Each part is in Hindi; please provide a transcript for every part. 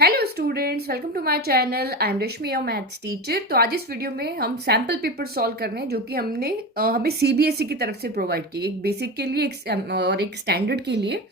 Hello students, welcome to my channel. I am Rashmi, your maths teacher. तो आज इस वीडियो में हम सैम्पल पेपर सॉल्व कर रहे हैं जो कि हमें सीबीएसई की तरफ से प्रोवाइड की, एक बेसिक के लिए और एक स्टैंडर्ड के लिए।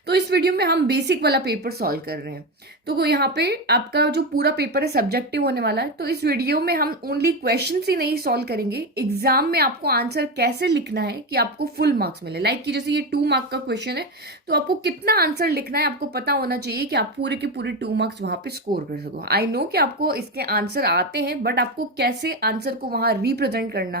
तो इस वीडियो में हम बेसिक वाला पेपर सॉल्व कर रहे हैं। तो यहाँ पे आपका जो पूरा पेपर है सब्जेक्टिव होने वाला है। तो इस वीडियो में हम ओनली क्वेश्चंस ही नहीं सॉल्व करेंगे, एग्जाम में आपको आंसर कैसे लिखना है कि आपको फुल मार्क्स मिले। लाइक कि जैसे ये 2 मार्क का क्वेश्चन है, तो आपको कितना आंसर लिखना है आपको पता होना चाहिए कि आप पूरे के पूरे 2 मार्क्स वहां पे स्कोर कर सको। आई नो कि आपको इसके आंसर आते हैं, बट आपको कैसे आंसर को वहां रिप्रेजेंट करना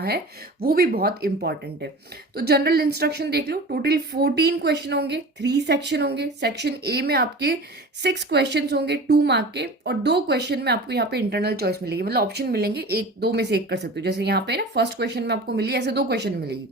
है वो भी बहुत इंपॉर्टेंट है। तो जनरल इंस्ट्रक्शन देख लो। टोटल 14 क्वेश्चन होंगे, 3 सेक्शन होंगे। सेक्शन ए में आपके 6 क्वेश्चन होंगे 2 मार्क के, और 2 क्वेश्चन में आपको यहाँ पे इंटरनल चॉइस मिलेगी, मतलब ऑप्शन मिलेंगे, एक दो में से एक कर सकते हो। जैसे यहाँ पे ना फर्स्ट क्वेश्चन में आपको मिली, ऐसे 2 क्वेश्चन मिलेगी।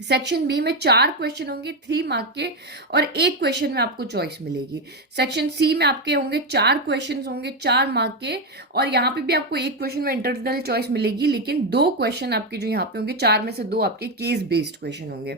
सेक्शन बी में 4 क्वेश्चन होंगे 3 मार्क के, और एक क्वेश्चन में आपको चॉइस मिलेगी। सेक्शन सी में आपके होंगे 4 क्वेश्चन होंगे 4 मार्क के, और यहाँ पे भी आपको एक क्वेश्चन में इंटरनल चॉइस मिलेगी, लेकिन 2 क्वेश्चन आपके जो यहाँ पे होंगे 4 में से 2 आपके केस बेस्ड क्वेश्चन होंगे।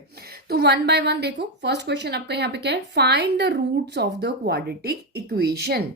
तो वन बाय वन देखो। फर्स्ट क्वेश्चन आपका यहाँ पे क्या है, find the roots of the quadratic equation.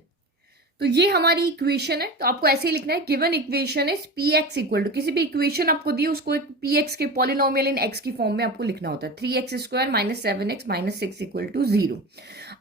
तो ये हमारी इक्वेशन है, तो आपको ऐसे ही लिखना है, given equation is P X equal to, किसी भी इक्वेशन आपको दी उसको एक पी एक्स के पॉलिनोमियल इन एक्स की फॉर्म में आपको लिखना होता है। 3x² minus 7x minus 6 equal to 0।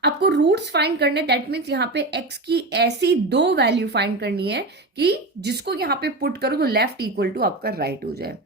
आपको रूट्स फाइंड करने, दैट मीन्स यहाँ पे x की ऐसी 2 वैल्यू फाइंड करनी है कि जिसको यहाँ पे पुट करो तो लेफ्ट इक्वल टू आपका राइट हो जाए।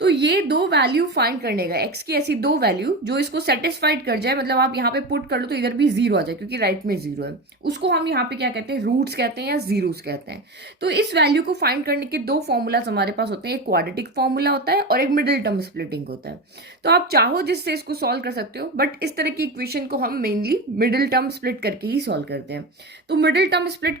तो ये 2 वैल्यू फाइंड करने का, x की ऐसी 2 वैल्यू जो इसको सेटिस्फाइड कर जाए, मतलब आप यहाँ पे पुट कर लो तो इधर भी 0 आ जाए क्योंकि राइट में 0 है, उसको हम यहाँ पे क्या कहते हैं, रूट्स कहते हैं या जीरोस कहते हैं। तो इस वैल्यू को फाइंड करने के 2 फॉर्मूलाज हमारे पास होते हैं, एक क्वाड्रेटिक फॉर्मूला होता है और एक मिडिल टर्म स्प्लिटिंग होता है। तो आप चाहो जिससे इसको सॉल्व कर सकते हो, बट इस तरह की इक्वेशन को हम मेनली मिडिल टर्म स्प्लिट करके ही सॉल्व करते हैं। तो मिडिल टर्म स्प्लिट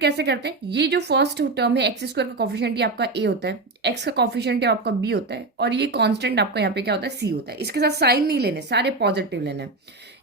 कैसे करते हैं, ये जो फर्स्ट टर्म है x² का कॉफिशिएंट ये आपका a होता है, x का कॉफिशिएंट आपका b होता है, और ये कांस्टेंट आपका यहाँ पे क्या होता है, c होता है। इसके साथ साइन नहीं लेने, सारे पॉजिटिव लेने।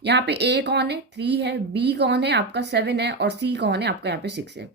यहाँ पे a कौन है, 3 है, b कौन है आपका 7 है, और c कौन है आपका यहाँ पे 6 है।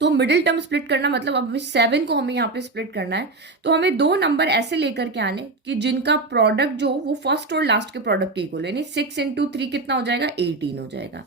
तो मिडिल टर्म स्प्लिट करना मतलब अब 7 को हमें यहाँ पे स्प्लिट करना है, तो हमें 2 नंबर ऐसे लेकर के आने कि जिनका प्रोडक्ट जो वो फर्स्ट और लास्ट के प्रोडक्ट के इक्वल है, यानी 6 इंटू 3 कितना हो जाएगा, 18 हो जाएगा।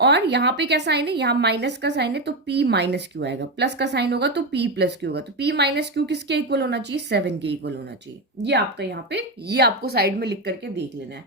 और यहाँ पे क्या साइन है, यहाँ माइनस का साइन है तो p माइनस क्यू आएगा, प्लस का साइन होगा तो p प्लस क्यू होगा। तो p माइनस क्यू किसके इक्वल होना चाहिए, 7 के इक्वल होना चाहिए। ये आपका यहाँ पे, ये आपको साइड में लिख करके देख लेना है।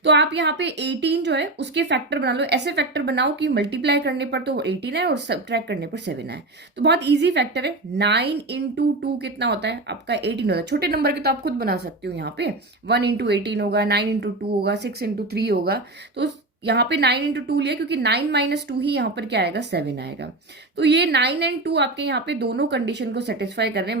तो आप यहाँ पे 18 जो है उसके फैक्टर बना लो, ऐसे फैक्टर बनाओ कि मल्टीप्लाई करने पर तो 18 है और सब्ट्रैक्ट करने पर 7 है। तो बहुत इजी फैक्टर है। 9 इंटू 2 कितना होता है आपका, 18 होता है। छोटे नंबर के तो आप खुद बना सकते हो, यहाँ पे 1 इंटू 18 होगा, 9 इंटू 2 होगा, 6 इंटू 3 होगा। तो यहाँ पे 9 इंटू 2 लिया क्योंकि 9 माइनस 2 ही यहाँ पर क्या आएगा, 7 आएगा। तो ये 9 एंड 2 आपके यहाँ पे दोनों कंडीशन को सेटिस्फाई कर रहे हैं,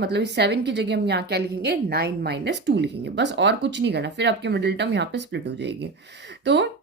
मतलब इस 7 की जगह हम यहाँ क्या लिखेंगे, 9 माइनस 2 लिखेंगे, बस और कुछ नहीं करना। फिर आपकी मिडिल टर्म यहाँ पे स्प्लिट हो जाएगी। तो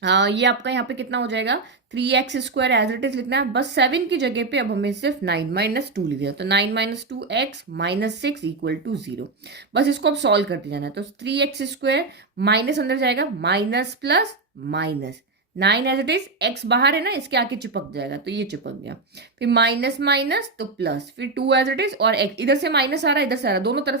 ये आपका यहाँ पे कितना हो जाएगा, 3x² एज इट इज लिखना है, बस 7 की जगह पे अब हमें सिर्फ 9 माइनस 2 लिख दिया। तो 9 minus 2x minus 6 equal to 0। बस इसको अब सॉल्व करते जाना है। तो 3x² माइनस अंदर जाएगा, minus plus minus, 9 as it is, x बाहर है ना, इसके आके चिपक जाएगा, तो ये चिपक गया। फिर माइनस माइनस तो प्लस, फिर 2 एज इट इज, और x इधर से माइनस आ रहा है इधर से आ रहा है, दोनों तरफ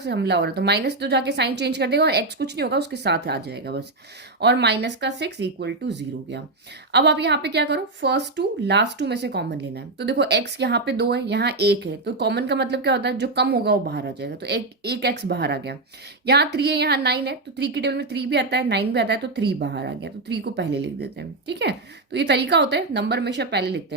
से हमला हो रहा है, तो माइनस तो जाके साइन चेंज कर देगा और x कुछ नहीं होगा, उसके साथ आ जाएगा बस। और माइनस का 6 इक्वल टू 0 गया। अब आप यहाँ पे क्या करो, फर्स्ट टू लास्ट टू में से कॉमन लेना है। तो देखो x यहाँ पे 2 है, यहाँ 1 है, तो कॉमन का मतलब क्या होता है, जो कम होगा वो बाहर आ जाएगा। तो एक x बाहर आ गया। यहाँ 3 है, यहाँ 9 है, तो 3 की टेबल में 3 भी आता है, 9 भी आता है, तो 3 बाहर आ गया। तो 3 को पहले लिख देते हैं, ठीक है। तो ये तरीका होता है, नंबर हमेशा पहले लिखते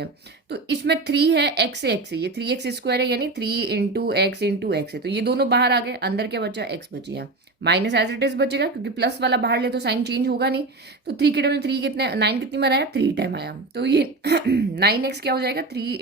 हैं। तो इसमें 3 है, x है, x है, ये 3x² है, यानी 3 इंटू x है, तो ये दोनों बाहर आ गए, अंदर क्या बचा, x बच गया। माइनस एज इट इज बचेगा क्योंकि प्लस वाला बाहर ले तो साइन चेंज होगा नहीं। तो 3 के टेबल में 3 कितने, 9 कितनी बार आया, 3 टाइम आया। तो ये 9x क्या हो जाएगा, 3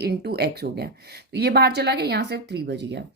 इंटू x हो गया। तो ये बाहर चला गया, यहाँ से 3 बच गया।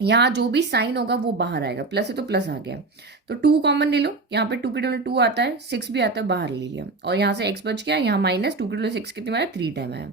यहाँ जो भी साइन होगा वो बाहर आएगा, प्लस है तो प्लस आ गया। तो 2 कॉमन ले लो, यहाँ पे 2 के टेबल में 2 आता है, 6 भी आता है, बाहर ले लिया। और यहाँ से x बच गया, यहाँ माइनस 2 के टेबल में 6 कितनी बार आया, 3 टाइम आया।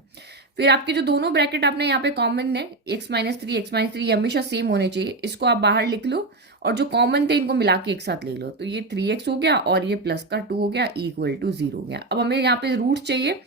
फिर आपके जो दोनों ब्रैकेट आपने यहाँ पे कॉमन है, x माइनस 3 ये हमेशा सेम होने चाहिए, इसको आप बाहर लिख लो, और जो कॉमन थे इनको मिला के एक साथ ले लो। तो ये 3x हो गया, और ये प्लस का 2 हो गया, इक्वल टू 0 हो गया। अब हमें यहाँ पे रूट चाहिए,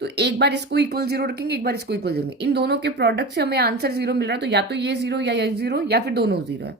तो एक बार इसको इक्वल 0 रखेंगे, एक बार इसको इक्वल 0 रखेंगे। इन दोनों के प्रोडक्ट से हमें आंसर 0 मिल रहा है, तो या तो ये 0 या ये 0 या फिर दोनों 0 है।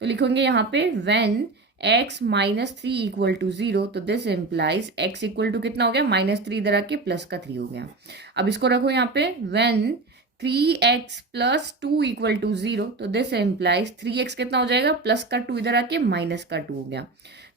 तो लिखेंगे यहाँ पे when x minus three equal to zero, तो this implies x equal to कितना हो गया, माइनस थ्री इधर आके प्लस का थ्री हो गया। अब इसको रखो यहाँ पे, when 3x plus two equal to zero, तो दिस इम्प्लाइज 3x कितना हो जाएगा, प्लस का टू इधर आके माइनस का टू हो गया।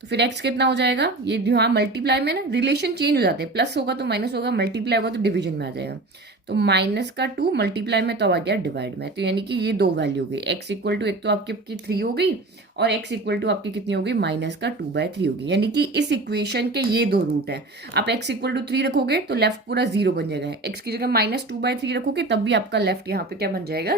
तो फिर x कितना हो जाएगा, ये यहाँ मल्टीप्लाई में ना रिलेशन चेंज हो जाते हैं, प्लस होगा तो माइनस होगा, मल्टीप्लाई होगा तो डिवीजन में आ जाएगा। तो माइनस का टू मल्टीप्लाई में तो आ गया डिवाइड में। तो यानी कि ये दो वैल्यू हो गई, x इक्वल टू एक तो आपकी थ्री हो गई और x इक्वल टू आपकी कितनी हो गई, माइनस का टू बाय थ्री होगी। यानी कि इस इक्वेशन के ये दो रूट है। आप x इक्वल टू थ्री रखोगे तो लेफ्ट पूरा जीरो बन जाएगा, x की जगह माइनस टू बाय थ्री रखोगे तब भी आपका लेफ्ट यहाँ पे क्या बन जाएगा,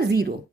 जीरो।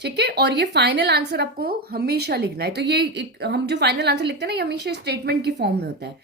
ठीक है, और ये फाइनल आंसर आपको हमेशा लिखना है। तो ये हम जो फाइनल आंसर लिखते हैं ना, ये हमेशा स्टेटमेंट की फॉर्म में होता है।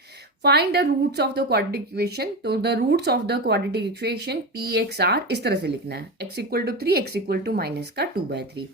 Find the roots of the quadratic equation, तो the roots of the quadratic equation P X are इस तरह से लिखना है, x equal to three, x equal to minus का two by three.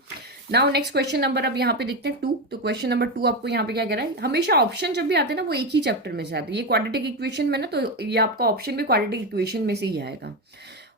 Now next question number अब यहाँ पे देखते हैं टू। तो क्वेश्चन नंबर टू आपको यहाँ पे क्या कह रहा है, हमेशा ऑप्शन जब भी आते हैं ना वो एक ही चैप्टर में से आते हैं। ये क्वाड्रेटिक इक्वेशन में ना, तो ये आपका ऑप्शन भी क्वाड्रेटिक इक्वेशन में से ही आएगा।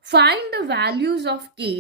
Find the values of k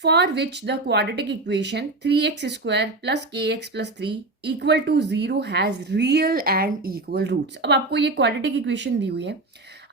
for which the quadratic equation 3x square plus kx plus 3 equal to 0 has real and equal roots। अब आपको ये quadratic equation दी हुई है,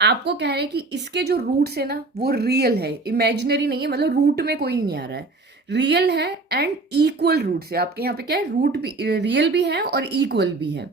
आपको कह रहे हैं कि इसके जो रूट्स है ना वो रियल है, इमेजिनरी नहीं है, मतलब रूट में कोई नहीं आ रहा है, रियल है एंड इक्वल रूट्स है। आपके यहाँ पे क्या है, रूट भी रियल भी है और इक्वल भी है,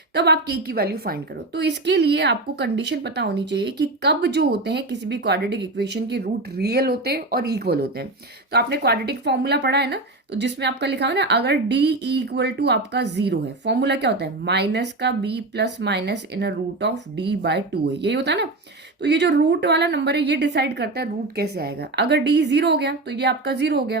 तब आप k की वैल्यू फाइंड करो। तो इसके लिए आपको कंडीशन पता होनी चाहिए कि कब जो होते हैं किसी भी क्वाड्रेटिक इक्वेशन के रूट रियल होते हैं और इक्वल होते हैं। तो आपने क्वाड्रेटिक फॉर्मूला पढ़ा है ना, तो जिसमें आपका लिखा है ना, अगर d इक्वल टू आपका जीरो है, फॉर्मूला क्या होता है, माइनस का b plus minus in root of d by two है, यही होता है ना। तो ये जो रूट वाला नंबर है ये डिसाइड करता है रूट कैसे आएगा। अगर d जीरो हो गया तो ये आपका जीरो हो गया,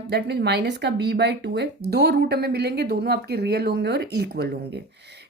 दैट मीन माइनस का b बाय टू है। दो रूट हमें मिलेंगे, दोनों आपके रियल होंगे और इक्वल होंगे।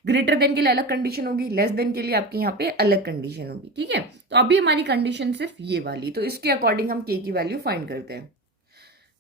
ग्रेटर देन के लिए अलग कंडीशन होगी, लेस देन के लिए आपके यहाँ पे अलग कंडीशन होगी। ठीक है, तो अभी हमारी कंडीशन सिर्फ ये वाली, तो इसके अकॉर्डिंग हम k की वैल्यू फाइंड करते हैं।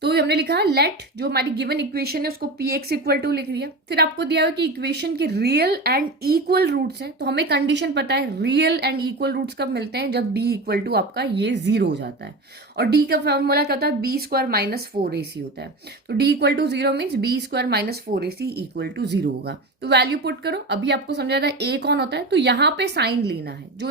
तो हमने लिखा लेट, जो हमारी गिवन इक्वेशन है उसको पी एक्स इक्वल टू लिख दिया। फिर आपको दिया हुआ कि इक्वेशन के रियल एंड इक्वल रूट्स हैं, तो हमें कंडीशन पता है रियल एंड इक्वल रूट्स कब मिलते हैं, जब d इक्वल टू आपका ये जीरो हो जाता है। और d का फॉर्मूला क्या होता है, B square minus four A C होता है। तो d equal to zero means B square minus four A C equal to zero होगा। तो वैल्यू पुट करो। अभी आपको समझा था a कौन होता है, तो यहाँ पे साइन लेना है, जो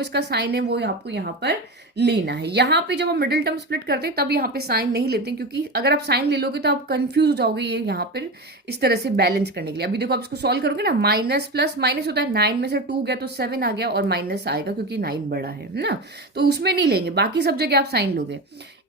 इसका साइन है वो आपको यहाँ पर लेना है। यहाँ पे जब हम मिडिल टर्म स्प्लिट करते हैं तब यहाँ पे साइन नहीं लेते, क्योंकि अगर आप साइन ले लोगे तो आप कंफ्यूज हो जाओगे ये यहाँ पर इस तरह से बैलेंस करने के लिए। अभी देखो आप इसको सॉल्व करोगे ना, माइनस प्लस माइनस होता है, 9 में से 2 गया तो 7 आ गया और माइनस आएगा क्योंकि 9 बड़ा है ना, तो उसमें नहीं लेंगे, बाकी सब जगह आप साइन लोगे।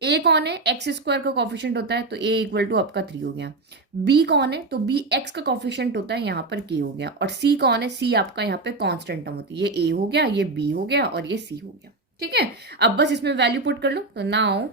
ए कौन है, एक्स स्क्वायर का कॉफिशिएंट होता है, तो ए इक्वल टू आपका 3 हो गया। बी कौन है, तो बी एक्स का कॉफिशिएंट होता है, यहाँ पर के हो गया। और सी कौन है, सी आपका यहाँ पे कांस्टेंट टर्म होती है, ये ए हो गया, ये बी हो गया और ये सी हो गया। ठीक है, अब बस इसमें वैल्यू पुट कर लो। तो now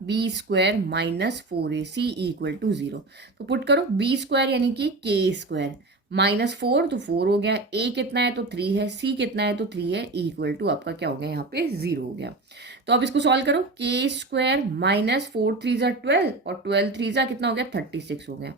B square minus four A C equal to zero. तो पुट करो बी स्क्वायर यानी कि के स्क्वायर माइनस फोर, तो फोर हो गया, ए कितना है तो थ्री है, सी कितना है तो थ्री है, इक्वल टू आपका क्या हो गया यहाँ पे जीरो हो गया। तो अब इसको सॉल्व करो, के स्क्वायर माइनस फोर थ्री जा 12 और 12 थ्री जा कितना हो गया 36 हो गया।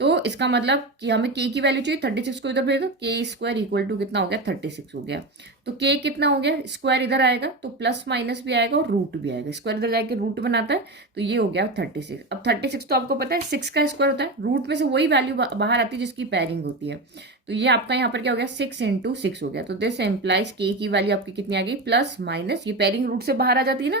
तो इसका मतलब कि हमें के की वैल्यू चाहिए, 36 को इधर भेज दो, के स्क्वायर इक्वल टू कितना हो गया 36 हो गया। तो के कितना हो गया, स्क्वायर इधर आएगा तो प्लस माइनस भी आएगा और रूट भी आएगा, स्क्वायर इधर जाके रूट बनाता है, तो ये हो गया 36। अब 36 तो आपको पता है 6 का स्क्वायर होता है, रूट में से वही वैल्यू बाहर आती है जिसकी पेयरिंग होती है। तो ये आपका यहाँ पर क्या हो गया 6 इंटू 6 हो गया। तो दिस एम्प्लाइज के की वैल्यू आपकी कितनी आ गई, प्लस माइनस, ये पेयरिंग रूट से बाहर आ जाती है ना,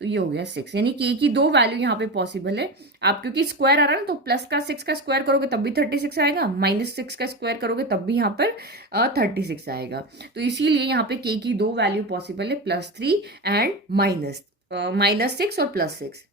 तो ये हो गया 6। यानी के की दो वैल्यू यहाँ पे पॉसिबल है। आप क्योंकि स्क्वायर आ रहा है ना, तो प्लस का 6 का स्क्वायर करोगे तब भी 36 आएगा, माइनस 6 का स्क्वायर करोगे तब भी यहाँ पर 36 आएगा। तो इसीलिए यहाँ पे के की दो वैल्यू पॉसिबल है, +3 एंड -6 और +6।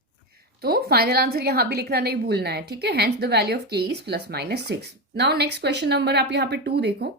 तो फाइनल आंसर यहाँ भी लिखना नहीं भूलना है। ठीक है, हेंस द वैल्यू ऑफ के is +-6। Now next question number आप यहाँ पे 2 देखो।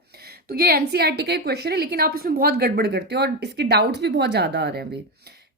तो ये एनसीईआरटी का एक क्वेश्चन है, लेकिन आप इसमें बहुत गड़बड़ करते हो और इसके डाउट्स भी बहुत ज्यादा आ रहे हैं अभी।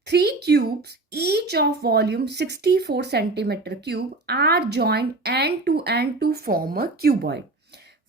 3 cubes each of volume 64 centimeter cube are joined end to form a cuboid.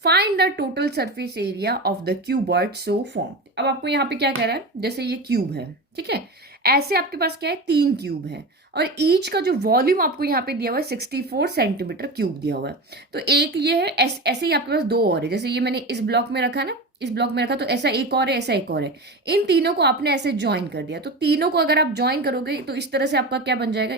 Find the total surface area of the cuboid so formed. अब आपको यहाँ पे क्या कह रहा है, जैसे ये क्यूब है, ठीक है, ऐसे आपके पास क्या है 3 क्यूब है और ईच का जो वॉल्यूम आपको यहाँ पे दिया हुआ है 64 सेंटीमीटर क्यूब दिया हुआ है। तो एक ये है, ऐसे ही आपके पास दो और है, जैसे ये मैंने इस ब्लॉक में रखा ना, इस ब्लॉक में रखा, तो ऐसा एक और है, ऐसा एक और है। इन तीनों को आपने ऐसे ज्वाइन कर दिया, तो तीनों को अगर आप ज्वाइन करोगे तो इस तरह से आपका क्या बन जाएगा,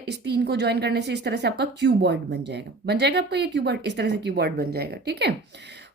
इस तीन को ज्वाइन करने से इस तरह से आपका क्यूबॉइड बन जाएगा आपका ये क्यूबॉइड, इस तरह से क्यूबॉइड बन जाएगा। ठीक है,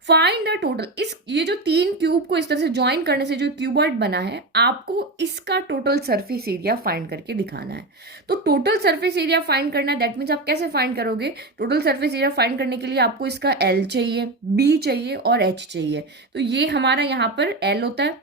फाइंड द टोटल, इस ये जो 3 क्यूब को इस तरह से ज्वाइन करने से जो क्यूबॉइड बना है, आपको इसका टोटल सरफेस एरिया फाइंड करके दिखाना है। तो टोटल सरफेस एरिया फाइंड करना है, दैट मीन्स आप कैसे फाइंड करोगे? टोटल सरफेस एरिया फाइंड करने के लिए आपको इसका एल चाहिए, बी चाहिए और एच चाहिए। तो ये हमारा यहाँ पर एल होता है,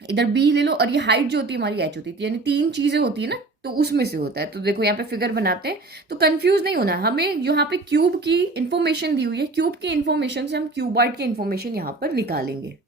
इधर बी ले लो, और ये हाइट जो होती है हमारी एच होती है, यानी 3 चीजें होती है ना, तो उसमें से होता है। तो देखो यहाँ पे फिगर बनाते हैं, तो कंफ्यूज नहीं होना है हमें। यहाँ पे क्यूब की इंफॉर्मेशन दी हुई है, क्यूब की इंफॉर्मेशन से हम क्यूबॉइड की इंफॉर्मेशन यहाँ पर निकालेंगे।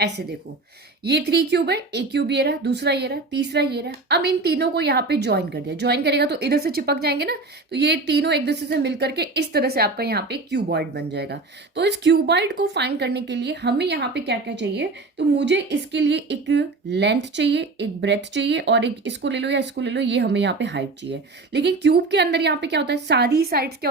ऐसे देखो, ये 3 क्यूब है, एक क्यूब ये रहा, दूसरा ये रहा, तीसरा ये रहा। अब इन तीनों को यहाँ पे ज्वाइन कर दिया, ज्वाइन करेगा तो इधर से चिपक जाएंगे ना, तो ये तीनों एक दूसरे से मिलकर के इस तरह से आपका यहाँ पे क्यूबॉइड बन जाएगा। तो इस क्यूबॉइड को फाइंड करने के लिए हमें यहाँ पे क्या क्या चाहिए? तो मुझे इसके लिए एक लेंथ चाहिए, एक ब्रेथ चाहिए, और एक इसको ले लो या इसको ले लो, ये हमें यहाँ पे हाइट चाहिए। लेकिन क्यूब के अंदर यहाँ पे क्या होता है, सारी साइड्स क्या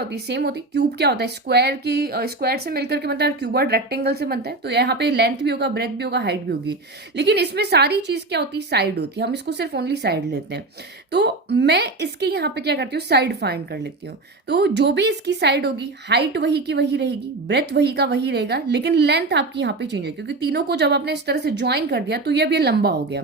होती है? सेम होती है। क्यूब क्या होता है? स्क्वायर से मिलकर के बनता है, क्यूबॉइड रेक्टेंगल से बनता है। तो यहाँ पे लेंथ भी होगा, ब्रेथ भी होगा, हाइट भी होगी। लेकिन इसमें सारी चीज क्या होती है? साइड होती है। हम इसको सिर्फ ओनली साइड लेते हैं। तो मैं इसके यहाँ पे क्या करती हूँ? साइड फाइंड कर लेती हूँ। तो जो भी इसकी साइड होगी, हाइट वही की वही रहेगी, ब्रेथ वही का वही रहेगा, लेकिन लेंथ आपकी यहाँ पे चेंज है, क्योंकि तीनों को जब आपने इस तरह से ज्वाइन कर दिया तो ये अब ये लंबा हो गया।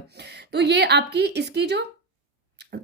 तो ये आपकी इसकी जो,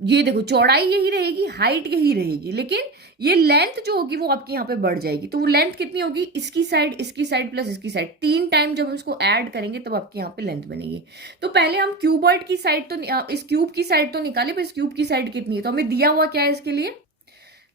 ये देखो, चौड़ाई यही रहेगी, हाइट यही रहेगी, लेकिन ये लेंथ जो होगी वो आपकी यहाँ पे बढ़ जाएगी। तो वो लेंथ कितनी होगी? इसकी साइड प्लस इसकी साइड, 3 टाइम जब हम इसको ऐड करेंगे तब आपकी यहाँ पे लेंथ बनेगी। तो पहले हम क्यूबॉइड की साइड तो, इस क्यूब की साइड तो निकाले, पर इस क्यूब की साइड कितनी है? तो हमें दिया हुआ क्या है इसके लिए?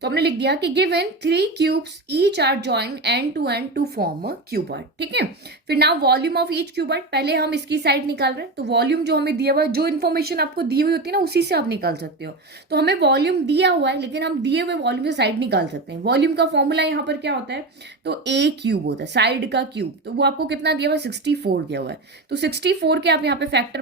तो हमने लिख दिया कि given 3 cubes each are join end to form a cuboid. ठीक है, फिर now volume of each cuboid, पहले हम इसकी साइड निकाल रहे हैं। तो वॉल्यूम जो हमें दिया हुआ है, जो इन्फॉर्मेशन आपको दी हुई होती है ना, उसी से आप निकाल सकते हो। तो हमें वॉल्यूम दिया हुआ है, लेकिन हम दिए हुए वॉल्यूम से साइड निकाल सकते हैं। वॉल्यूम का फॉर्मूला यहाँ पर क्या होता है? तो ए क्यूब होता है, साइड का क्यूब। तो वो आपको कितना दिया हुआ है? 64 दिया हुआ है। तो 64 के आप यहाँ पे फैक्टर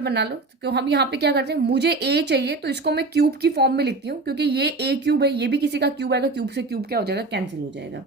बना लो। तो हम यहाँ पे क्या करते हैं, मुझे ए चाहिए तो इसको मैं क्यूब की फॉर्म में लिखती हूँ, क्योंकि ये ए क्यूब है, ये भी किसी का क्यूब आएगा, क्यूब से क्यूब क्या हो जाएगा? कैंसिल हो जाएगा।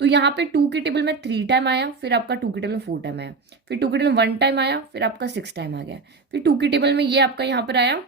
तो यहाँ पे 2 के टेबल में 3 टाइम आया, फिर आपका 2 के टेबल में 4 टाइम आया, फिर 2 के टेबल में 1 टाइम आया, फिर आपका 6 टाइम आ गया, फिर 2 के टेबल में ये आपका यहाँ पर आया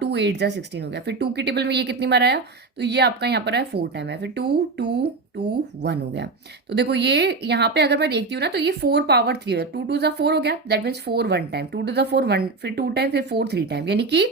2 8 जा 16 हो गया, फिर 2 के टेबल में ये कितनी बार आया? तो ये आपका यहाँ पर आया 4 टाइम है, फिर 2 2 2 1 हो गया। तो देखो ये यहाँ पे अगर मैं देखती हूँ ना, तो ये 4 पावर 3 हो गया, 2 2 जा 4 हो गया, दैट मीन्स 4 1 टाइम, 2 2 जा 4 1, फिर 2 टाइम, फिर 4 3 टाइम, यानी कि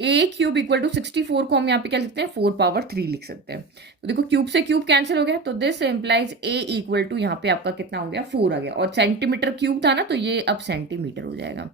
ए क्यूब इक्वल टू 64 को हम यहाँ पे क्या लिखते हैं? 4 पावर 3 लिख सकते हैं। तो देखो क्यूब से क्यूब कैंसिल हो गया, तो this implies A equal to यहाँ पे आपका कितना हो गया? 4 आ गया, और सेंटीमीटर क्यूब था ना, तो ये अब सेंटीमीटर हो जाएगा।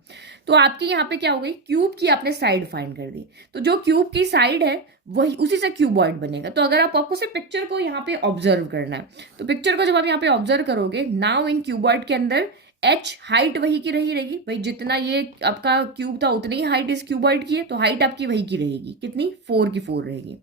तो आपकी यहाँ पे क्या हो गई? क्यूब की आपने साइड फाइंड कर दी। तो जो क्यूब की साइड है वही, उसी से क्यूबॉइड बनेगा। तो अगर आपको सिर्फ पिक्चर को यहाँ पे ऑब्जर्व करना है, तो पिक्चर को जब आप यहाँ पे ऑब्जर्व करोगे, नाउ इन क्यूबॉइड के अंदर एच हाइट वही की रही रहेगी भाई, जितना ये आपका क्यूब था उतनी ही हाइट इस क्यूबॉइड की है, तो हाइट आपकी वही की रहेगी, कितनी? 4 की 4 रहेगी।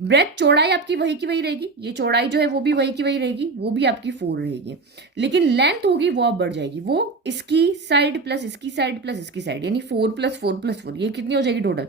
ब्रेथ, चौड़ाई आपकी वही की वही रहेगी, ये चौड़ाई जो है वो भी वही की वही रहेगी, वो भी आपकी 4 रहेगी। लेकिन लेंथ होगी वो अब बढ़ जाएगी, वो इसकी साइड प्लस इसकी साइड प्लस इसकी साइड, यानी 4 + 4 + 4, ये कितनी हो जाएगी टोटल?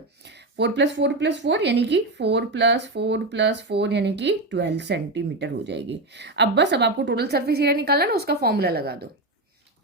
4 + 4 + 4, यानी कि 4 + 4 + 4, यानी कि 12 सेंटीमीटर हो जाएगी। अब बस, अब आपको टोटल सरफेस एरिया निकालना ना, उसका फॉर्मूला लगा दो।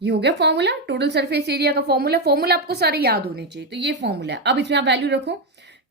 ये हो गया फॉर्मूला, टोटल सरफेस एरिया का फॉर्मूला आपको सारे याद होने चाहिए। तो ये फॉर्मूला है। अब इसमें आप वैल्यू रखो,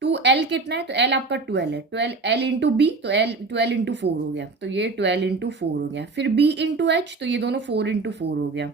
2L कितना है? तो L आपका 12 है, 12 L इंटू बी, तो L 12 इंटू 4 हो गया, तो ये 12 इंटू 4 हो गया। फिर B इंटू एच, तो ये दोनों 4 इंटू 4 हो गया।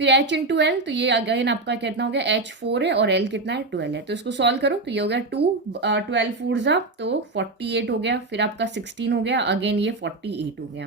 फिर H इंटू एल, तो ये अगेन आपका कितना हो गया? H 4 है और L कितना है? 12 है। तो इसको सॉल्व करो, तो ये हो गया 12 4 तो 48 हो गया, फिर आपका 16 हो गया, अगेन ये 48 हो गया।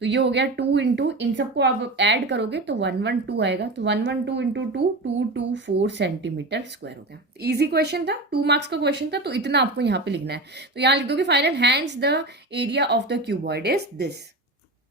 तो ये हो गया 2 इंटू, इन सबको आप ऐड करोगे तो 112 आएगा, तो 112 इंटू 2 224 सेंटीमीटर स्क्वायर हो गया। इजी क्वेश्चन था, 2 मार्क्स का क्वेश्चन था, तो इतना आपको यहाँ पे लिखना है। तो यहाँ लिख दोगे final, hence the area of the cuboid is this.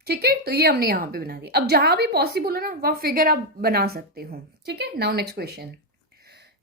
ठीक है, तो ये हमने यहाँ पे बना दिया। अब जहां भी पॉसिबल हो ना, वह फिगर आप बना सकते हो। ठीक है, now next question.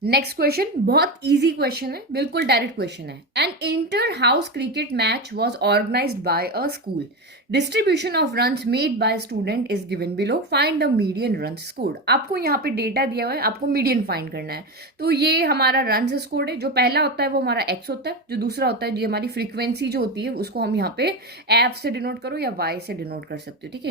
Next question बहुत इजी क्वेश्चन है, बिल्कुल डायरेक्ट क्वेश्चन है। An inter house cricket match was organised by a school, distribution of runs made by student is given below, find the median runs scored. आपको यहाँ पे डेटा दिया हुआ है, आपको मीडियन फाइंड करना है। तो ये हमारा रन्स स्कोर्ड है, जो पहला होता है वो हमारा एक्स होता है, जो दूसरा होता है, जो हमारी फ्रीक्वेंसी जो होती है उसको हम यहाँ पे एफ से डिनोट करो या वाई से डिनोट कर सकते हो। ठीक है,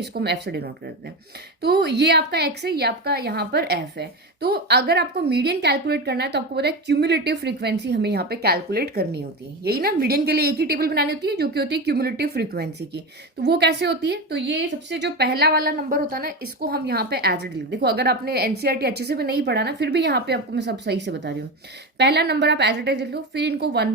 इसको हम एफ से डिनोट करते हैं। तो ये आपका एक्स है, ये आपका यहाँ पर एफ है। तो अगर आपको मीडियन कैलकुलेट कैलकुलेट करना है तो आपको पता है क्यूमुलेटिव फ्रीक्वेंसी हमें यहाँ पे कैलकुलेट करनी होती है। यही ना, मीडियन के लिए एक ही टेबल बनानी होती है जो कि होती है क्यूमुलेटिव फ्रीक्वेंसी की। तो वो कैसे होती है, तो ये सबसे जो पहला वाला नंबर होता है ना, इसको हम यहाँ पे एज इट लिख, देखो अगर आपने एनसीईआरटी अच्छे से भी नहीं पढ़ा ना, फिर भी यहाँ पे आपको मैं सब सही से बता रही हूँ। पहला नंबर आप एज इट इज लिख लो, फिर इनको 1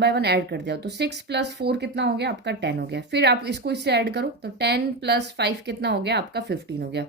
बाय 1 ऐड कर दिया, तो 6 + 4 कितना हो गया आपका 10 हो गया। फिर आप इसको इससे ऐड करो तो 10 + 5 कितना हो गया आपका 15 हो गया।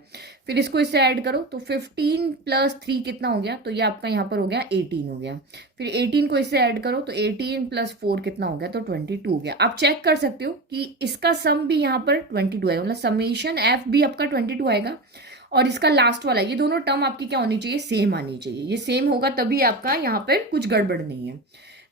फिर इसको इससे ऐड करो तो 15 + 3 कितना हो गया, तो ये आपका यहाँ पर हो गया 18 हो गया। फिर 18 को इससे ऐड करो तो 18 + 4 कितना हो गया, तो 22 हो गया। आप चेक कर सकते हो कि इसका सम भी यहाँ पर 22 आएगा, मतलब समेशन एफ भी आपका 22 आएगा। और इसका लास्ट वाला, ये दोनों टर्म आपकी क्या होनी चाहिए, सेम आनी चाहिए। ये सेम होगा तभी आपका यहाँ पर कुछ गड़बड़ नहीं है।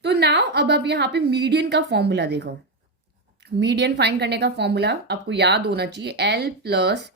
तो नाउ अब आप यहाँ पे मीडियन का फॉर्मूला देखो। मीडियन फाइंड करने का फॉर्मूला आपको याद होना चाहिए, L +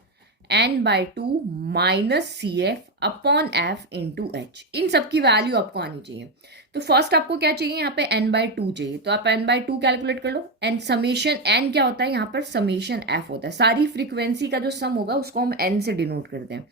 n/2 - CF upon F × H। इन सब की वैल्यू आपको आनी चाहिए। तो फर्स्ट आपको क्या चाहिए, यहाँ पे n/2 चाहिए, तो आप n/2 कैलकुलेट कर लो। एंड समेशन n क्या होता है, यहाँ पर समेशन f होता है। सारी फ्रीक्वेंसी का जो सम होगा उसको हम n से डिनोट करते हैं।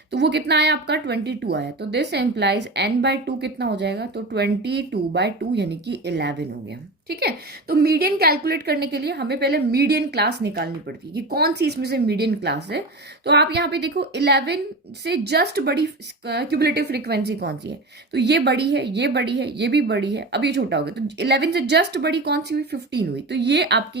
तो वो कितना आया आपका 22 आया। तो दिस एम्प्लाइज n/2 कितना हो जाएगा, तो 22/2 यानी कि 11 हो गया। ठीक है, तो मीडियन कैलकुलेट करने के लिए हमें पहले मीडियन क्लास निकालनी पड़ती है कि कौन सी इसमें से मीडियन क्लास है। तो आप यहाँ पे देखो 11 से जस्ट बड़ी क्यूमुलेटिव फ्रीक्वेंसी कौन सी है, तो ये बड़ी है, ये बड़ी है, ये भी बड़ी है, अब ये छोटा हो गया। तो 11 से जस्ट बड़ी कौन सी हुई, 15 हुई। तो ये आपकी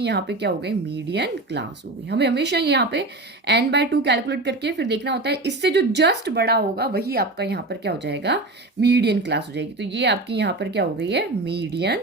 यहाँ पे क्या हो गई, मीडियन क्लास हो गई। हमें हमेशा यहाँ पे n/2 कैलकुलेट करके फिर देखना होता है, इससे जो जस्ट बड़ा होगा वही आपका यहाँ पर क्या हो जाएगा, मीडियन क्लास हो जाएगी। तो ये आपकी यहाँ पर क्या हो गई है, मीडियन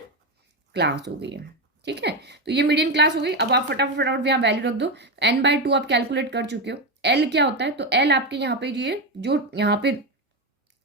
क्लास हो गई है। ठीक है, तो ये मीडियन क्लास हो गई। अब आप फटाफट यहाँ वैल्यू रख दो। n/2 आप कैलकुलेट कर चुके हो। l क्या होता है, तो l आपके यहाँ पे ये जो यहाँ पे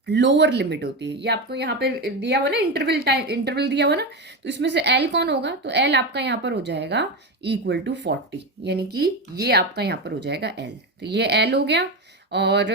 लोअर लिमिट होती है, ये आपको यहाँ पे दिया हुआ ना, इंटरवल टाइम इंटरवल दिया हुआ ना, तो इसमें से l कौन होगा, तो l आपका यहाँ पर हो जाएगा = 40, यानी कि ये आपका यहाँ पर हो जाएगा l। तो ये l हो गया और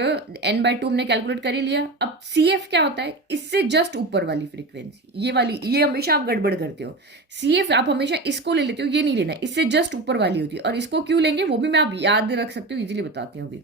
n/2 हमने कैलकुलेट कर ही लिया। अब CF क्या होता है, इससे जस्ट ऊपर वाली फ्रीक्वेंसी, ये वाली, ये हमेशा आप गड़बड़ करते हो। CF आप हमेशा इसको ले लेते हो, ये नहीं लेना, इससे जस्ट ऊपर वाली होती है। और इसको क्यों लेंगे वो भी मैं आप याद रख सकते हो, इजीली बताती हूँ अभी।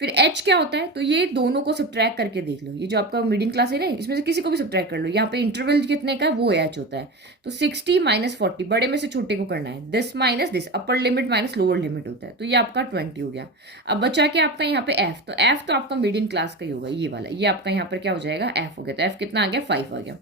फिर H क्या होता है, तो ये दोनों को सब्ट्रैक्ट करके देख लो। ये जो आपका मीडियन क्लास है ना, इसमें से किसी को भी सब्ट्रैक्ट कर लो। यहाँ पे इंटरवल कितने का, वो H होता है। तो 60 - 40, बड़े में से छोटे को करना है। This minus this, upper limit minus lower limit होता है। तो ये आपका 20 हो गया। अब बचा के आपका यहाँ पे F, तो F तो आपका मीडियन क्लास का ही होगा, ये वाला। ये आपका यहाँ पर क्या हो जाएगा, F हो गया। तो F कितना आ गया, 5 आ गया।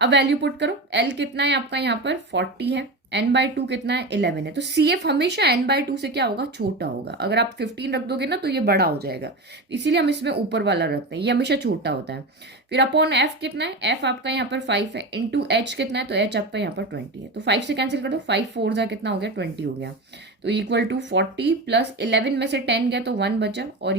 अब वैल्यू पुट करो। L कितना है आपका यहाँ पर 40 है, n/2 कितना है 11 है। तो CF हमेशा n/2 से क्या होगा, छोटा होगा। अगर आप 15 रख दोगे ना तो ये बड़ा हो जाएगा, इसीलिए हम इसमें ऊपर वाला रखते हैं, ये हमेशा छोटा होता है। फिर अपॉन F कितना है, F आपका यहाँ पर 5 है, इंटू H कितना है, तो H आपका यहाँ पर 20 है। तो 5 से कैंसिल कर दो, 5 4 जा कितना हो गया, 20 हो गया। तो = 40 + 11 में से 10 गया तो 1 बचा, और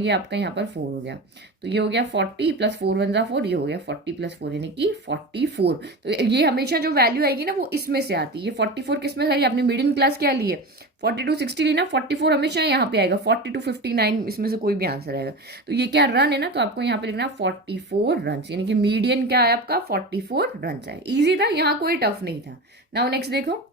ये आपका यहाँ पर 4 हो गया। तो ये हो गया 40 + 4 1 4, ये हो गया 40 + 4 यानी कि 44। तो ये हमेशा जो वैल्यू आएगी ना वो इसमें से आती है। ये 44 किस में है, आपने मीडियम क्लास क्या ली है, 42 60 ली ना, 44 हमेशा यहाँ पे आएगा। 42 59 इसमें से कोई भी आंसर आएगा। तो ये क्या रन है ना, तो आपको यहाँ पे लिखना 44 रन, यानी कि मीडियन क्या है आपका 44 रन है। इजी था, यहाँ कोई टफ नहीं था। नाउ नेक्स्ट देखो।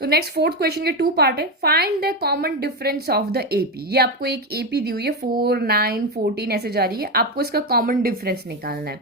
तो नेक्स्ट फोर्थ क्वेश्चन के 2 पार्ट है। Find the common difference of the AP. ये आपको एक एपी दी हुई है, 4 9 14 ऐसे जा रही है, आपको इसका कॉमन डिफरेंस निकालना है।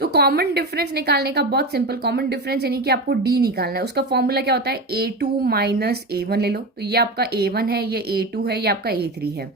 तो कॉमन डिफरेंस निकालने का बहुत सिंपल, कॉमन डिफरेंस यानी कि आपको डी निकालना है। उसका फॉर्मूला क्या होता है, A2 - A1 ले लो। तो ये आपका A1 है, ये A2 है, ये आपका A3 है।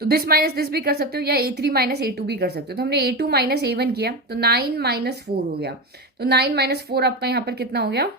तो दिस माइनस दिस भी कर सकते हो, या A3 - A2 भी कर सकते हो। तो हमने A2 - A1 किया, तो 9 - 4 हो गया। तो 9 - 4 आपका यहाँ पर कितना हो गया,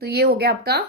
तो ये हो गया आपका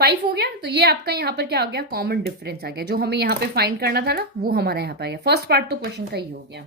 5 हो गया। तो ये आपका यहाँ पर क्या हो गया, कॉमन डिफरेंस आ गया। जो हमें यहाँ पे फाइंड करना था ना वो हमारा यहाँ पे आ गया। फर्स्ट पार्ट तो क्वेश्चन का ही हो गया।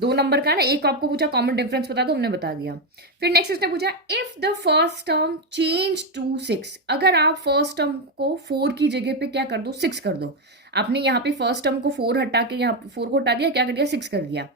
2 नंबर का ना, एक आपको पूछा कॉमन डिफरेंस बता दो, हमने बता दिया। फिर नेक्स्ट उसने पूछा if the first term change to 6। अगर आप फर्स्ट टर्म को 4 की जगह पे क्या कर दो, 6 कर दो। आपने यहाँ पे फर्स्ट टर्म को 4 हटा के यहाँ 4 को हटा दिया, क्या कर दिया, 6 कर दिया।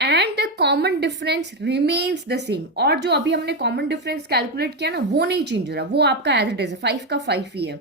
And the common difference remains the same. और जो अभी हमने कॉमन डिफरेंस कैलकुलेट किया ना वो नहीं चेंज हो रहा, वो आपका एज इट इज है, 5 का 5 ही है।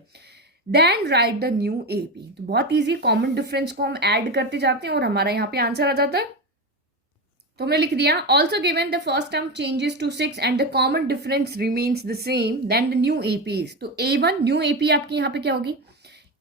Then write the new AP. तो बहुत ईजी, कॉमन डिफरेंस को हम ऐड करते जाते हैं और हमारा यहाँ पे आंसर आ जाता है। तो हमने लिख दिया also given the first term changes to 6 and the common difference remains the same then the new AP is. तो A1 न्यू एपी आपकी यहाँ पे क्या होगी,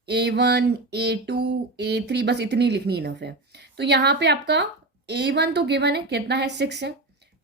A1 A2 A3, बस इतनी लिखनी इनफ है। तो यहाँ पे आपका A1 तो गिवन है, कितना है, 6 है।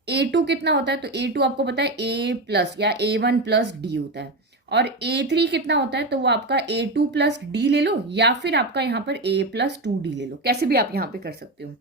A2 कितना होता है, तो A2 आपको पता है A प्लस या A1 प्लस डी होता है। और A3 कितना होता है, तो वो आपका A2 प्लस डी ले लो, या फिर आपका यहाँ पर A प्लस 2D ले लो, कैसे भी आप यहाँ पे कर सकते हो।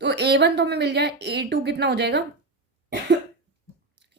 तो A1 तो हमें मिल गया, A2 कितना हो जाएगा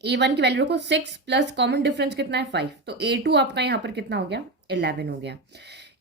A1 की वैल्यू रखो 6 प्लस कॉमन डिफरेंस कितना है 5, तो A2 आपका यहाँ पर कितना हो गया 11 हो गया।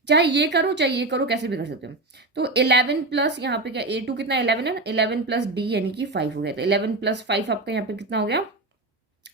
चाहे ये करो चाहे ये करो, कैसे भी कर सकते हो। तो 11 प्लस यहाँ पे क्या A2 कितना 11 है, 11 प्लस डी यानी कि 5 हो गया, तो 11 प्लस 5 आपका यहाँ पे कितना हो गया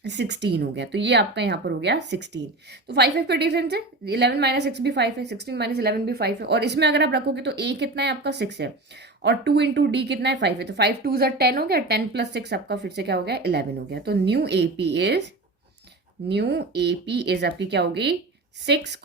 16 हो गया। तो ये आपका यहाँ पर हो गया 16। तो 5 का डिफरेंस है, 11 माइनस 6 भी 5 है, 16 माइनस 11 भी 5 है। और इसमें अगर आप रखोगे तो A कितना है आपका 6 है, और 2 इंटू डी कितना है 5 है, तो 5 2 10 हो गया, 10 प्लस 6 आपका फिर से क्या हो गया 11 हो गया। तो न्यू एपी इज आपकी क्या होगी 6,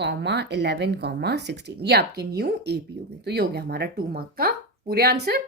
11, 16, ये आपकी न्यू एपी होगी। तो ये हो गया हमारा 2 मार्क का पूरे answer.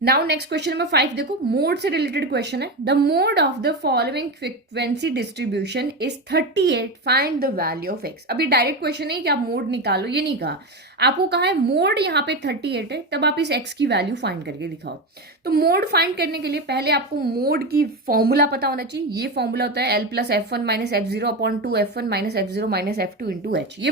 Now next question number 5 देखो, मोड से रिलेटेड क्वेश्चन है। The mode of the following frequency distribution is 38, find the value of x. अभी डायरेक्ट क्वेश्चन है कि आप मोड निकालो, ये नहीं कहा, आपको कहा है मोड यहाँ पे 38 है, तब आप इस एक्स की वैल्यू फाइंड करके दिखाओ। तो मोड फाइंड करने के लिए पहले आपको मोड की फॉर्मूला पता होना चाहिए। ये फॉर्मूला होता है L plus F1 minus F0 upon 2 F1 minus F0 minus F2 into H, ये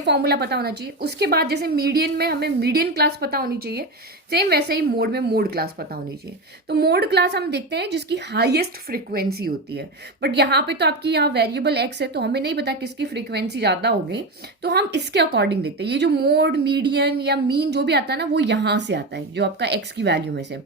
फॉर्मूला पता होना चाहिए। उसके बाद जैसे मीडियन में हमें मीडियन क्लास पता होनी चाहिए, सेम वैसे ही मोड में मोड क्लास पता होनी चाहिए। तो मोड क्लास हम देखते हैं जिसकी हाईएस्ट फ्रीक्वेंसी होती है, बट यहाँ पे तो आपकी यहाँ वेरिएबल एक्स है, तो हमें नहीं पता किसकी फ्रीक्वेंसी ज्यादा होगी, तो हम इसके अकॉर्डिंग देखते हैं। ये जो मोड मीडियन या मीन जो भी आता है ना, वो यहां से आता है, जो आपका एक्स की वैल्यू में से।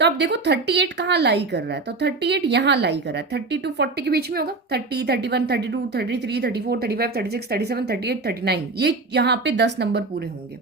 तो आप देखो 38 कहाँ लाई कर रहा है, तो 38 यहां लाई कर रहा है, 30 to 40 के बीच में होगा, 30, 31, 32, 33, 34, 35, 36, 37, 38, 39, ये यहाँ पे 10 नंबर पूरे होंगे।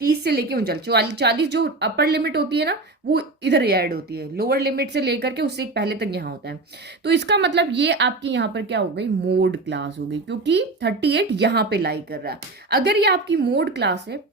30 से लेके 39, 40 जो अपर लिमिट होती है ना, वो इधर ऐड होती है, लोअर लिमिट से लेकर के उससे पहले तक यहाँ होता है। तो इसका मतलब ये आपकी यहाँ पर क्या हो गई मोड क्लास हो गई, क्योंकि 38 यहाँ पे लाई कर रहा है। अगर ये आपकी मोड क्लास है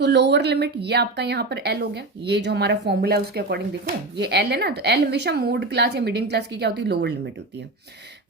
तो लोअर लिमिट ये आपका यहाँ पर एल हो गया, ये जो हमारा फॉर्मूला है उसके अकॉर्डिंग देखो ये एल है ना, तो एल हमेशा मोड क्लास या मिडिल क्लास की क्या होती है लोअर लिमिट होती है।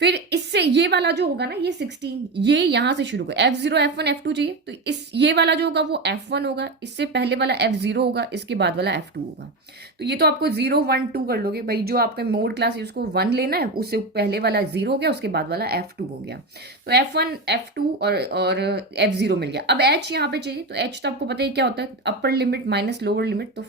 फिर इससे ये वाला जो होगा ना ये 16, ये यहां से शुरू होगा, F0 F1 F2 चाहिए, तो इस ये वाला जो होगा वो F1 होगा, इससे पहले वाला F0 होगा, इसके बाद वाला F2 होगा। तो ये तो आपको 0 1 2 कर लोगे भाई, जो आपका मोड क्लास है उसको 1 लेना है, उससे पहले वाला 0 हो गया, उसके बाद वाला F2 हो गया। तो F1 F2 और F0 मिल गया। अब H यहाँ पे चाहिए, तो H तो आपको पता ही क्या होता है, upper limit minus lower limit, तो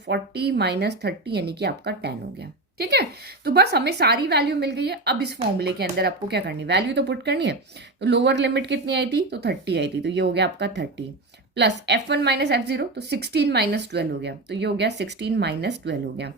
40 माइनस 30 यानी कि आपका 10 हो गया। ठीक है, तो बस हमें सारी वैल्यू मिल गई है। अब इस फॉर्मूले के अंदर आपको क्या करनी है, वैल्यू तो पुट करनी है। तो लोअर लिमिट कितनी आई थी, तो 30 आई थी, तो ये हो गया आपका 30 प्लस F1 माइनस F0, तो 16 माइनस 12 हो गया, तो ये हो गया 16 माइनस 12 हो गया,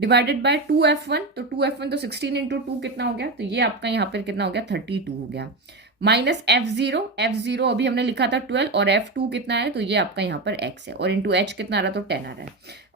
डिवाइडेड बाय 2F1, तो 2F1 तो 16 इंटू 2 कितना हो गया, तो ये आपका यहाँ पर कितना हो गया 32 हो गया, माइनस F0 अभी हमने लिखा था 12, और F2 कितना है, तो ये आपका यहाँ पर x है, और इंटू H कितना आ रहा, तो 10 आ रहा है।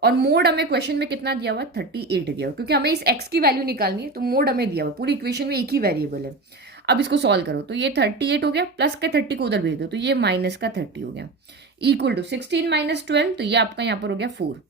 और मोड हमें क्वेश्चन में कितना दिया हुआ 38 दिया हुआ, क्योंकि हमें इस x की वैल्यू निकालनी है, तो मोड हमें दिया हुआ, पूरी इक्वेशन में एक ही वेरिएबल है। अब इसको सॉल्व करो, तो ये 38 हो गया, प्लस का 30 को उधर भेज दो, तो ये माइनस का 30 हो गया, इक्वल टू 16 माइनस 12, तो ये आपका यहाँ पर हो गया 4,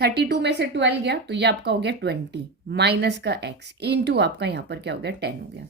32 में से 12 गया, तो ये आपका हो गया 20 माइनस का x इंटू आपका यहाँ पर क्या हो गया 10 हो गया।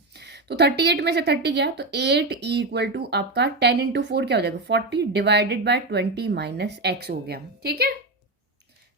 तो 38 में से 30 गया, तो 8 इक्वल टू आपका 10 इंटू 4 क्या हो जाएगा 40, डिवाइडेड बाय 20 माइनस x हो गया। ठीक है,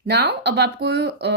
नाउ अब आपको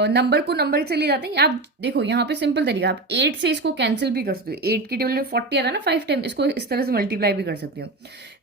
नंबर को नंबर से ले जाते हैं। आप देखो यहाँ पे सिंपल तरीका, आप 8 से इसको कैंसिल भी कर सकते हो, 8 की टेबल में 40 आता है ना 5 टाइम, इसको इस तरह से मल्टीप्लाई भी कर सकते हो।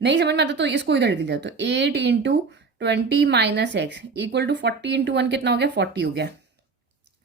नहीं समझ में आता तो इसको इधर ले जाओ, तो 8 into 20 minus X equal to 40 into 1 कितना हो गया 40 हो गया।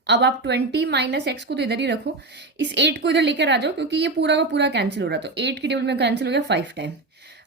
अब आप 20 माइनस एक्स को तो इधर ही रखो, इस 8 को इधर लेकर आ जाओ, क्योंकि ये पूरा का पूरा कैंसिल हो रहा, तो 8 की टेबल में कैंसिल हो गया 5 टाइम।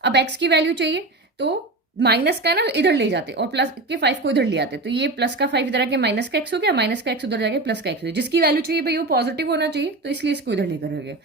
अब एक्स की वैल्यू चाहिए, तो माइनस का ना इधर ले जाते और प्लस के 5 को इधर ले आते, तो ये प्लस का 5 इधर आके माइनस का एक्स हो गया, माइनस का एक्स उधर जाके प्लस का एक्स हो गया। जिसकी वैल्यू चाहिए भाई वो पॉजिटिव होना चाहिए, तो इसलिए इसको इधर लेकर आ गया।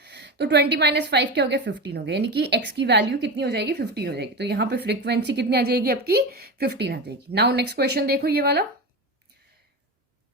तो 20 माइनस 5 क्या हो गया 15 हो गया, यानी कि एक्स की वैल्यू कितनी हो जाएगी 15 हो जाएगी। तो यहाँ पे फ्रीक्वेंसी कितनी आ जाएगी आपकी 15 आ जाएगी। नाउ नेक्स्ट क्वेश्चन देखो, ये वाला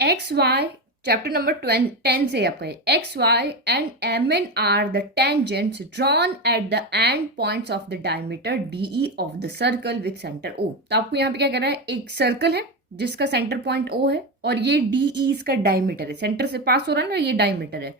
एक्स वाई चैप्टर नंबर 10 से आपका X Y and M N are the tangents drawn at the end points of the diameter DE of the circle with centre O. तो आपको यहाँ पे क्या कह रहा है, एक सर्कल है जिसका सेंटर पॉइंट ओ है, और ये डीई इसका डायमीटर है, सेंटर से पास हो रहा है ना, ये डायमीटर है।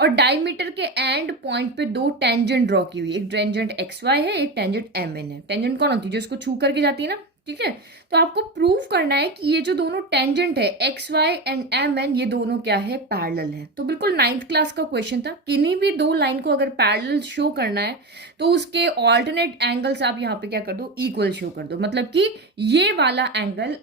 और डायमीटर के एंड पॉइंट पे दो टेंजेंट ड्रॉ की हुई, एक टेंजेंट एक्स वाई है, एक टेंजेंट एम एन है। टेंजेंट कौन होती है, जो इसको छू करके जाती है ना, ठीक है। तो आपको प्रूव करना है कि ये जो दोनों टेंजेंट है X Y and M N, ये दोनों क्या है, पैरेलल है। तो बिल्कुल 9th क्लास का क्वेश्चन था। किन्हीं भी दो लाइन को अगर पैरेलल शो करना है तो उसके ऑल्टरनेट एंगल्स आप यहाँ पे क्या कर दो, इक्वल शो कर दो। मतलब कि ये वाला एंगल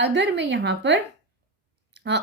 अगर मैं यहाँ पर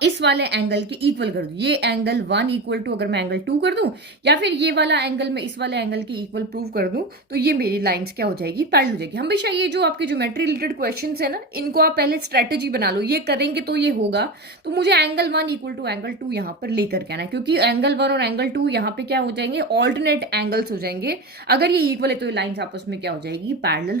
इस वाले एंगल के इक्वल कर दूं, ये एंगल 1 इक्वल टू अगर मैं एंगल 2 कर दूं, या फिर ये वाला एंगल मैं इस वाले एंगल के इक्वल प्रूव कर दूं, तो ये मेरी लाइंस क्या हो जाएगी, पैरेलल हो जाएगी। हमेशा ये जो आपके ज्योमेट्री रिलेटेड क्वेश्चंस है ना, इनको आप पहले स्ट्रेटेजी बना लो, ये करेंगे तो ये होगा। तो मुझे एंगल 1 इक्वल टू एंगल 2 यहाँ पर लेकर के आना है, क्योंकि एंगल 1 और एंगल 2 यहाँ पे क्या हो जाएंगे, ऑल्टरनेट एंगल्स हो जाएंगे। अगर ये इक्वल है तो ये लाइंस आपस में क्या हो जाएगी, पैरेलल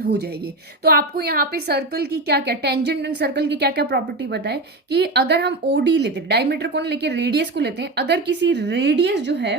हो जाएगी। तो आपको यहाँ पे सर्कल की क्या क्या, टेंजेंट एंड सर्कल की क्या क्या प्रॉपर्टी बताए कि अगर हम ओडी लेते, डायमीटर को लेके रेडियस को लेते हैं, अगर किसी रेडियस जो है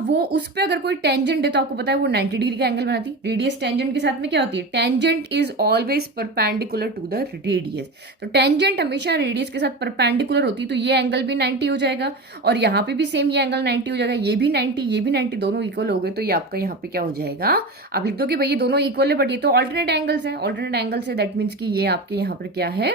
वो उस पे अगर कोई टेंजेंट है तो आपको पता है वो 90 डिग्री का एंगल बनाती है। रेडियस टेंजेंट के साथ में क्या होती है, tangent is always perpendicular to the radius. तो टेंजेंट हमेशा रेडियस के साथ परपेंडिकुलर होती है, तो ये एंगल भी 90 हो जाएगा, और यहाँ पे भी सेम ये एंगल 90 हो जाएगा, ये भी 90, ये भी 90, दोनों इक्वल हो गए। तो ये आपका यहाँ पे क्या हो जाएगा, आप लिख दो कि भाई ये दोनों इक्वल है, बट ये तो ऑल्टरनेट एंगल्स है, ऑल्टरनेट एंगल्स है, दैट मीन्स कि ये आपके यहाँ पर क्या है,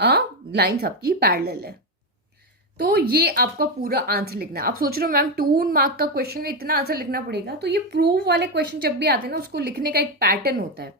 लाइंस आपकी पैरेलल है। तो ये आपका पूरा आंसर लिखना है। आप सोच रहे हो मैम 2 मार्क का क्वेश्चन में इतना आंसर लिखना पड़ेगा, तो ये प्रूव वाले क्वेश्चन जब भी आते हैं ना, उसको लिखने का एक पैटर्न होता है।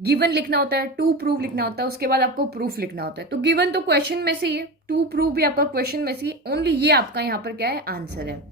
गिवन लिखना होता है, टू प्रूव लिखना होता है, उसके बाद आपको प्रूफ लिखना होता है। तो गिवन तो क्वेश्चन में से ही है, टू प्रूव भी आपका क्वेश्चन में से ही, ओनली ये आपका यहाँ पर क्या है, आंसर है।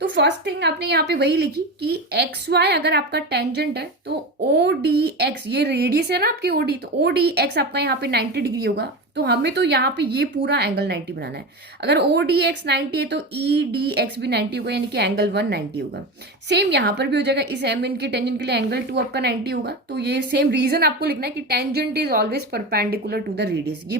तो फर्स्ट थिंग आपने यहाँ पे वही लिखी कि एक्स वाई अगर आपका टेंजेंट है तो ओ डी एक्स, ये रेडियस है ना आपकी ओडी, तो ओ डी एक्स आपका यहाँ पे 90 डिग्री होगा। तो हमें तो यहाँ पे ये पूरा एंगल 90 बनाना है। अगर ओ डी एक्स 90 है तो ई डी एक्स भी 90 होगा, यानी कि एंगल 1 90 होगा। सेम यहाँ पर भी हो जाएगा, इस एम एन के टेंजेंट के लिए एंगल 2 आपका 90 होगा। तो ये सेम रीजन आपको लिखना है कि tangent is always perpendicular to the radius. ये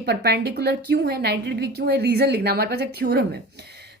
परपेंडिकुलर क्यों है, 90 डिग्री क्यों है, रीजन लिखना, हमारे पास एक थ्योरम है।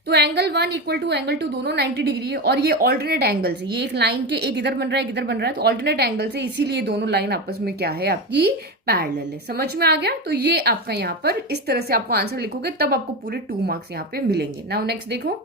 तो एंगल 1 इक्वल टू एंगल 2 दोनों 90 डिग्री है, और ये ऑल्टरनेट एंगल है, ये एक लाइन के एक इधर बन रहा है एक इधर बन रहा है, तो ऑल्टरनेट एंगल से, इसीलिए दोनों लाइन आपस में क्या है, आपकी पैरेलल है। समझ में आ गया। तो ये आपका यहाँ पर इस तरह से आपको आंसर लिखोगे, तब आपको पूरे 2 मार्क्स यहाँ पे मिलेंगे। नाउ नेक्स्ट देखो,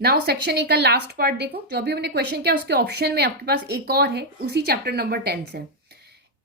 नाउ सेक्शन ए का लास्ट पार्ट देखो, जो अभी हमने क्वेश्चन किया उसके ऑप्शन में आपके पास एक और है, उसी चैप्टर नंबर 10 से।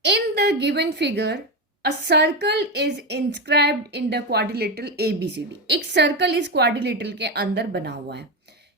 In the given figure A circle is inscribed in the quadrilateral ABCD। एक सर्कल इस क्वाड्रिलेटरल के अंदर बना हुआ है।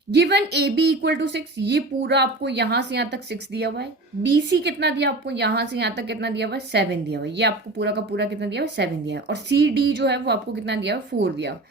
गिवन AB इक्वल टू 6, ये पूरा आपको यहां से यहां तक 6 दिया हुआ है। BC कितना दिया आपको, यहां से यहां तक कितना दिया हुआ है, 7 दिया हुआ है। ये आपको पूरा का पूरा कितना दिया हुआ है, 7 दिया है। और CD जो है वो आपको कितना दिया हुआ है, 4 दिया हुआ है।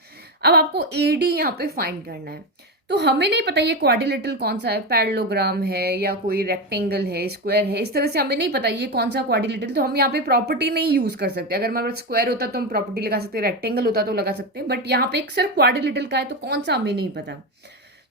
अब आपको AD यहाँ पे फाइंड करना है। तो हमें नहीं पता ये क्वाड्रिलेटरल कौन सा है, पैरेललोग्राम है या कोई रेक्टेंगल है, स्क्वायर है, इस तरह से हमें नहीं पता ये कौन सा क्वाड्रिलेटरल। तो हम यहाँ पे प्रॉपर्टी नहीं यूज कर सकते। अगर हमारे पास स्क्वायर होता तो हम प्रॉपर्टी लगा सकते, रेक्टेंगल होता तो लगा सकते हैं, बट यहाँ पे एक सिर्फ क्वाड्रिलेटरल का है, तो कौन सा हमें नहीं पता।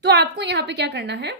तो आपको यहाँ पे क्या करना है,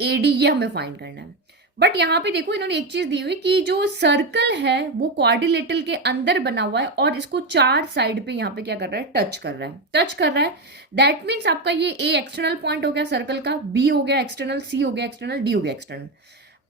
एडी ये हमें फाइंड करना है। बट यहाँ पे देखो इन्होंने एक चीज दी हुई कि जो सर्कल है वो क्वाड्रिलेटरल के अंदर बना हुआ है, और इसको 4 साइड पे यहाँ पे क्या कर रहा है, टच कर रहा है। दैट मीन्स आपका ये ए एक्सटर्नल पॉइंट हो गया सर्कल का, बी हो गया एक्सटर्नल, सी हो गया एक्सटर्नल, डी हो गया एक्सटर्नल।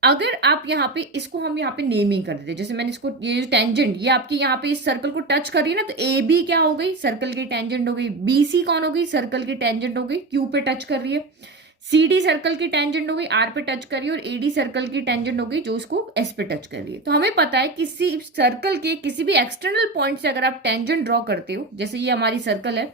अगर आप यहाँ पे इसको हम यहाँ पे नेमिंग कर देते, जैसे मैंने इसको, ये टेंजेंट ये आपकी यहाँ पे इस सर्कल को टच कर रही है ना, तो ए बी क्या हो गई, सर्कल की टेंजेंट हो गई। बी सी कौन हो गई, सर्कल की टेंजेंट हो गई, क्यू पे टच कर रही है। सी डी सर्कल की टेंजेंट हो गई, आर पे टच कर रही है। और ए डी सर्कल की टेंजेंट हो गई, जो उसको एस पे टच कर रही है। तो हमें पता है किसी सर्कल के किसी भी एक्सटर्नल पॉइंट से अगर आप टेंजेंट ड्रॉ करते हो, जैसे ये हमारी सर्कल है,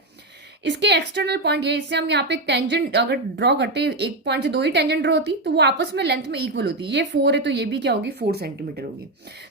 इसके एक्सटर्नल पॉइंट ये, इससे हम यहाँ पे एक टेंजेंट अगर ड्रॉ करते हैं, एक पॉइंट से 2 ही टेंजेंट ड्रॉ होती, तो वो आपस में लेंथ में इक्वल होती है। ये 4 है तो ये भी क्या होगी, 4 सेंटीमीटर होगी।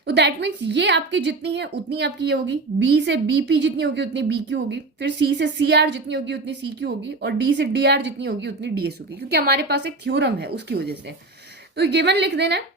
तो दैट मीन्स ये आपकी जितनी है उतनी आपकी ये होगी, बी से बीपी जितनी होगी उतनी बी क्यू होगी, फिर सी से सी आर जितनी होगी उतनी सी क्यू होगी, और डी से डी आर जितनी होगी उतनी डी एस होगी, क्योंकि हमारे पास एक थ्योरम है उसकी वजह से। तो गिवन लिख देना है,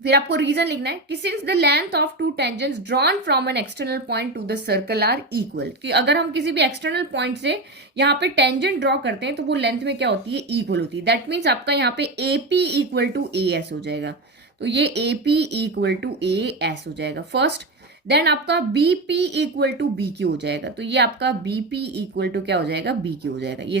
फिर आपको रीजन लिखना है कि since the length of 2 tangents drawn from an external point to the circle are equal, कि अगर हम किसी भी एक्सटर्नल पॉइंट से यहाँ पे टेंजेंट ड्रॉ करते हैं तो वो लेंथ में क्या होती है, इक्वल होती है। दैट मीन्स आपका यहाँ पे AP इक्वल टू AS हो जाएगा। तो ये AP इक्वल टू AS हो जाएगा फर्स्ट। देन आपका BP इक्वल टू BQ हो जाएगा। तो ये आपका BP इक्वल टू क्या हो जाएगा, BQ हो जाएगा, ये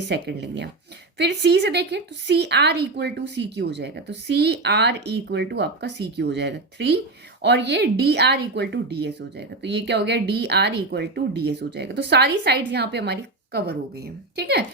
सेकंड लिख दिया। फिर C से देखें तो CR इक्वल टू CQ हो जाएगा। तो CR इक्वल टू आपका CQ हो जाएगा 3, और ये DR इक्वल टू DS हो जाएगा। तो ये क्या हो गया, DR इक्वल टू DS हो जाएगा। तो सारी साइड्स यहाँ पे हमारी कवर हो गई है, ठीक है।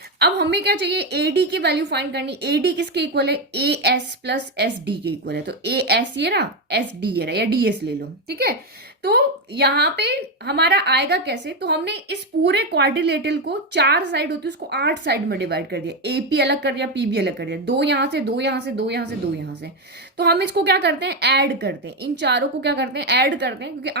अब हमें क्या चाहिए, AD की वैल्यू फाइंड करनी। AD किसके इक्वल है, AS प्लस SD के इक्वल है। तो AS ये रहा, SD ये रहा, या DS ले लो, ठीक है। तो यहाँ पे हमारा आएगा कैसे, तो हमने इस पूरे क्वाड्रिलेटरल को 4 साइड होती है उसको 8 साइड में डिवाइड कर दिया, एपी अलग कर दिया, पीबी अलग कर दिया, 2 यहां से 2 यहां से 2 यहां से 2 यहां से। तो हम इसको क्या करते हैं, ऐड करते हैं, इन चारों को क्या करते हैं, ऐड करते हैं, क्योंकि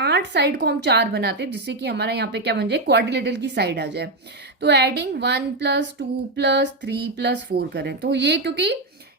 8 साइड को हम 4 बनाते हैं जिससे कि हमारा यहाँ पे क्या बन जाए, क्वाड्रिलेटरल की साइड आ जाए। तो एडिंग 1 + 2 + 3 + 4 करें, तो ये क्योंकि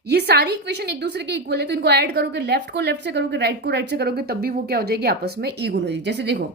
ये सारी इक्वेशन एक दूसरे के इक्वल है तो इनको ऐड करोगे, लेफ्ट को लेफ्ट से करोगे, राइट को राइट से करोगे, तब भी वो क्या हो जाएगी, आपस में इक्वल हो जाएगी। जैसे देखो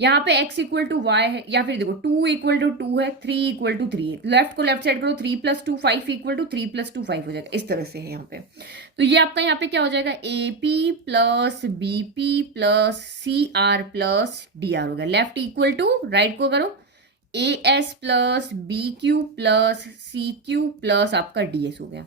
यहाँ पे x = y है, या फिर देखो 2 = 2 है, 3 = 3 है, लेफ्ट को लेफ्ट साइड करो, 3 + 2 5 = 3 + 2 5 हो जाएगा, इस तरह से है यहाँ पे। तो ये आपका यहाँ पे क्या हो जाएगा, AP + BP + CR + DR हो गया। लेफ्ट इक्वल टू राइट को करो, AS + BQ + CQ + आपका DS हो गया।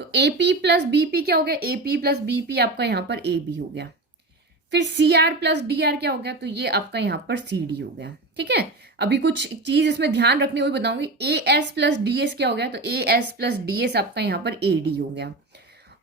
तो AP + BP क्या हो गया, AP + BP आपका यहाँ पर AB हो गया। फिर CR + DR क्या हो गया, तो ये आपका यहाँ पर CD हो गया। ठीक है, अभी कुछ चीज इसमें ध्यान रखनी हुई बताऊंगी। AS + DS क्या हो गया, तो AS + DS आपका यहाँ पर AD हो गया।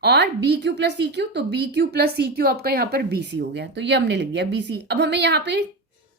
और BQ + CQ, तो BQ + CQ आपका यहाँ पर BC हो गया। तो ये हमने लिख दिया BC। अब हमें यहाँ पे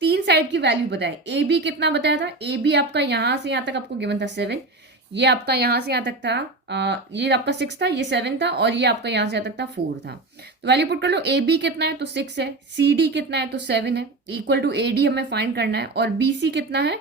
3 साइड की वैल्यू बताए। AB कितना बताया था, AB आपका यहां से यहां तक आपको गिवन था 7, ये आपका यहां से यहां तक था, ये आपका 6 था, ये 7 था, और ये आपका यहां से यहां तक था 4 था। तो वैल्यू पुट कर लो, AB कितना है तो 6 है, CD कितना है तो 7 है, इक्वल टू AD हमें फाइंड करना है, और BC कितना है,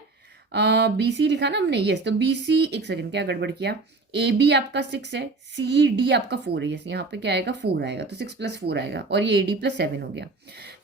BC लिखा ना हमने, यस, तो BC, एक सेकंड क्या गड़बड़ किया, AB आपका 6 है, CD आपका 4 है, यस, यहाँ पे क्या आएगा 4 आएगा, तो 6 + 4 आएगा, और ये AD + 7 हो गया।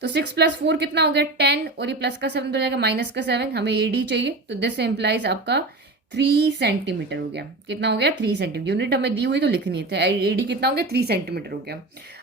तो 6 + 4 कितना हो गया 10, और ये प्लस का 7 हो जाएगा, माइनस का 7, हमें AD चाहिए, तो दिस इम्प्लाइज आपका 3 सेंटीमीटर हो गया। कितना हो गया 3 सेंटीमीटर, यूनिट हमें दी हुई तो लिखनी है, AD कितना हो गया 3 सेंटीमीटर हो गया।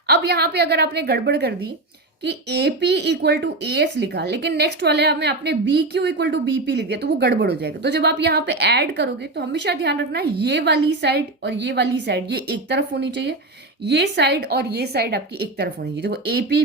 अब यहाँ पे अगर आपने गड़बड़ कर दी कि AP = AS लिखा, लेकिन नेक्स्ट वाले में आपने BQ = BP लिख दिया, तो वो गड़बड़ हो जाएगा। तो जब आप यहाँ पे ऐड करोगे तो हमेशा ध्यान रखना, ये वाली साइड और ये वाली साइड ये एक तरफ होनी चाहिए, ये साइड और ये साइड आपकी एक तरफ होनी चाहिए। देखो AP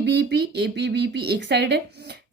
BP एक साइड है,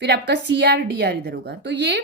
फिर आपका CR DR इधर होगा, तो ये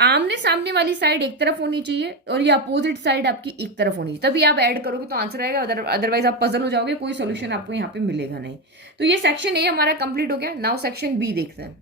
आमने सामने वाली साइड एक तरफ होनी चाहिए और ये अपोजिट साइड आपकी एक तरफ होनी चाहिए, तभी आप ऐड करोगे तो आंसर आएगा, अदरवाइज आप पजल हो जाओगे, कोई सोल्यूशन आपको यहाँ पे मिलेगा नहीं। तो ये सेक्शन ए हमारा कंप्लीट हो गया। नाउ सेक्शन बी देखते हैं।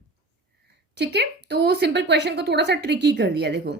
ठीक है, तो सिंपल क्वेश्चन को थोड़ा सा ट्रिकी कर दिया। देखो,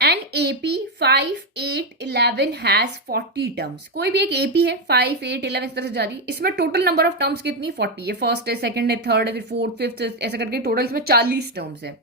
एन AP 5 8 11 हैज 40 टर्म्स। कोई भी एक AP है 5 8 11 इस तरह से जा रही है, इसमें टोटल नंबर ऑफ टर्म्स कितनी 40 है, फर्स्ट है, सेकंड है, थर्ड है, फिर फोर्थ फिफ्थ, ऐसा करके टोटल इसमें 40 टर्म्स है।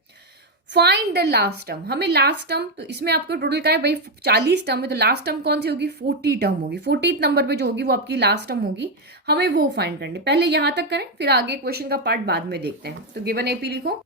फाइंड द लास्ट टर्म, हमें लास्ट टर्म, तो इसमें आपको टोटल का है भाई 40 टर्म है, तो लास्ट टर्म कौन सी होगी 40 टर्म होगी, 40th नंबर पे जो होगी वो आपकी लास्ट टर्म होगी, हमें वो फाइंड करनी। पहले यहां तक करें, फिर आगे क्वेश्चन का पार्ट बाद में देखते हैं। तो गिवन AP लिखो।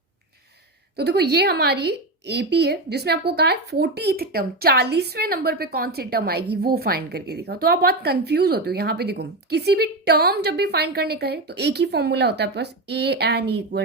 तो देखो ये हमारी AP है जिसमें आपको कहा है 40th टर्म, 40वें नंबर पे कौन सी टर्म आएगी वो फाइंड करके दिखाओ। तो आप बहुत कंफ्यूज होते हो यहाँ पे। देखो, किसी भी टर्म जब भी फाइंड करने का है तो एक ही फॉर्मूला होता है बस, AN =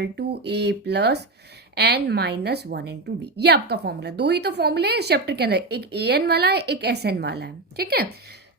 A + N - 1 × D, ये आपका फॉर्मूला। दो ही तो फॉर्मूले हैं इस चैप्टर के अंदर, एक AN वाला है, एक SN वाला है। ठीक है,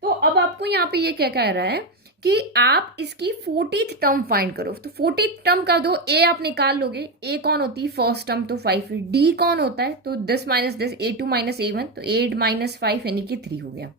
तो अब आपको यहाँ पे ये क्या कह रहा है कि आप इसकी 40th टर्म फाइंड करो। तो 40th टर्म का दो, A आप निकाल लोगे, A कौन होती है फर्स्ट टर्म, तो 5 है, D कौन होता है, तो this minus this, A2 - A1, तो 8 - 5 यानी कि 3 हो गया।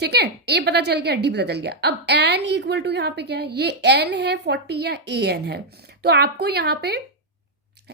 ठीक है, A पता चल गया, D पता चल गया। अब N = यहाँ पे क्या है, ये N है 40 या AN है, तो आपको यहाँ पे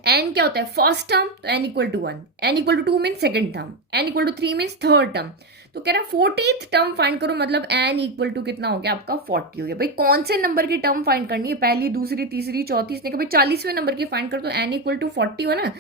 n क्या होता है फर्स्ट टर्म, तो n = 1, n = 2 mean second term, n = 3 mean third term. तो कह रहा 40th टर्म फाइंड करो, मतलब n = कितना हो गया आपका 40 हो गया। भाई कौन से नंबर की टर्म फाइंड करनी है, पहली दूसरी तीसरी चौथी, इसने कहा भाई 40वें नंबर की फाइंड कर, तो n = 40 हो ना,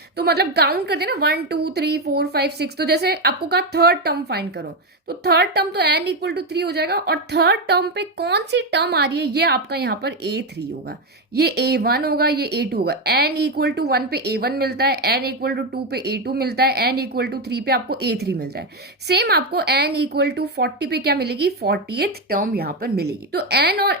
तो मतलब काउंट कर देना 1 2 3 4 5 6। तो जैसे आपको कहा थर्ड टर्म फाइंड करो, तो थर्ड टर्म तो n = 3 हो जाएगा, और थर्ड टर्म पे कौन सी टर्म आ रही है, ये आपका यहाँ पर A3 होगा, ये A1 होगा, ये A2 होगा। n = 1 पे A1 मिलता है, n = 2 पे A2 मिलता है, n = 3 पे आपको A3 मिलता है। सेम आपको n = 40 पे क्या मिलेगी 40th टर्म यहाँ पर मिलेगी। तो n और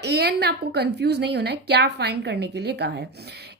an में आपको कंफ्यूज नहीं होना है, क्या फाइंड करने के लिए कहा है।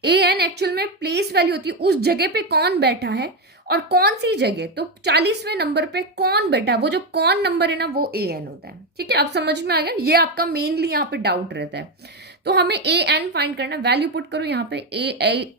an एक्चुअल में प्लेस वैल्यू होती है, उस जगह पे कौन बैठा है और कौन सी जगह, तो 40वें नंबर पे कौन बैठा है, वो जो कौन नंबर है ना वो an होता है। ठीक है, अब समझ में आ गया, ये आपका मेनली यहाँ पे डाउट रहता है। तो हमें an फाइंड करना, वैल्यू पुट करो यहाँ पे,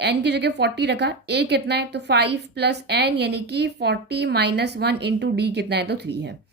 n की जगह 40 रखा, a कितना है तो 5 + n यानी कि 40 - 1 × d कितना है तो 3 है।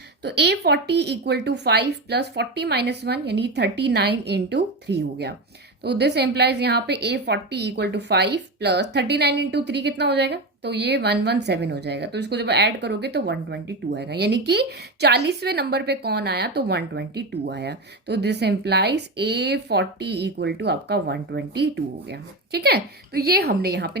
तो A40 = 5 + 40 - 1 यानी 39 × 3 हो गया। तो दिस एम्प्लाइज यहाँ पे A40 equal to 5 plus 39 into 3 कितना हो जाएगा, तो ये 117 हो जाएगा। तो इसको जब ऐड करोगे तो 122 आएगा, यानी कि 40वें नंबर पे कौन आया, तो 122 आया। तो this employees A40 equal to आपका 122 हो गया। ठीक है, तो ये हमने यहाँ पे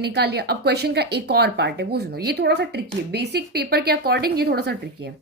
निकाल लिया। अब क्वेश्चन का एक और पार्ट है, वो सुनो, ये थोड़ा सा ट्रिकी है, बेसिक पेपर के अकॉर्डिंग ये थोड़ा सा ट्रिकी है।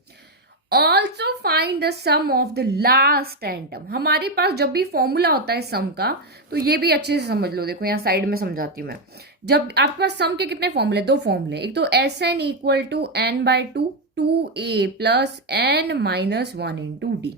Also find the sum of the last N term. हमारे पास जब भी फॉर्मूला होता है सम का, तो ये भी अच्छे से समझ लो, देखो यहाँ साइड में समझाती हूँ मैं। जब आपके पास सम के कितने फॉर्मूले, दो फॉर्मूले, एक तो S N equal to N by two, 2a plus N minus 1 into D,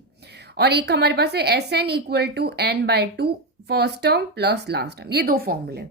और एक हमारे पास है S N equal to N by two first term plus last term, ये दो फॉर्मूले।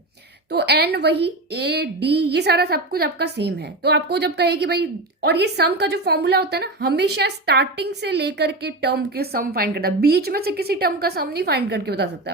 तो एन वही, ए डी, ये सारा सब कुछ आपका सेम है। तो आपको जब कहेगी भाई, और ये सम का जो फॉर्मूला होता है ना, हमेशा स्टार्टिंग से लेकर के टर्म के सम फाइंड करता है, बीच में से किसी टर्म का सम नहीं फाइंड करके बता सकता।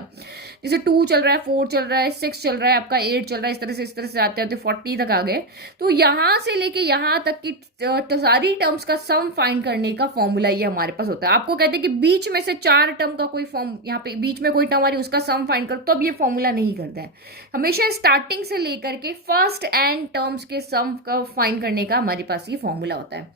जैसे 2 चल रहा है, 4 चल रहा है, 6 चल रहा है, आपका 8 चल रहा है, इस तरह से आते आते 40 तक आ गए। तो यहां से लेके यहां तक की सारी टर्म्स का सम फाइंड करने का फॉर्मूला ये हमारे पास होता है। आपको कहते हैं कि बीच में से 4 टर्म का कोई फॉर्म, यहाँ पे बीच में कोई टर्म आ रही है उसका सम फाइंड करो, तो अब ये फॉर्मूला नहीं करता है। हमेशा स्टार्टिंग से लेकर के फर्स्ट एंड टर्म्स के सम का फाइंड करने का हमारे पास ये फॉर्मूला होता है।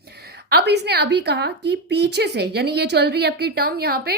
अब इसने अभी कहा कि पीछे से, यानी ये चल रही है आपकी टर्म, यहाँ पे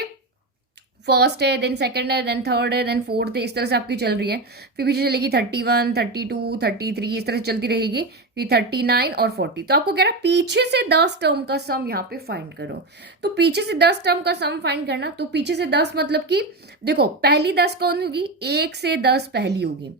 फर्स्ट है, देन सेकंड है, देन थर्ड है, देन फोर्थ है, इस तरह से आपकी चल रही है। फिर पीछे चलेगी 31, 32, 33, इस तरह से चलती रहेगी, फिर 39 और 40। तो आपको कह रहा है पीछे से 10 टर्म का सम यहाँ पे फाइंड करो। तो पीछे से 10 टर्म का सम फाइंड करना, तो पीछे से 10 मतलब कि देखो पहली 10 कौन होगी, 1 से 10 पहली होगी,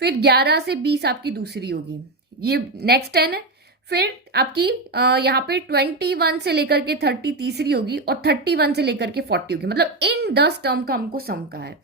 फिर 11 से 20 आपकी दूसरी होगी, ये नेक्स्ट 10 है। फिर आपकी यहाँ पे 21 से लेकर के 30 तीसरी होगी, और 31 से लेकर के 40 होगी, मतलब इन 10 टर्म का हमको सम का है।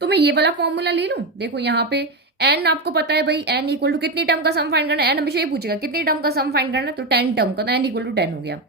तो मैं ये वाला फॉर्मूला ले लूं, देखो यहाँ पे n आपको पता है भाई, n इक्वल टू कितनी टर्म का सम फाइंड करना है, n हमेशा ये पूछेगा कितनी टर्म का सम फाइंड करना है, तो 10 टर्म का, तो n इक्वल टू 10 हो गया।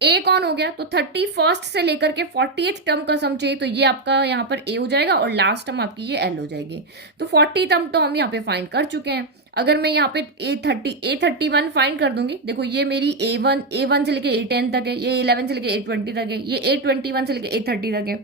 a कौन हो गया, तो 31st से लेकर के 40th टर्म का सम चाहिए, तो ये आपका यहाँ पर a हो जाएगा, और लास्ट टर्म आपकी ये l हो जाएगी। तो 40 टर्म तो हम यहाँ पे फाइंड कर चुके हैं। अगर मैं यहाँ पे A31 फाइंड कर दूंगी, देखो ये मेरी A1 से लेके A10 तक है, ये 11 से लेके A20 तक है, ये A21 से लेके A30 तक है,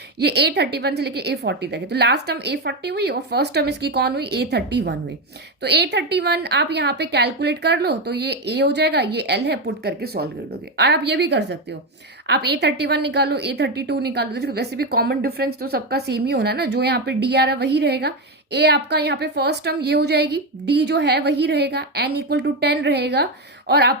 ये A31 से लेके A40 तक है। तो लास्ट टर्म A40 हुई, और फर्स्ट टर्म इसकी कौन हुई, A31 हुई। तो A31 आप यहाँ पे कैलकुलेट कर लो, तो ये A हो जाएगा, ये L है, पुट करके सॉल्व कर दोगे। और आप ये भी कर सकते हो, आप A31 निकालो, A32 निकालो, देखो वैसे भी कॉमन डिफरेंस तो सबका सेम ही होना है ना, जो यहाँ पे D आ रहा है वही रहेगा। ए आपका यहाँ पे फर्स्ट टर्म ये हो जाएगी, डी जो है वही रहेगा, एन इक्वल टू 10 रहेगा, और आप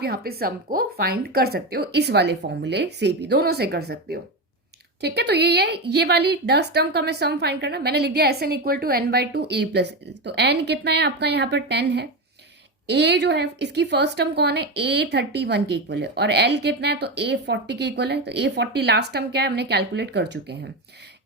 यहाँ पे सम को फाइंड कर सकते हो, इस वाले फॉर्मूले से भी, दोनों से कर सकते हो। ठीक है, तो ये वाली 10 टर्म का मैं सम फाइंड करना, मैंने लिख दिया S N equal to N by two A plus L. तो एन कितना है आपका यहाँ पर 10 है, ए जो है इसकी फर्स्ट टर्म कौन है, A31 के इक्वल है, और एल कितना है, तो A40 के इक्वल है। तो A40 लास्ट टर्म क्या है, हमने कैलकुलेट कर चुके हैं।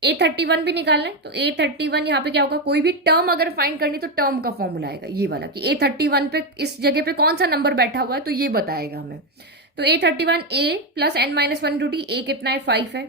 A31 भी निकालना है, तो A31 यहाँ पे क्या होगा, कोई भी टर्म अगर फाइंड करनी तो टर्म का फॉर्मूला आएगा ये वाला, कि A31 पे इस जगह पे कौन सा नंबर बैठा हुआ है, तो ये बताएगा हमें। तो A31 A plus n minus 1 into D, A कितना है 5 है,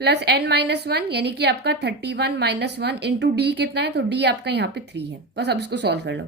प्लस n माइनस 1 यानी कि आपका 31 माइनस 1 इंटू डी कितना है, तो डी आपका यहाँ पे 3 है। बस अब इसको सॉल्व कर लो,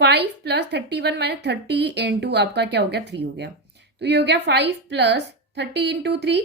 5 प्लस 31 माइनस 30 इंटू आपका क्या हो गया, 3 हो गया। तो ये हो गया 5 प्लस 30 इंटू 3,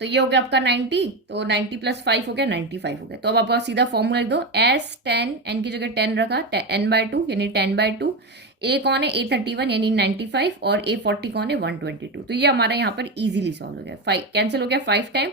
तो ये हो गया आपका 90, तो 90 प्लस 5 हो गया 95 हो गया। तो अब आपका सीधा फॉर्मूला लिख दो, S10 n की जगह 10 रखा, n बाय 2 यानी 10 बाय 2, ए कौन है A31 यानी 95, और A40 कौन है 122। तो ये हमारा यहाँ पर इजीली सॉल्व हो गया, 5 कैंसिल हो गया 5 टाइम,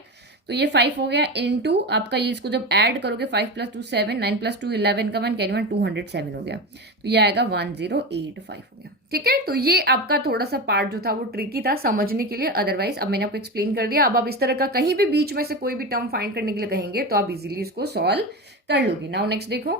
तो ये 5 हो गया इनटू आपका, ये इसको जब ऐड करोगे 5 प्लस 2 7, 9 प्लस 2 11 का 1 कैरी 1 207 हो गया, तो ये आएगा 1085 हो गया। ठीक है, तो ये आपका थोड़ा सा पार्ट जो था वो ट्रिकी था समझने के लिए, अदरवाइज अब मैंने आपको एक्सप्लेन कर दिया। अब आप इस तरह का कहीं भी बीच में से कोई भी टर्म फाइंड करने के लिए कहेंगे तो आप इजीली इसको सॉल्व कर लोगे। नाउ नेक्स्ट देखो,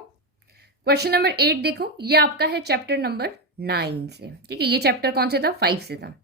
क्वेश्चन नंबर 8 देखो, ये आपका है चैप्टर नंबर 9 से। ठीक है, ये चैप्टर कौन से था, 5 से था।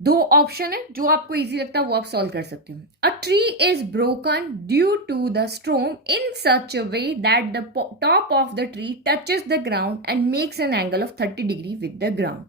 दो ऑप्शन है, जो आपको इजी लगता है वो आप सॉल्व कर सकते हो। A tree is broken due to the storm in such a way that the top of the tree touches the ground and makes an angle of 30 degree with the ground.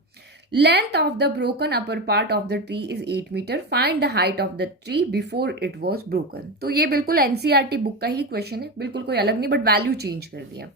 Length of the broken upper part of the tree is 8 metre. Find the height of the tree before it was broken. तो ये बिल्कुल एनसीईआरटी बुक का ही क्वेश्चन है, बिल्कुल कोई अलग नहीं, बट वैल्यू चेंज कर दिया।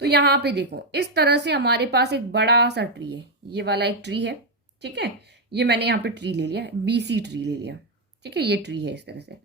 तो यहाँ पे देखो, इस तरह से हमारे पास एक बड़ा सा ट्री है, ये वाला एक ट्री है। ठीक है, ये मैंने यहाँ पे ट्री ले लिया, BC ट्री ले लिया। ठीक है, ये ट्री है इस तरह से।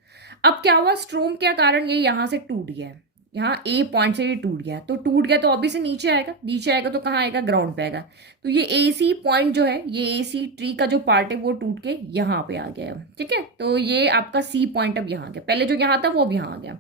अब क्या हुआ, स्ट्रोम के कारण ये यहाँ से टूट गया है, यहाँ ए पॉइंट से ये टूट गया, तो टूट गया तो ऑब्वियसली नीचे आएगा, नीचे आएगा तो कहाँ आएगा, ग्राउंड पे आएगा। तो ये ए सी पॉइंट जो है, ये ए सी ट्री का जो पार्ट है वो टूट के यहाँ पे आ गया, ठीक है। तो ये आपका सी पॉइंट अब यहाँ आ गया, पहले जो यहाँ था वो अब यहाँ आ गया।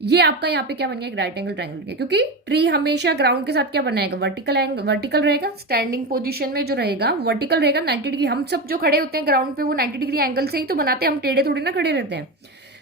ये आपका यहाँ पे क्या बन गया, एक राइट एंगल ट्रायंगल गया, क्योंकि ट्री हमेशा ग्राउंड के साथ क्या बनाएगा, वर्टिकल रहेगा, स्टैंडिंग पोजीशन में जो रहेगा वर्टिकल रहेगा 90 डिग्री। हम सब जो खड़े होते हैं ग्राउंड पे वो 90 डिग्री एंगल से ही तो बनाते हैं, हम टेढ़े थोड़ी ना खड़े रहते हैं।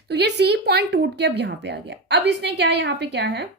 तो ये सी पॉइंट टूट के अब यहाँ पे आ गया। अब इसने क्या, यहाँ पे क्या है,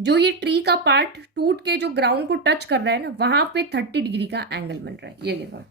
जो ये ट्री का पार्ट टूट के जो ग्राउंड को टच कर रहा है ना, वहां पे 30 डिग्री का एंगल बन रहा है। ये देखो,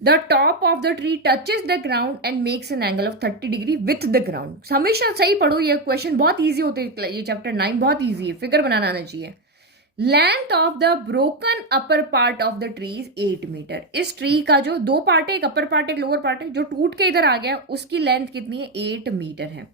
the top of the tree touches the ground and makes an angle of 30 degree with the ground. हमेशा सही पढ़ो, ये क्वेश्चन बहुत ईजी होते हैं, ये चैप्टर 9 बहुत ईजी है, फिगर बनाना आना चाहिए। Length of the broken upper part of the tree is 8 metre. इस ट्री का जो दो पार्ट है, एक अपर पार्ट एक लोअर पार्ट है, जो टूट के इधर आ गया, उसकी लेंथ कितनी है, 8 मीटर है।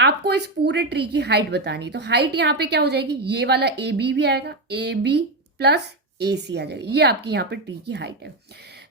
आपको इस पूरे ट्री की हाइट बतानी है, तो हाइट यहाँ पे क्या हो जाएगी, ये वाला ए बी भी आएगा, ए बी प्लस ए सी आ जाएगा, ये आपकी यहाँ पे ट्री की हाइट है।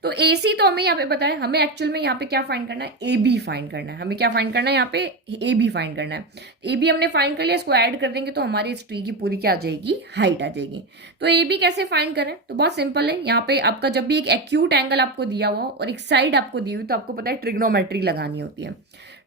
तो ए सी तो हमें यहाँ पे पता है, हमें एक्चुअल में यहाँ पे क्या फाइंड करना है, ए बी फाइंड करना है। हमें क्या फाइंड करना है, यहाँ पे ए बी फाइंड करना है। ए बी हमने फाइंड कर लिया, इसको ऐड कर देंगे तो हमारी इस ट्री की पूरी क्या आ जाएगी, हाइट आ जाएगी। तो ए बी कैसे फाइंड करें, तो बहुत सिंपल है। यहाँ पे आपका जब भी एक एक्यूट एंगल आपको दिया हुआ और एक साइड आपको दी हुई, तो आपको पता है ट्रिग्नोमेट्री लगानी होती है।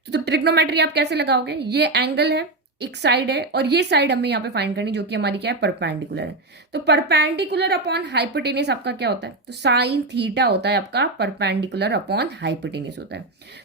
तो ट्रिग्नोमेट्री आप कैसे लगाओगे, ये एंगल है, एक साइड है, और ये साइड हमें यहाँ पे फाइंड करनी, जो कि हमारी क्या है, परपेंडिकुलर है। तो परपेंडिकुलर अपॉन हाइपोटेनियस आपका क्या होता है, तो साइन थीटा होता है आपका, परपेंडिकुलर अपॉन हाइपोटेनियस होता है।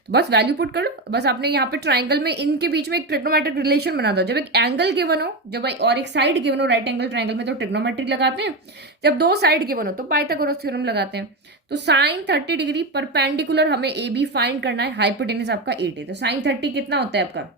तो बस वैल्यू पुट कर लो, बस आपने यहाँ पे ट्राइंगल में इनके बीच में एक ट्रिग्नोमेट्रिक रिलेशन बना दो। जब एक एंगल गिवन हो, जब और एक साइड गिवन हो, राइट एंगल ट्राइंगल में तो ट्रिग्नोमेट्री लगाते हैं, जब दो साइड गिवन हो तो पाइथागोरस थ्योरम लगाते हैं। तो साइन 30 डिग्री परपेंडिकुलर हमें ए बी फाइंड करना है, हाइपोटेनियस आपका 8 है। तो साइन 30 कितना होता है आपका,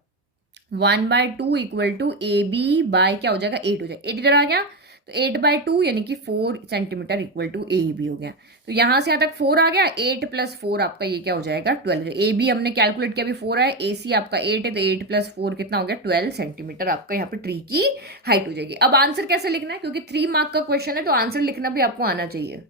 1/2 equal to A B by क्या हो जाएगा, 8 हो जाएगा। 8 इधर आ गया, तो 8/2 यानी कि 4 centimetre equal to A B हो गया। तो यहां से यहां तक 4 आ गया, 8 + 4 आपका ये क्या हो जाएगा, 12। ए बी हमने कैलकुलेट किया, अभी 4 है, ए सी आपका 8 है, तो 8 + 4 कितना हो गया, 12 सेंटीमीटर आपका यहाँ पे ट्री की हाइट हो जाएगी। अब आंसर कैसे लिखना है, क्योंकि 3 मार्क का क्वेश्चन है, तो आंसर लिखना भी आपको आना चाहिए।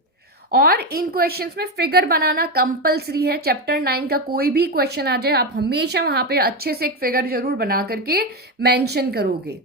और इन क्वेश्चंस में फिगर बनाना कंपलसरी है। चैप्टर 9 का कोई भी क्वेश्चन आ जाए, आप हमेशा वहां पे अच्छे से एक फिगर जरूर बना करके मेंशन करोगे,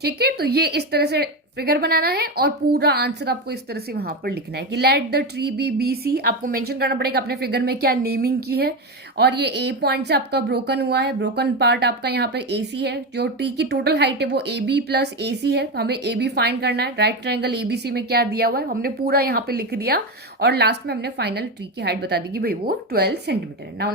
ठीक है। तो ये इस तरह से फिगर बनाना है और पूरा आंसर आपको इस तरह से वहां पर लिखना है कि let the tree be B C. आपको मेंशन करना पड़ेगा अपने फिगर में क्या नेमिंग की है, और ये ए पॉइंट से आपका ब्रोकन हुआ है, ब्रोकन पार्ट आपका यहाँ पर ए सी है, जो ट्री की टोटल हाइट है वो ए बी प्लस ए सी है, तो हमें ए बी फाइंड करना है। Right triangle A B C में क्या दिया हुआ है हमने पूरा यहाँ पे लिख दिया, और लास्ट में हमने फाइनल ट्री की हाइट बता दी कि भाई वो 12 सेंटीमीटर है। नाउ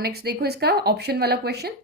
नेक्स्ट देखो इसका ऑप्शन वाला क्वेश्चन।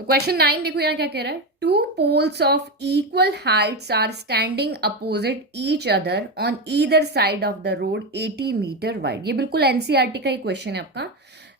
तो क्वेश्चन 9 देखो यहाँ क्या कह रहा है, 2 poles of equal heights are standing opposite each other on either side of the road 80 metre wide. ये बिल्कुल एनसीईआरटी का ही क्वेश्चन है आपका।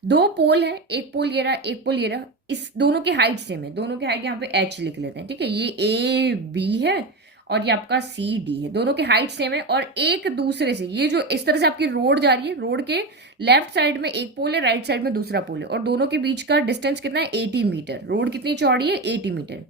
2 पोल है, एक पोल ये रहा, एक पोल ये रहा, इस दोनों की हाइट सेम है, दोनों की हाइट यहाँ पे h लिख लेते हैं, ठीक है। ये ए बी है और ये आपका सी डी है, दोनों की हाइट सेम है, और एक दूसरे से ये जो इस तरह से आपकी रोड जा रही है, रोड के लेफ्ट साइड में एक पोल है, राइट साइड में दूसरा पोल है, और दोनों के बीच का डिस्टेंस कितना है, 80 मीटर। रोड कितनी चौड़ी है, 80 metre.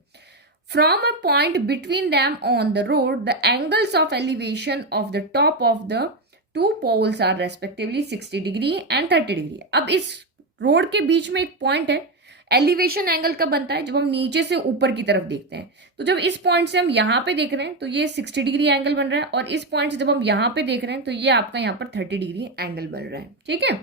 From a point between them on the road the angles of elevation of the top of the 2 poles are respectively 60 degree and 30 degree. अब इस रोड के बीच में एक पॉइंट है, एलिवेशन एंगल कब बनता है, जब हम नीचे से ऊपर की तरफ देखते हैं। तो जब इस पॉइंट से हम यहाँ पे देख रहे हैं तो ये 60 डिग्री एंगल बन रहा है, और इस पॉइंट से जब हम यहाँ पे देख रहे हैं तो ये आपका यहाँ पर 30 डिग्री एंगल बन रहा है, ठीक है।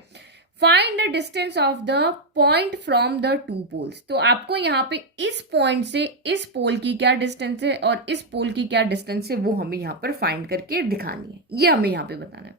Find the distance of the point from the 2 poles। तो आपको यहाँ पे इस पॉइंट से इस पोल की क्या डिस्टेंस है और इस पोल की क्या डिस्टेंस है वो हमें यहाँ पर फाइंड करके दिखानी है, ये हमें यहाँ पे बताना है।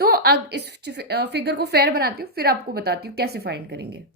तो अब इस फिगर को फेयर बनाती हूँ, फिर आपको बताती हूँ कैसे फाइंड करेंगे।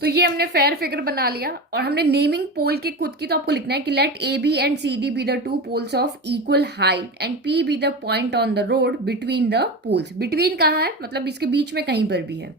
तो ये हमने फेयर फिगर बना लिया, और हमने नेमिंग पोल की खुद की, तो आपको लिखना है कि let A B and C D be the 2 poles of equal height and P be the point on the road between the poles. Between कहाँ है, मतलब इसके बीच में कहीं पर भी है।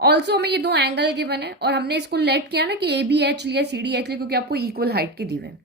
ऑल्सो हमें ये 2 एंगल गिवन है, और हमने इसको लेट किया ना कि ए बी एच लिया, सी डी एच लिया, क्योंकि आपको इक्वल हाइट के दिए हैं।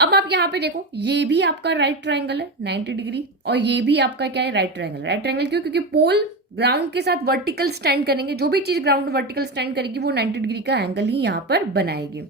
अब आप यहाँ पे देखो, ये भी आपका राइट ट्रायंगल है 90 डिग्री, और ये भी आपका क्या है, राइट ट्रायंगल। राइट ट्रायंगल क्यों, क्योंकि पोल ग्राउंड के साथ वर्टिकल स्टैंड करेंगे, जो भी चीज ग्राउंड वर्टिकल स्टैंड करेगी वो 90 डिग्री का एंगल ही यहाँ पर बनाएगी।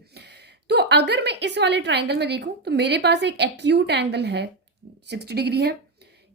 तो अगर मैं इस वाले ट्रायंगल में देखूं तो मेरे पास एक एक्यूट एंगल है 60 डिग्री है,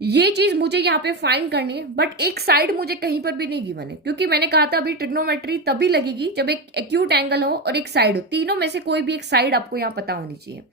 ये चीज मुझे यहाँ पे फाइंड करनी है, बट एक साइड मुझे कहीं पर भी नहीं गिवन है, क्योंकि मैंने कहा था अभी ट्रिग्नोमेट्री तभी लगेगी जब एक एक्यूट एंगल हो और एक साइड हो, तीनों में से कोई भी एक साइड आपको यहाँ पता होनी चाहिए।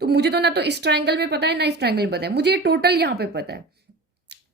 तो मुझे तो ना तो इस ट्राइंगल में पता है ना इस ट्राइंगल में पता है, मुझे टोटल यहाँ पे पता है।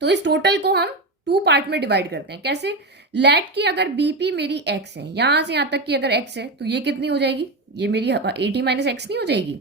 तो इस टोटल को हम 2 पार्ट में डिवाइड करते हैं। कैसे? लेट की अगर बीपी मेरी एक्स है, यहां से यहां तक की अगर एक्स है, तो ये कितनी हो जाएगी? ये मेरी 80 माइनस एक्स नहीं हो जाएगी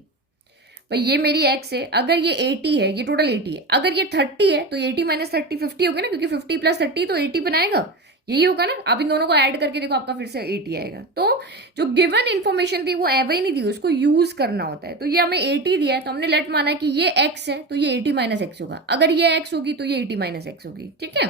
भाई? ये मेरी एक्स है, अगर ये 80 है, ये टोटल 80 है, अगर ये 30 है तो 80 माइनस 30 50 हो गया ना, क्योंकि 50 प्लस 30 तो 80 बनाएगा, यही होगा ना। आप इन दोनों को ऐड करके देखो, आपका फिर से 80 आएगा। तो जो गिवन इन्फॉर्मेशन थी वो एवर ही नहीं दी, उसको यूज करना होता है। तो ये हमें 80 दिया है, तो हमने लेट माना कि ये एक्स है तो ये 80 माइनस एक्स होगा, अगर ये एक्स होगी तो ये 80 माइनस एक्स होगी। ठीक है,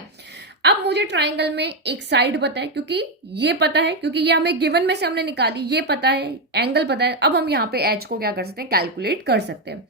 अब मुझे ट्राइंगल में एक साइड पता है, क्योंकि ये पता है, क्योंकि ये हमें गिवन में से हमने निकाली, ये पता है, एंगल पता है। अब हम यहाँ पे एच को क्या कर सकते हैं? कैलकुलेट कर सकते हैं।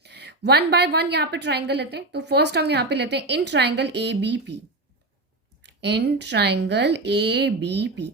1 बाय 1 यहाँ पे ट्राइंगल लेते हैं। तो फर्स्ट हम यहाँ पे लेते हैं in triangle A B P. In triangle A B P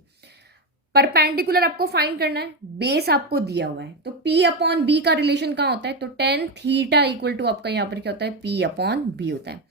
perpendicular आपको फाइंड करना है, बेस आपको दिया हुआ है। तो P अपॉन बी का रिलेशन कहाँ होता है? तो टेन थीटा इक्वल टू आपका यहाँ पर क्या होता है? P अपॉन बी होता है।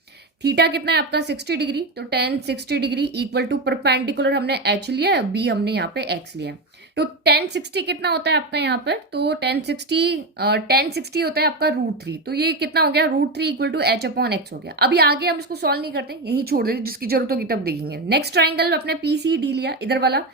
थीटा कितना है आपका? 60 डिग्री। तो tan 60 degree equal to perpendicular हमने h लिया है, b हमने यहाँ पे x लिया है। तो टेन 60 कितना होता है आपका यहाँ पर? तो टेन 60 होता है आपका √3। तो ये कितना हो गया? √3 equal to h upon X हो गया। अभी आगे हम इसको सॉल्व नहीं करते, यही छोड़ देते, जिसकी जरूरत होगी तब देखेंगे। नेक्स्ट ट्राइंगल अपने PCD लिया, इधर वाला,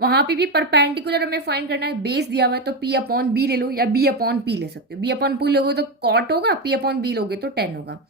वहां पे भी परपेंडिकुलर हमें फाइंड करना है, बेस दिया हुआ है। तो P अपॉन बी ले लो या B अपॉन P ले सकते हो। B अपॉन P लोगे तो कॉट होगा, P अपॉन बी लोगे तो टेन होगा।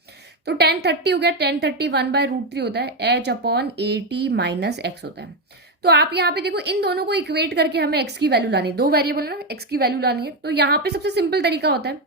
तो टेन 30 हो गया, टेन 30 1 बाय √3 होता है, h अपॉन 80 माइनस एक्स होता है। तो आप यहाँ पे देखो, इन दोनों को इक्वेट करके हमें x की वैल्यू लानी है, दो वेरिएबल ना, x की वैल्यू लानी है। तो यहाँ पे सबसे सिंपल तरीका होता है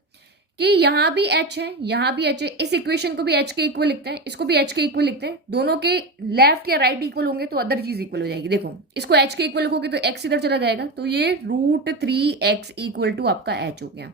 कि यहाँ भी h है, यहाँ भी h है, इस इक्वेशन को भी h के इक्वल लिखते हैं, इसको भी h के इक्वल लिखते हैं। दोनों के लेफ्ट या राइट इक्वल होंगे तो अदर चीज इक्वल हो जाएगी। देखो, इसको h के इक्वल लिखोगे तो x इधर चला जाएगा, तो ये √3x इक्वल टू आपका h हो गया।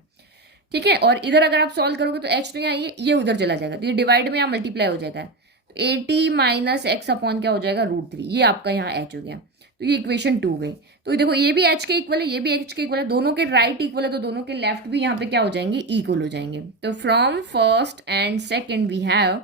ठीक है, और इधर अगर आप सॉल्व करोगे तो h तो यहाँ ये उधर चला जाएगा, तो ये डिवाइड में यहाँ मल्टीप्लाई हो जाएगा। तो 80 माइनस एक्स अपॉन क्या हो जाएगा? √3। ये आपका यहाँ h हो गया। तो ये इक्वेशन 2 गई। तो देखो, ये भी h के इक्वल है, ये भी h के इक्वल है, दोनों के राइट इक्वल है, तो दोनों के लेफ्ट भी यहाँ पे क्या हो जाएंगे? इक्वल हो जाएंगे। तो from first and second we have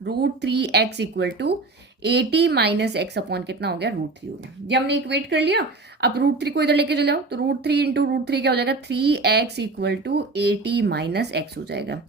√3x equal to 80 minus X upon कितना हो गया? √3 हो गया। ये हमने इक्वेट कर लिया। अब √3 को इधर लेके चले जाओ, तो √3 इंटू √3 क्या हो जाएगा? 3x equal to 80 minus x हो जाएगा।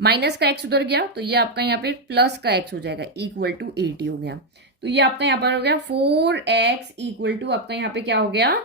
माइनस का x उधर गया, तो ये आपका यहाँ पे प्लस का x हो जाएगा, इक्वल टू 80 हो गया। तो ये आपका यहाँ पर हो गया 4x इक्वल टू आपका यहाँ पे क्या हो गया?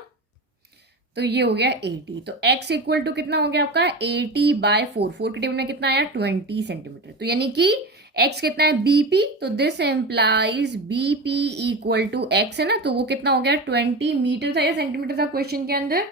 तो ये हो गया 80। तो x इक्वल टू कितना हो गया आपका? 80 बाय 4। 4 के टेबल में कितना आया? 20 सेंटीमीटर। तो यानी कि x कितना है? BP। तो this implies BP equal to x है ना, तो वो कितना हो गया? 20 मीटर था या सेंटीमीटर था क्वेश्चन के अंदर?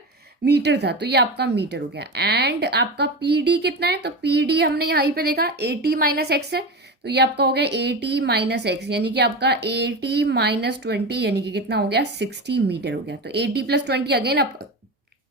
मीटर था, तो ये आपका मीटर हो गया। एंड आपका PD कितना है? तो PD हमने यहाँ पे देखा 80 माइनस एक्स है, तो ये आपका हो गया 80 माइनस एक्स, यानी कि आपका 80 माइनस 20 यानी कि कितना हो गया? 60 मीटर हो गया। तो 80 प्लस 20 अगेन आपका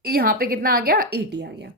यहाँ पे कितना आ गया? 80 आ गया।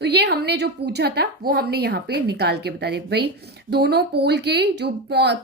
तो ये हमने जो पूछा था वो हमने यहाँ पे निकाल के बता दिया भाई, दोनों पोल के जो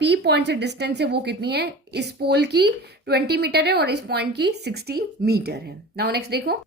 P पॉइंट से डिस्टेंस है वो कितनी है? इस पोल की 20 मीटर है और इस पॉइंट की 60 मीटर है। नाउ नेक्स्ट देखो,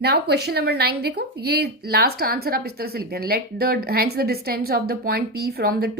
नाउ क्वेश्चन नंबर 9 देखो, ये लास्ट आंसर आप इस तरह से लिखते हैं, let the hence the distance of the point P from the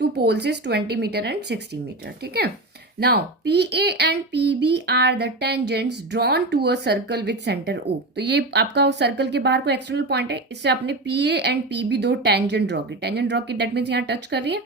two poles is 20 metre and 60 metre. ठीक है, now PA and PB are the tangents drawn to a circle with centre O। तो ये आपका सर्कल के बाहर कोई एक्सटर्नल पॉइंट है, इससे आपने PA एंड PB दो टेंजेंट ड्रॉ की, दैट मीन्स यहाँ टच कर रही है।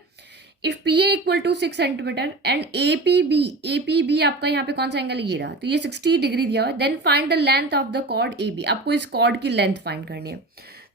If PA equal to 6 centimetre and APB आपका यहाँ पे कौन सा एंगल है? ये रहा, तो ये 60 डिग्री दिया हुआ है। Then find the length of the chord AB, आपको इस कॉर्ड की लेंथ फाइंड करनी है।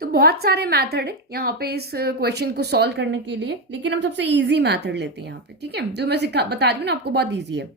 तो बहुत सारे मेथड है यहाँ पे इस क्वेश्चन को सॉल्व करने के लिए, लेकिन हम सबसे इजी मेथड लेते हैं यहाँ पे। ठीक है, जो मैं बता रही हूँ ना आपको, बहुत ईजी है।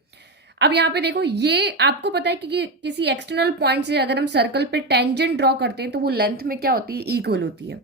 अब यहाँ पे देखो, ये आपको पता है कि किसी एक्सटर्नल पॉइंट से अगर हम सर्कल पे टेंजेंट ड्रॉ करते हैं तो वो लेंथ में क्या होती है? इक्वल होती है।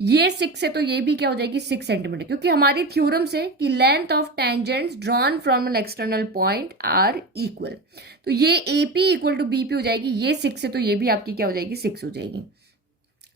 ये 6 है तो ये भी क्या हो जाएगी? 6 सेंटीमीटर, क्योंकि हमारी थ्योरम से कि length of tangents drawn from an external point are equal. तो ये AP इक्वल टू BP हो जाएगी, ये 6 है तो ये भी आपकी क्या हो जाएगी? 6 हो जाएगी।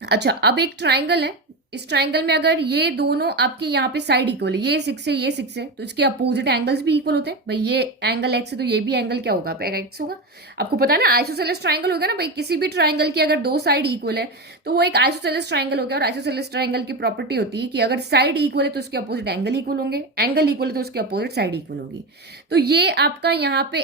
अच्छा, अब एक ट्राइंगल है, इस ट्राइंगल में अगर ये दोनों आपके यहाँ पे साइड इक्वल है, ये 6 है, ये 6 है, तो इसके अपोजिट एंगल्स भी इक्वल होते हैं भाई। ये एंगल एक्स है तो ये भी एंगल क्या होगा, एक्स होगा। आपको पता है ना आइसोसेलेस ट्राइंगल होगा ना भाई, किसी भी ट्राइंगल की अगर दो साइड इक्वल है तो वो एक आइसोसेलेस ट्राइंगल हो गया। और आइसोसेलेस ट्राइंगल की प्रॉपर्टी होती है कि अगर साइड इक्वल है तो उसके अपोजिट एंगल इक्वल होंगे, एंगल इक्वल है तो उसके अपोजिट साइड इक्वल होगी। तो ये आपका यहाँ पे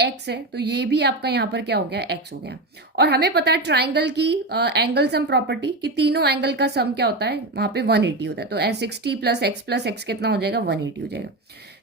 एक्स है तो ये भी आपका यहाँ पर क्या हो गया, एक्स हो गया। और हमें पता है ट्राइंगल की एंगल सम प्रॉपर्टी कि तीनों एंगल का सम क्या होता है, वहां पे 180 होता है। तो 60 प्लस एक्स कितना हो जाएगा, 180 हो जाएगा।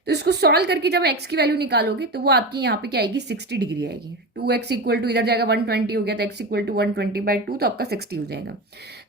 तो इसको सॉल्व करके जब एक्स की वैल्यू निकालोगे तो वो आपकी यहाँ पे क्या आएगी, 60 डिग्री आएगी। 2x इक्वल टू इधर जाएगा 120 हो गया, तो x इक्वल टू 120/2 तो आपका 60 हो जाएगा।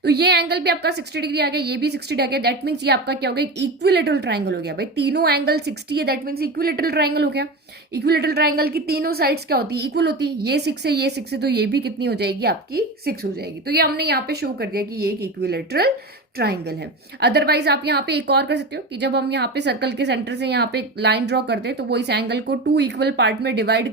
तो ये एंगल भी आपका 60 डिग्री आ गया, ये भी 60 आ गया। दैट मीन्स ये आपका क्या हो गया, इक्विलेटरल ट्राइंगल हो गया भाई। तीनों एंगल 60 है, दैट मीन्स इक्विलेटरल ट्राइंगल हो गया। इक्विलेटरल ट्राइंगल की तीनों साइड्स क्या होती है, इक्वल होती है। ये 6 है, ये 6 है, तो ये भी कितनी हो जाएगी, आपकी 6 हो जाएगी। तो ये हमने यहाँ पे शो कर दिया कि ये एक इक्विलेटरल ट्राइंगल है। अदरवाइज आप यहाँ पे एक और कर सकते हो कि जब हम यहाँ पे सर्कल के सेंटर से यहाँ पे लाइन ड्रॉ करते हैं तो वो इस एंगल को 2 इक्वल पार्ट में डिवाइड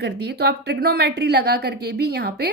करती है। तो आप ट्रिग्नोमेट्री लगा करके भी यहाँ पे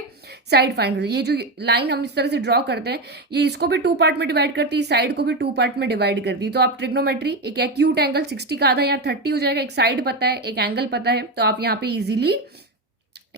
साइड फाइंड करते हो। ये जो लाइन हम इस तरह से ड्रॉ करते हैं ये इसको भी 2 पार्ट में डिवाइड करती है, साइड को भी 2 पार्ट में डिवाइड करती है। तो आप ट्रिग्नोमेट्री, एक एक्यूट एंगल 60 का आधा यहाँ 30 हो जाएगा, एक साइड पता है, एक एंगल पता है, तो आप यहाँ पे इजिली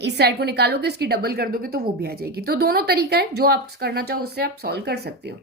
इस साइड को निकालोगे, इसकी डबल कर दोगे तो वो भी आ जाएगी। तो दोनों तरीका है, जो आप करना चाहो उससे आप सॉल्व कर सकते हो।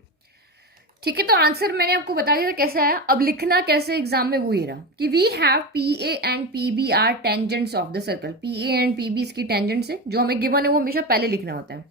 ठीक है, तो आंसर मैंने आपको बता दिया था कैसे आया। अब लिखना कैसे एग्जाम में वो ये रहा कि we have P A and P B are tangents of the circle. P A and P B इसकी टेंजेंट्स है, जो हमें गिवन है वो हमेशा पहले लिखना होता है।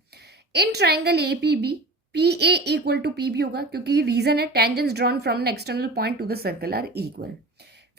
In triangle A P B, P A equal to P B होगा क्योंकि रीजन है tangents drawn from an external point to the circle are equal.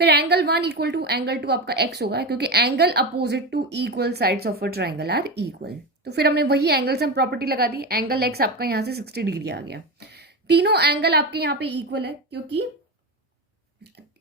फिर एंगल 1 इक्वल टू एंगल 2 आपका एक्स होगा क्योंकि angle opposite to equal sides of a triangle are equal. तो फिर हमने वही एंगल सम प्रॉपर्टी लगा दी, एंगल एक्स आपका यहाँ से 60 डिग्री आ गया। तीनों एंगल आपके यहाँ पे इक्वल है क्योंकि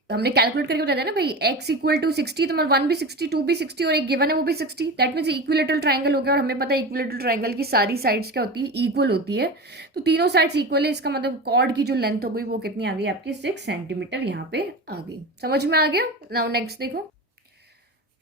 हमने कैलकुलेट करके बताया ना भाई, x इक्वल टू 60 तो 1 भी 60, 2 भी 60 और एक गिवन है वो भी 60। दैट मीन्स इक्विलेटरल ट्राइंगल हो गया। और हमें पता है इक्विलेटरल ट्राइंगल की सारी साइड्स क्या होती है, इक्वल होती है। तो तीनों साइड्स इक्वल है, इसका मतलब कॉर्ड की जो लेंथ हो गई वो कितनी आ गई आपकी, 6 सेंटीमीटर यहाँ पे आ गई। समझ में आ गया। नाउ नेक्स्ट देखो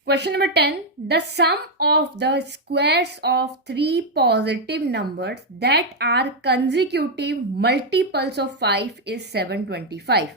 question number 10, the sum of the squares of 3 positive numbers that are consecutive multiples of 5 is 725।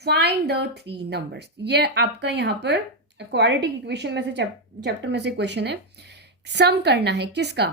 Find the 3 numbers. ये आपका यहाँ पर क्वाड्रेटिक इक्वेशन में से चैप्टर में से क्वेश्चन है। सम करना है किसका,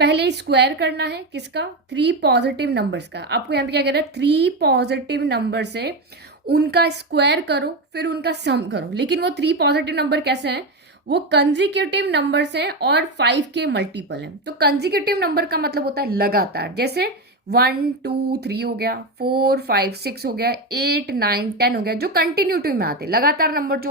पहले स्क्वायर करना है किसका, 3 पॉजिटिव नंबर्स का। आपको यहाँ पे क्या कह रहा है, 3 पॉजिटिव नंबर से उनका स्क्वायर करो फिर उनका सम करो। लेकिन वो 3 पॉजिटिव नंबर कैसे हैं, वो कंसेक्यूटिव नंबर्स हैं और 5 के मल्टीपल हैं। तो कंसेक्यूटिव नंबर का मतलब होता है लगातार, जैसे 1 2 3 हो गया, 4 5 6 हो गया, 8 9 10 हो गया, जो कंटिन्यूटिव में आते हैं। लगातार नंबर जो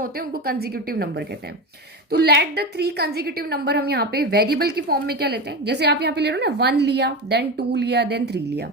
होते हैं उनको कंसेक्यूटिव नंबर कहते हैं। तो लेट द 3 कंसेक्यूटिव नंबर हम यहाँ पे वेरिएबल की फॉर्म में क्या लेते हैं, जैसे आप यहाँ पे ले रहे हो ना, 1 लिया, देन 2 लिया, देन 3 लिया।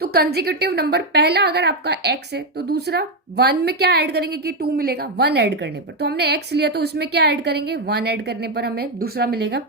तो कंसेक्यूटिव नंबर पहला अगर आपका x है तो दूसरा 1 में क्या ऐड करेंगे कि 2 मिलेगा, 1 ऐड करने पर। तो हमने x लिया तो उसमें क्या ऐड करेंगे, 1 ऐड करने पर हमें दूसरा मिलेगा।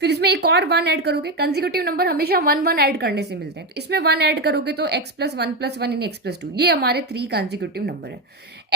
फिर इसमें एक और 1 ऐड करोगे, कंसेक्यूटिव नंबर हमेशा 1 1 ऐड करने से मिलते हैं। तो इसमें 1 ऐड करोगे तो x + 1 + 1 यानी x + 2। ये हमारे 3 कंसेक्यूटिव नंबर है।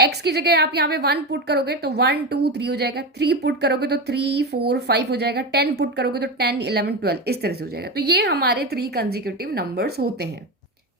x की जगह आप यहाँ पे 1 पुट करोगे तो 1 2 3 हो जाएगा, 3 पुट करोगे तो 3 4 5 हो जाएगा, 10 पुट करोगे तो 10 11 12 इस तरह से हो जाएगा। तो ये हमारे 3 कंसेक्यूटिव नंबर्स होते हैं।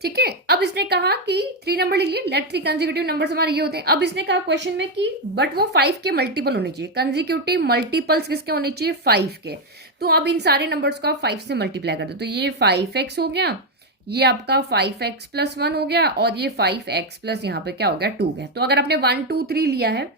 ठीक है, अब इसने कहा कि 3 नंबर लिख लिए, लेट 3 कंसेक्यूटिव नंबर्स हमारे ये होते हैं। अब इसने कहा क्वेश्चन में कि बट वो 5 के मल्टीपल होने चाहिए। कंसेक्यूटिव मल्टीपल्स किसके होने चाहिए, 5 के। तो अब इन सारे नंबर्स को आप 5 से मल्टीप्लाई कर दो। तो ये 5x हो गया, ये आपका 5x + 1 हो गया, और ये 5x + यहाँ पे क्या हो गया, 2 गया। तो अगर आपने 1 2 3 लिया है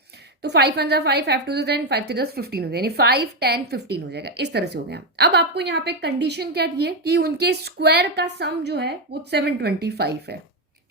तो 5 1 = 5, 5 2 = 10, 5 3 = 15 हो गया, यानी 5 10 15 हो जाएगा। इस तरह से हो गया। अब आपको यहाँ पे कंडीशन क्या दी है कि उनके स्क्वायर का सम जो है वो 725 है।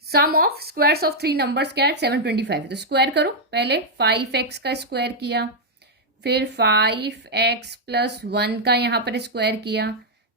सम ऑफ स्क्वायर्स ऑफ 3 नंबर्स क्या है, 725 है। तो स्क्वायर करो, पहले 5x का स्क्वायर किया, फिर 5x + 1 का यहाँ पर स्क्वायर किया,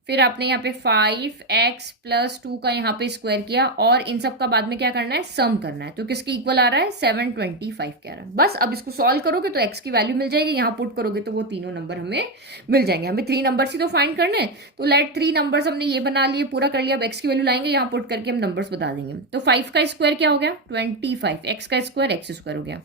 फिर आपने यहाँ पे 5x + 2 का यहाँ पे स्क्वायर किया, और इन सब का बाद में क्या करना है, सम करना है। तो किसकी इक्वल आ रहा है, 725 के आ रहा है। बस अब इसको सॉल्व करोगे तो x की वैल्यू मिल जाएगी, यहाँ पुट करोगे तो वो तीनों नंबर हमें मिल जाएंगे। हमें 3 नंबर्स ही तो फाइंड करने हैं। तो लेट 3 नंबर्स हमने ये बना लिए, पूरा कर लिया। अब x की वैल्यू लाएंगे, यहाँ पुट करके हम नंबर्स बता देंगे। तो 5 का स्क्वायर क्या हो गया, 25, x का स्क्वायर x² हो गया।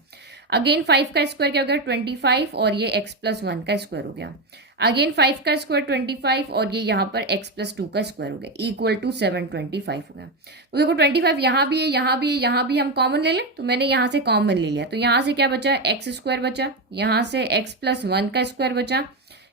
अगेन 5 का स्क्वायर क्या हो गया 25 और ये x प्लस 1 का स्क्वायर हो गया। अगेन 5 का स्क्वायर 25 और ये यहाँ पर x प्लस 2 का स्क्वायर हो गया इक्वल टू 725 हो गया। तो देखो 25 यहाँ भी है, यहाँ भी है, यहाँ भी हम कॉमन ले लें, तो मैंने यहाँ से कॉमन ले लिया, तो यहाँ से क्या बचा एक्स स्क्वायर बचा, यहाँ से x प्लस 1 का स्क्वायर बचा,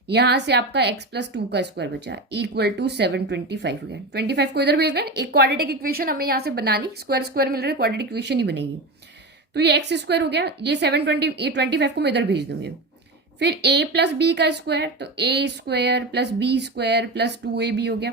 यहाँ से आपका x प्लस 2 का स्क्वायर बचा इक्वल टू 725 हो गया। 25 को इधर भेज दें, एक क्वाड्रेटिक इक्वेशन हमें यहाँ से बनानी, स्क्वायर स्क्वायर मिल रहा है, क्वाड्रेटिक इक्वेशन ही बनेगी। तो ये एक्स स्क्वायर हो गया, ये 25 को मैं इधर भेज दूंगी। फिर a प्लस बी का स्क्वायर, तो a square plus B square plus 2ab हो गया,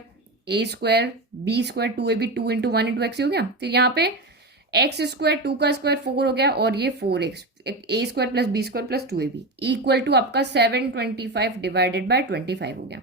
a square B square 2ab 2 into 1 into X हो गया। फिर यहाँ पे एक्स स्क्वायर 2 का स्क्वायर 4 हो गया और ये 4x, a square plus B square plus 2ab equal to आपका 725 डिवाइडेड बाय 25 हो गया।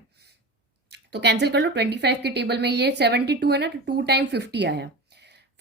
तो कैंसिल कर लो, 25 के टेबल में ये 72 है ना, तो 2 टाइम 50 आया।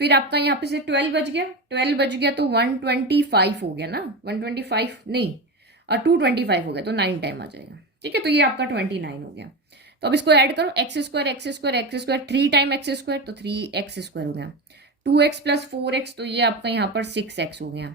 फिर आपका यहाँ पे से 12 बच गया, 12 बच गया तो 125 हो गया ना, 125 नहीं और 225 हो गया तो 9 टाइम आ जाएगा। ठीक है, तो ये आपका 29 हो गया। तो अब इसको ऐड करो, X square x square x square 3 time x square तो 3x स्क्वायर हो गया, 2x प्लस 4x तो ये आपका यहाँ पर 6x हो गया।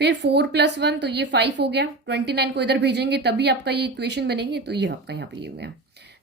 फिर 4 प्लस 1 तो ये 5 हो गया, 29 को इधर भेजेंगे तभी आपका ये इक्वेशन बनेगी, तो ये आपका यहाँ पे ये हो गया।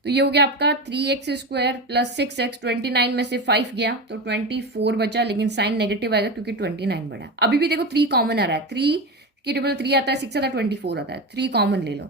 तो ये हो गया आपका 3x स्क्वायर प्लस 6x, 29 में से 5 गया तो 24 बचा, लेकिन साइन नेगेटिव आएगा क्योंकि 29 बढ़ा। अभी भी देखो 3 कॉमन आ रहा है, 3 की टेबल 3 आता है, 6 आता है, 24 आता है, 3 कॉमन ले लो,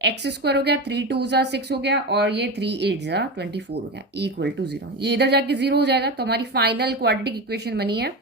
एक्स स्क्वायर हो गया, 3 2 जा 6 हो गया और ये 3 8 जा 24 हो गया इक्वल टू 0। ये इधर जाके 0 हो जाएगा, तो हमारी फाइनल क्वाड्रेटिक इक्वेशन बनी है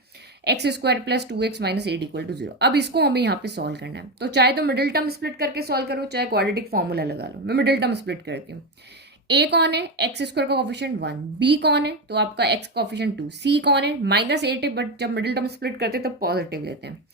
X square plus 2x minus 8 equal to 0। अब इसको हमें यहाँ पे सॉल्व करना है, तो चाहे तो मिडिल टर्म स्प्लिट करके सॉल्व करो, चाहे क्वाड्रेटिक फॉर्मूला लगा लो। मैं मिडिल टर्म स्प्लिट करती हूँ। a कौन है, एक्स स्क्वायर का कोफिशिएंट 1, b कौन है तो आपका x कोफिशिएंट 2, c कौन है -8 है, बट जब मिडिल टर्म स्प्लिट करते हैं तब पॉजिटिव लेते हैं।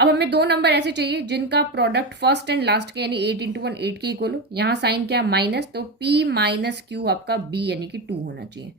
अब हमें दो नंबर ऐसे चाहिए जिनका प्रोडक्ट फर्स्ट एंड लास्ट के यानी 8 इंटू 1 8 के इक्वल हो। यहाँ साइन क्या माइनस, तो p माइनस क्यू आपका b यानी कि 2 होना चाहिए।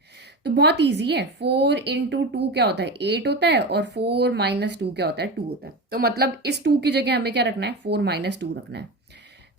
तो बहुत ईजी है, 4 इंटू 2 क्या होता है 8 होता है और 4 माइनस 2 क्या होता है 2 होता है। तो मतलब इस 2 की जगह हमें क्या रखना है 4 माइनस 2 रखना है।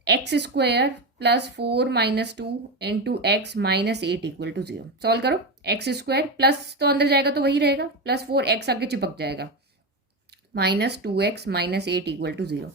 X square plus 4 minus 2 into X minus 8 equal to 0। Solve करो, एक्स स्क्वायर प्लस तो अंदर जाएगा तो वही रहेगा, प्लस 4x आके चिपक जाएगा, minus 2x minus 8 equal to 0।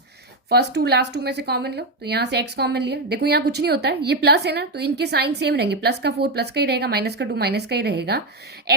First 2 last 2 में से कॉमन लो, तो यहाँ से x कॉमन लिया, देखो यहाँ कुछ नहीं होता है, ये प्लस है ना तो इनके साइन सेम रहेंगे, प्लस का 4 प्लस का ही रहेगा, माइनस का 2 माइनस का ही रहेगा,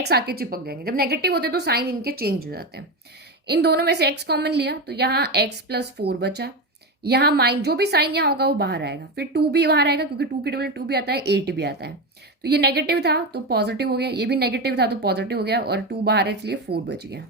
x आके चिपक जाएंगे। जब नेगेटिव होते तो साइन इनके चेंज हो जाते हैं। इन दोनों में से x कॉमन लिया तो यहाँ x प्लस 4 बचा, यहाँ माइन जो भी साइन यहाँ होगा वो बाहर आएगा, फिर 2 भी बाहर आएगा क्योंकि 2 के टेबल 2 भी आता है 8 भी आता है। तो ये नेगेटिव था तो पॉजिटिव हो गया, ये भी नेगेटिव था तो पॉजिटिव हो गया और 2 बाहर है इसलिए 4 बच गया।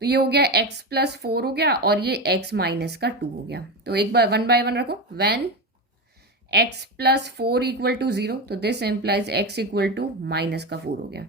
तो ये हो गया x प्लस 4 हो गया और ये x माइनस का 2 हो गया। तो एक बार 1 बाय 1 रखो, when x plus 4 equal to 0 तो this implies x equal to minus का 4 हो गया।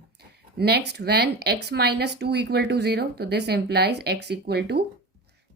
Next when x minus 2 equal to 0 तो this implies x equal to,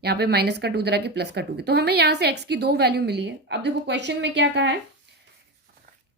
यहाँ पे माइनस का 2 तरह के प्लस का 2 के। तो हमें यहाँ से x की 2 वैल्यू मिली है। अब देखो क्वेश्चन में क्या कहा है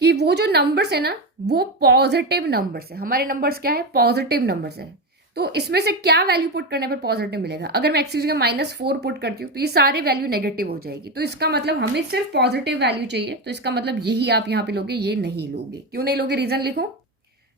कि वो जो नंबर्स है ना वो पॉजिटिव नंबर्स है, हमारे नंबर्स क्या है पॉजिटिव नंबर्स है। तो इसमें से क्या वैल्यू पुट करने पर पॉजिटिव मिलेगा, अगर मैं x की जगह -4 पुट करती हूँ तो ये सारे वैल्यू नेगेटिव हो जाएगी। तो इसका मतलब हमें सिर्फ पॉजिटिव वैल्यू चाहिए, तो इसका मतलब यही आप यहाँ पे लोगे, ये नहीं लोगे। क्यों नहीं लोगे, रीजन लिखो।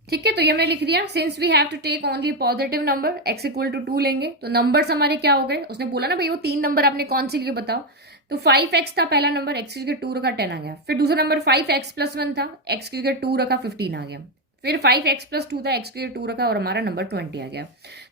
ठीक है, तो ये हमने लिख दिया, since we have to take only positive number x equal to 2 लेंगे। तो नंबर्स हमारे क्या हो गए, उसने बोला ना भाई वो 3 नंबर आपने कौन सी लिए बताओ, तो 5x था पहला नंबर, x की जगह 2 रखा 10 आ गया। फिर दूसरा नंबर 5x प्लस 1 था, x की जगह 2 रखा 15 आ गया। फिर 5x प्लस 2 था, x की जगह 2 रखा और हमारा नंबर 20 आ गया।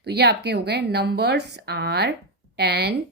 तो ये आपके हो गए नंबर्स आर 10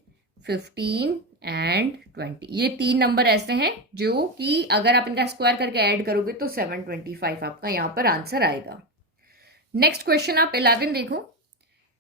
15 एंड 20। ये 3 नंबर ऐसे हैं जो कि अगर आप इनका स्क्वायर करके ऐड करोगे तो 725 आपका यहाँ पर आंसर आएगा। नेक्स्ट क्वेश्चन आप 11 देखो,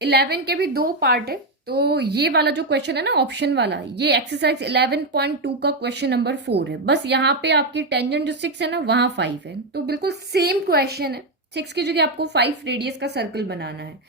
11 के भी 2 पार्ट है। तो ये वाला जो क्वेश्चन है ना ऑप्शन वाला, ये एक्सरसाइज 11.2 का क्वेश्चन नंबर 4 है। बस यहाँ पे आपकी टेंजेंट जो 6 है ना वहां 5 है, तो बिल्कुल सेम क्वेश्चन है। 6 की जगह आपको 5 रेडियस का सर्कल बनाना है।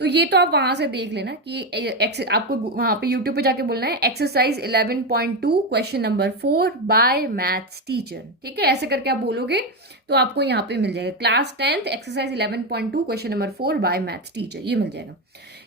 तो ये तो आप वहां से देख लेना कि आपको वहां पे यूट्यूब पे जाके बोलना है exercise 11.2 question number 4 by maths teacher. ठीक है, ऐसे करके आप बोलोगे तो आपको यहाँ पे मिल जाएगा class 10th exercise 11.2 question number 4 by maths teacher, ये मिल जाएगा।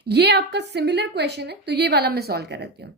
ये आपका सिमिलर क्वेश्चन है तो ये वाला मैं सॉल्व कर देती हूँ।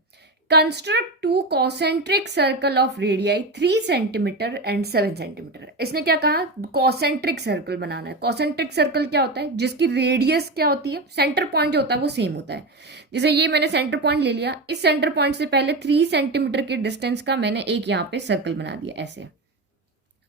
Construct two concentric circle of radii 3 centimetre and 7 centimetre. इसने क्या कहा, कॉसेंट्रिक सर्कल बनाना है। कॉसेंट्रिक सर्कल क्या होता है, जिसकी रेडियस क्या होती है, सेंटर पॉइंट जो होता है वो सेम होता है। जैसे ये मैंने सेंटर पॉइंट ले लिया, इस सेंटर पॉइंट से पहले 3 सेंटीमीटर के डिस्टेंस का मैंने एक यहाँ पे सर्कल बना दिया ऐसे।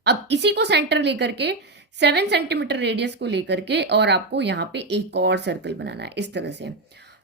अब इसी को सेंटर लेकर के 7 सेंटीमीटर रेडियस को लेकर के और आपको यहाँ पे एक और सर्कल बनाना है इस तरह से।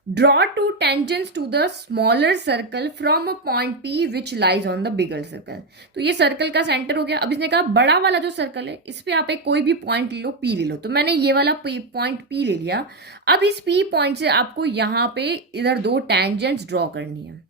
Draw two tangents to the smaller circle from a point P which lies on the bigger circle. तो ये सर्कल का सेंटर हो गया। अब इसने कहा बड़ा वाला जो सर्कल है इस पे आप एक कोई भी पॉइंट ले लो, पी ले लो। तो मैंने ये वाला पॉइंट पी ले लिया। अब इस पी पॉइंट से आपको यहाँ पे इधर 2 टेंजेंट्स ड्रॉ करनी है।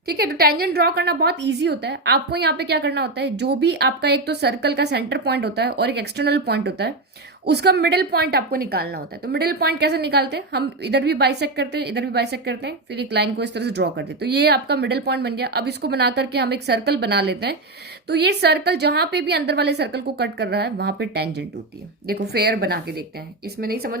ठीक है, तो टेंजेंट ड्रॉ करना बहुत इजी होता है। आपको यहाँ पे क्या करना होता है, जो भी आपका एक तो सर्कल का सेंटर पॉइंट होता है और एक एक्सटर्नल पॉइंट होता है, उसका मिडिल पॉइंट आपको निकालना होता है। तो मिडिल पॉइंट कैसे निकालते हैं, हम इधर भी बाइसेक्ट करते हैं, इधर भी बाइसेक्ट करते हैं, फिर एक लाइन को इस तरह से ड्रॉ करते हैं। तो ये आपका मिडिल पॉइंट बन गया। अब इसको बना करके हम एक सर्कल बना लेते हैं। तो ये सर्कल जहां पे भी अंदर वाले सर्कल को कट कर रहा है वहां पे टेंजेंट होती है। देखो फेयर बना के देखते हैं, इसमें नहीं समझ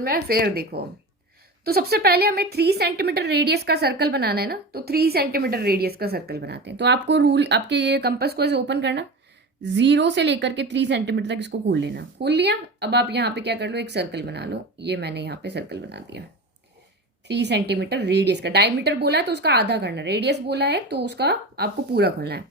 में आया, फेयर देखो। तो सबसे पहले हमें 3 सेंटीमीटर रेडियस का सर्कल बनाना है ना, तो 3 सेंटीमीटर रेडियस का सर्कल बनाते हैं। तो आपको रूल, आपके ये कंपास को ऐसे ओपन करना, 0 से लेकर के 3 सेंटीमीटर तक इसको खोल लेना। खोल लिया। अब आप यहाँ पे क्या कर लो, एक सर्कल बना लो। ये मैंने यहाँ पे सर्कल बना दिया 3 सेंटीमीटर रेडियस का। डायमीटर बोला है तो उसका आधा करना, रेडियस बोला है तो उसका आपको पूरा खोलना है।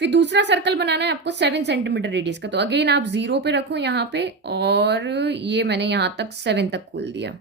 फिर दूसरा सर्कल बनाना है आपको 7 सेंटीमीटर रेडियस का। तो अगेन आप 0 पे रखो यहाँ पे, और ये मैंने यहाँ तक 7 तक खोल दिया,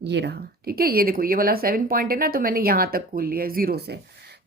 ये रहा। ठीक है, ये देखो ये वाला 7 पॉइंट है ना, तो मैंने यहां तक खोल लिया 0 से।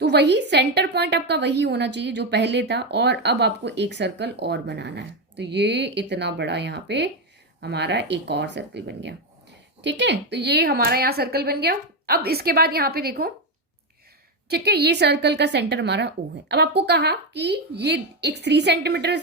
तो वही सेंटर पॉइंट आपका वही होना चाहिए जो पहले था। और अब आपको एक सर्कल और बनाना है। तो ये इतना बड़ा यहाँ पे हमारा एक और सर्कल बन गया। ठीक है, तो ये हमारा यहाँ सर्कल बन गया। अब इसके बाद यहाँ पे देखो, ठीक है, ये सर्कल का सेंटर हमारा O है। अब आपको कहा कि ये एक 3 सेंटीमीटर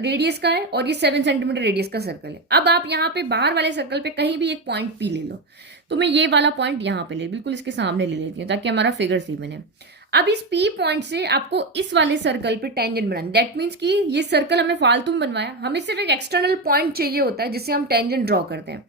रेडियस का है और ये 7 सेंटीमीटर रेडियस का सर्कल है। अब आप यहाँ पे बाहर वाले सर्कल पे कहीं भी एक पॉइंट P ले लो। तो मैं ये वाला पॉइंट यहाँ पे बिल्कुल इसके सामने ले लेती हूँ ताकि हमारा फिगर सी बने। अब इस P पॉइंट से आपको इस वाले सर्कल पे टेंजेंट बनाना। दैट मीन्स कि ये सर्कल हमें फालतू में बनवाया, हमें सिर्फ एक एक्सटर्नल पॉइंट चाहिए होता है जिससे हम टेंजेंट ड्रॉ करते हैं।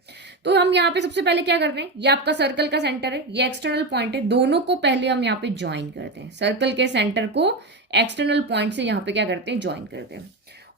तो हम यहाँ पे सबसे पहले क्या करते हैं, ये आपका सर्कल का सेंटर है, ये एक्सटर्नल पॉइंट है, दोनों को पहले हम यहाँ पे ज्वाइन करते हैं। सर्कल के सेंटर को एक्सटर्नल पॉइंट से यहाँ पे क्या करते हैं, ज्वाइन करते हैं।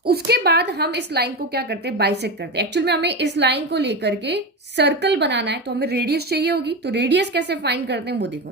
उसके बाद हम इस लाइन को क्या करते हैं, बाइसेक्ट करते हैं। एक्चुअल में हमें इस लाइन को लेकर के सर्कल बनाना है, तो हमें रेडियस चाहिए होगी। तो रेडियस कैसे फाइंड करते हैं वो देखो।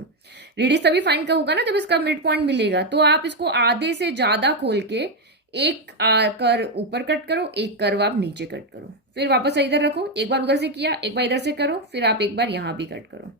रेडियस तभी फाइंड का होगा ना जब इसका मिड पॉइंट मिलेगा। तो आप इसको आधे से ज्यादा खोल के एक कर ऊपर कट करो, एक कर्व आप नीचे कट करो, फिर वापस इधर रखो, एक बार उधर से किया, एक बार इधर से करो, फिर आप एक बार यहां भी कट करो।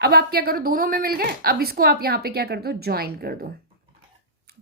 अब आप क्या करो, दोनों में मिल गए। अब इसको आप यहाँ पे क्या कर दो, ज्वाइन कर दो।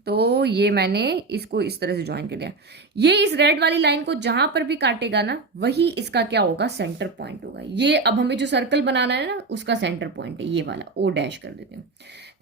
तो ये मैंने इसको इस तरह से ज्वाइन कर दिया। ये इस रेड वाली लाइन को जहां पर भी काटेगा ना, वही इसका क्या होगा, सेंटर पॉइंट होगा। ये अब हमें जो सर्कल बनाना है ना, उसका सेंटर पॉइंट है ये वाला, O डैश कर देते हैं।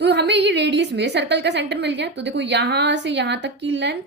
तो हमें ये रेडियस में सर्कल का सेंटर मिल गया। तो देखो यहां से यहां तक की लेंथ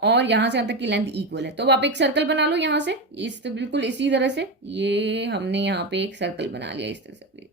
और यहां से यहां तक की लेंथ इक्वल है। तो आप एक सर्कल बना लो यहां से, इस तो बिल्कुल इसी तरह से। ये हमने यहाँ पे एक सर्कल बना लिया इस तरह से।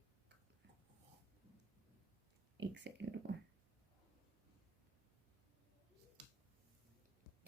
एक सेकेंड रुको।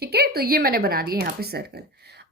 ठीक है, तो ये मैंने बना दिया यहाँ पे सर्कल।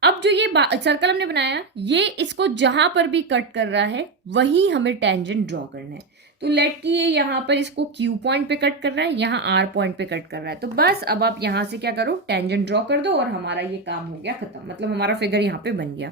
अब जो ये सर्कल हमने बनाया, ये इसको जहां पर भी कट कर रहा है वही हमें टेंजेंट ड्रॉ करना है। तो लेट कि ये यहाँ पर इसको Q पॉइंट पे कट कर रहा है, यहाँ R पॉइंट पे कट कर रहा है। तो बस अब आप यहाँ से क्या करो, टेंजेंट ड्रॉ कर दो और हमारा ये काम हो गया खत्म। मतलब हमारा फिगर यहाँ पे बन गया।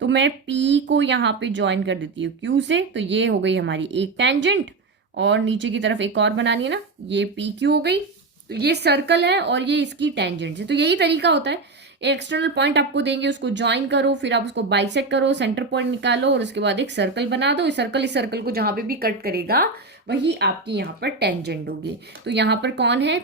तो मैं P को यहाँ पे ज्वाइन कर देती हूँ Q से। तो ये हो गई हमारी एक टेंजेंट, और नीचे की तरफ एक और बनानी है ना, ये PQ हो गई। तो ये सर्कल है और ये इसकी टेंजेंट है। तो यही तरीका होता है, एक्सटर्नल पॉइंट आपको देंगे, उसको ज्वाइन करो, फिर आप उसको बाइसेक्ट करो, सेंटर पॉइंट निकालो, और उसके बाद एक सर्कल बना दो। इस सर्कल को जहां पे भी कट करेगा वही आपकी यहाँ पर टेंजेंट होगी। तो यहाँ पर कौन है,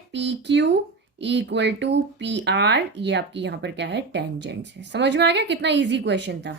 PQ इक्वल टू PR, ये आपकी यहाँ पर क्या है, टेंजेंट है। समझ में आ गया, कितना इजी क्वेश्चन था।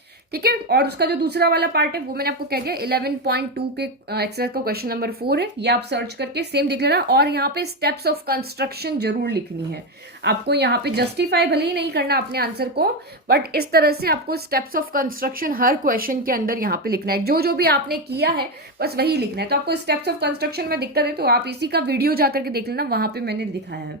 ठीक है, और उसका जो दूसरा वाला पार्ट है वो मैंने आपको कह दिया 11.2 के एक्सरसाइज का क्वेश्चन नंबर 4 है। ये आप सर्च करके सेम देख लेना। और यहाँ पे स्टेप्स ऑफ कंस्ट्रक्शन जरूर लिखनी है आपको। यहाँ पे जस्टिफाई भले ही नहीं करना अपने आंसर को, बट इस तरह से आपको steps of construction her question के अंदर यहाँ पे लिखना है। जो जो भी आपने किया है बस वही लिखना है। तो आपको स्टेप्स ऑफ कंस्ट्रक्शन में दिक्कत है तो आप इसी का वीडियो जाकर के देख लेना, वहां पे मैंने दिखाया है।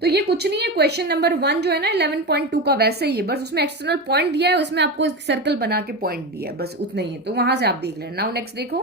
तो ये कुछ नहीं है, क्वेश्चन नंबर 1 जो है ना 11.2 का वैसे ही है, बस उसमें एक्सटर्नल पॉइंट दिया है, उसमें आपको सर्कल बना के पॉइंट दिया है, बस उतना ही है। तो वहां से आप देख लेना। नाउ नेक्स्ट देखो,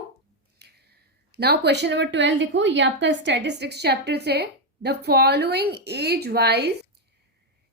नाउ क्वेश्चन नंबर 12 देखो, ये आपका स्टैटिस्टिक्स चैप्टर से। The following age wise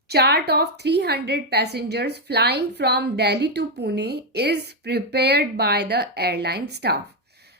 chart of 300 passengers flying from Delhi to Pune is prepared by the airline staff.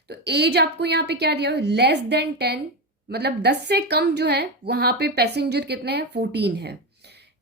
तो एज आपको यहाँ पे क्या दिया हुआ है, लेस देन 10, मतलब 10 से कम जो है वहां पे पैसेंजर कितने हैं, 14 है।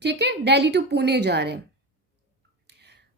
ठीक है, दिल्ली टू पुणे जा रहे हैं।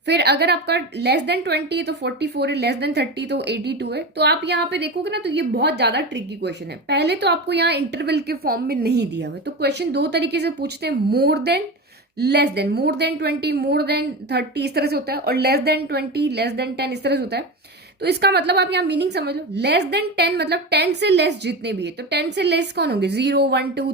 फिर अगर आपका लेस देन 20 है तो 44 है, लेस देन 30 तो 82 है। तो आप यहाँ पे देखोगे ना, तो ये बहुत ज्यादा ट्रिकी क्वेश्चन है। पहले तो आपको यहाँ इंटरवल के फॉर्म में नहीं दिया हुआ है, तो क्वेश्चन दो तरीके से पूछते हैं, more than, less than, more than 20, more than 30, इस तरह से होता है, और लेस देन 20, लेस देन 10, इस तरह से होता है। तो इसका मतलब आप यहाँ मीनिंग समझ लो, लेस देन 10 मतलब 10 से लेस जितने भी है, तो 10 से लेस कौन होंगे, 0, 1, 2,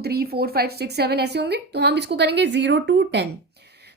3, 4, 5, 6, 7 ऐसे होंगे। तो हम इसको करेंगे 0 to 10।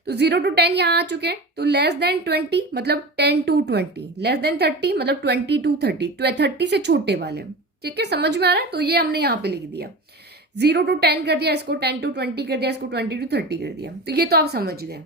तो 0 to 10 यहां आ चुके हैं। तो लेस देन 20 मतलब 10 to 20, लेस देन 30 मतलब 20 to 30, 30 से छोटे वाले। ठीक है, समझ में आ रहा है। तो ये हमने यहाँ पे लिख दिया, 0 to 10 कर दिया इसको, 10 to 20 कर दिया इसको, 20 to 30 कर दिया। तो ये तो आप समझ गए।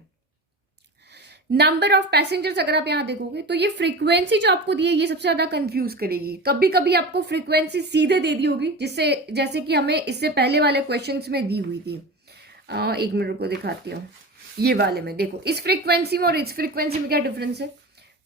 नंबर ऑफ पैसेंजर्स अगर आप यहां देखोगे तो ये फ्रीक्वेंसी जो आपको दी है ये सबसे ज्यादा कंफ्यूज करेगी। कभी कभी आपको फ्रीक्वेंसी सीधे दे दी होगी, जिससे जैसे कि हमें इससे पहले वाले क्वेश्चंस में दी हुई थी। एक मिनट को दिखाती हूँ। ये वाले में देखो, इस फ्रीक्वेंसी में और इस फ्रीक्वेंसी में क्या डिफरेंस है,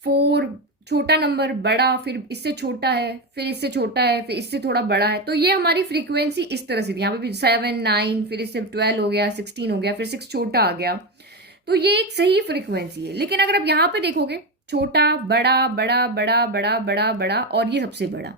4 छोटा नंबर, बड़ा, फिर इससे छोटा है, फिर इससे छोटा है, फिर इससे थोड़ा बड़ा है। तो ये हमारी फ्रीक्वेंसी इस तरह से थी। यहाँ पे भी 7, 9, फिर इससे 12 हो गया, 16 हो गया, फिर 6 छोटा आ गया। तो ये एक सही फ्रीक्वेंसी है। लेकिन अगर आप यहाँ पे देखोगे, छोटा, बड़ा, बड़ा, बड़ा, बड़ा, बड़ा, बड़ा, और ये सबसे बड़ा।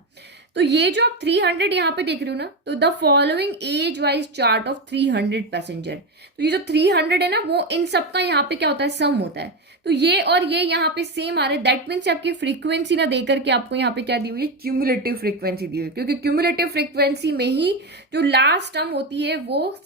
तो ये जो आप 300 यहाँ पे देख रहे हो ना, तो the following age wise chart of 300 passenger. तो ये जो 300 है ना, वो इन सबका यहाँ पे क्या होता है, सम होता है। तो ये और ये यहाँ पे सेम आ रहे हैं। दैट मीन्स आपकी फ्रीक्वेंसी ना देकर के आपको यहाँ पे क्या दी हुई है, क्यूमुलेटिव फ्रीक्वेंसी दी हुई है। क्योंकि क्यूमुलेटिव फ्रीक्वेंसी में ही जो लास्ट टर्म होती है वो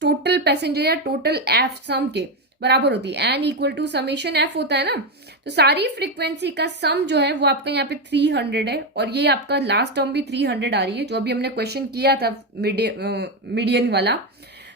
टोटल पैसेंजर या टोटल एफ सम के बराबर होती है। N equal to summation F होता है ना। तो सारी फ्रीक्वेंसी का सम जो है वो आपका यहाँ पे 300 है, और ये आपका लास्ट टर्म भी 300 आ रही है, जो अभी हमने क्वेश्चन किया था मीडियन वाला।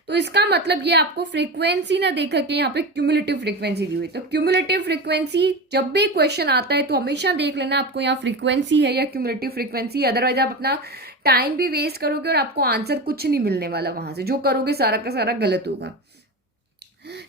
तो इसका मतलब ये आपको फ्रीक्वेंसी ना देख के यहाँ पे क्यूमुलेटिव फ्रीक्वेंसी दी हुई। तो क्यूमुलेटिव फ्रीक्वेंसी जब भी क्वेश्चन आता है तो हमेशा देख लेना आपको यहाँ फ्रीक्वेंसी है या क्यूमुलेटिव फ्रीक्वेंसी। अदरवाइज आप अपना टाइम भी वेस्ट करोगे और आपको आंसर कुछ नहीं मिलने वाला। वहां से जो करोगे सारा का सारा गलत होगा।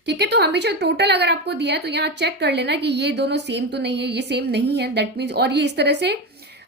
ठीक है, तो हमेशा टोटल अगर आपको दिया है तो यहाँ चेक कर लेना कि ये दोनों सेम तो नहीं है, ये सेम नहीं है, दैट मीन्स, और ये इस तरह से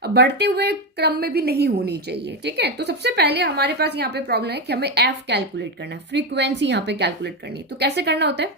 बढ़ते हुए क्रम में भी नहीं होनी चाहिए। ठीक है, तो सबसे पहले हमारे पास यहाँ पे प्रॉब्लम है कि हमें एफ कैलकुलेट करना है, फ्रीक्वेंसी यहाँ पे कैलकुलेट करनी है। तो कैसे करना होता है,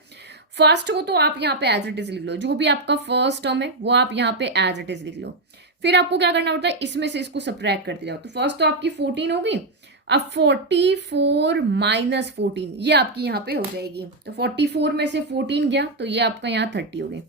फर्स्ट को तो आप यहाँ पे एज इट इज लिख लो, जो भी आपका फर्स्ट टर्म है वो आप यहाँ पे एज इट इज लिख लो। फिर आपको क्या करना होता है, इसमें से इसको सब्ट्रैक्ट करते जाओ। तो फर्स्ट तो आपकी 14 होगी, अब 44 माइनस 14 ये आपकी यहाँ पे हो जाएगी। तो 44 में से 14 गया तो ये आपका यहाँ 30 हो गई।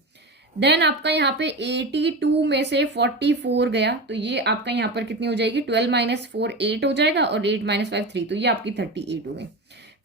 देन आपका यहाँ पे 82 में से 44 गया तो ये आपका यहाँ पर कितनी हो जाएगी, 12 माइनस 4 8 हो जाएगा, और 8 माइनस 5 3, तो ये आपकी 38 हो गई।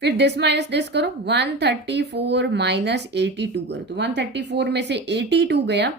फिर दिस माइनस दिस करो, 134 माइनस 82 करो, तो 134 में से 82 गया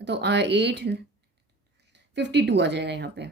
तो 852 आ जाएगा यहाँ पे।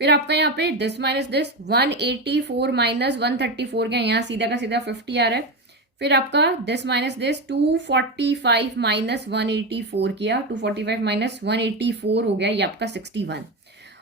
फिर आपका यहाँ पे दिस माइनस दिस, 184 माइनस 134 गया, यहाँ सीधा का सीधा 50 आ रहा है। फिर आपका दिस माइनस दिस, 245 माइनस 184 किया, 245 माइनस 184 हो गया, ये आपका 61।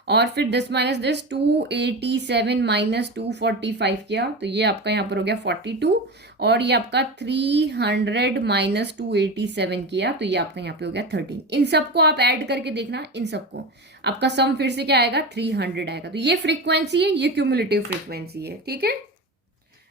और फिर दिस माइनस दिस, 287 माइनस 245 किया तो ये आपका यहाँ पर हो गया 42, और ये आपका 300 माइनस 287 किया तो ये आपका यहाँ पे हो गया 13। इन सबको आप ऐड करके देखना, इन सबको आपका सम फिर से क्या आएगा, 300 आएगा। तो ये फ्रीक्वेंसी है, ये क्यूमुलेटिव फ्रीक्वेंसी है। ठीक है,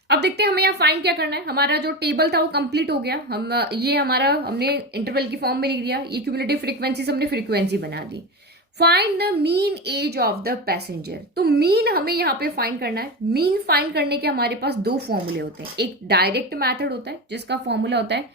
अब देखते हैं हमें यहाँ फाइंड क्या करना है। हमारा जो टेबल था वो कंप्लीट हो गया। हम ये हमारा हमने इंटरवल की फॉर्म में लिख दिया, ये क्यूमुलेटिव फ्रीक्वेंसी से हमने फ्रीक्वेंसी बना दी। Find the mean age of the passenger. तो मीन हमें यहाँ पे फाइंड करना है। मीन फाइंड करने के हमारे पास दो फॉर्मूले होते हैं। एक डायरेक्ट मेथड होता है जिसका फॉर्मूला होता है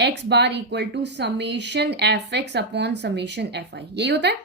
X bar equal to summation F X upon summation F I, यही होता है,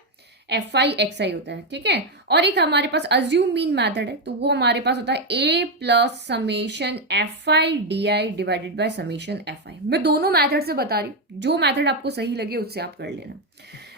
एफ आई एक्स आई होता है। ठीक है, और एक हमारे पास अज्यूम मीन मेथड है, तो वो हमारे पास होता है A plus summation F I D I divided by summation F I. मैं दोनों मेथड से बता रही हूँ, जो मेथड आपको सही लगे उससे आप कर लेना।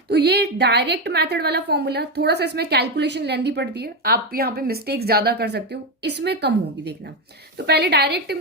तो ये डायरेक्ट मेथड वाला फॉर्मूला थोड़ा सा इसमें कैलकुलेशन लेंदी पड़ती है, आप यहाँ पे मिस्टेक्स ज्यादा कर सकते हो, इसमें कम होगी देखना। तो पहले डायरेक्ट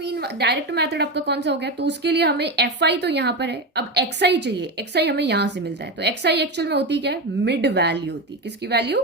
मेथड आपका कौन सा हो गया, तो उसके लिए हमें एफ आई तो यहाँ पर है, अब एक्स आई चाहिए। एक्स आई हमें यहाँ से मिलता है, तो एक्स आई एक्चुअल में होती क्या है, मिड वैल्यू होती है। किसकी वैल्यू,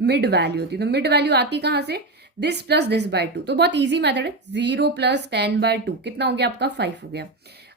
मिड वैल्यू होती है। तो मिड वैल्यू आती कहाँ से, दिस प्लस दिस बाय 2। तो बहुत इजी मेथड है। 0 प्लस 10/2 कितना हो गया आपका 5 हो गया।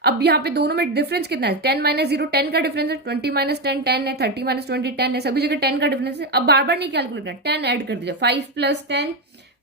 अब यहाँ पे दोनों में डिफरेंस कितना है, 10 माइनस 0 10 का डिफरेंस है, 20 माइनस 10 10 है, 30 माइनस 20 10 है, सभी जगह 10 का डिफरेंस है। अब बार बार नहीं कैलकुलेट करना, 10 ऐड कर दीजिए, 5 प्लस 10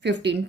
15,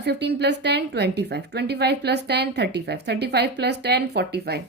15 प्लस 10 25, 25 प्लस 10 35, 35 प्लस 10 45,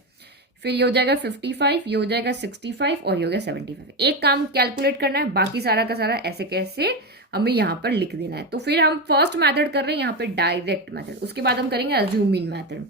फिर ये हो जाएगा 55, ये हो जाएगा 65 और ये हो गया 75। एक काम कैलकुलेट करना है, बाकी सारा का सारा ऐसे कैसे हमें यहाँ पर लिख देना है। तो फिर हम फर्स्ट मेथड कर रहे हैं यहाँ पे डायरेक्ट मेथड, उसके बाद हम करेंगे अज्यूमिंग मेथड।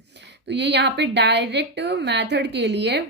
तो ये यहाँ पे डायरेक्ट मेथड के लिए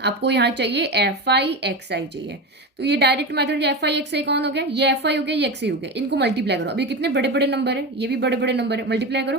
आपको यहाँ चाहिए एफ आई एक्स आई चाहिए। तो ये direct method F I X I कौन हो गया, ये एफ आई हो गया, ये एक्स आई हो गया, इनको मल्टीप्लाई करो। अभी कितने बड़े बड़े नंबर है, ये भी बड़े बड़े नंबर है, मल्टीप्लाई करो।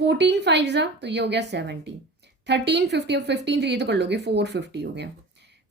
14 5 तो ये हो गया 70, 13 50 15 ये तो कर लोगे 450 हो गया।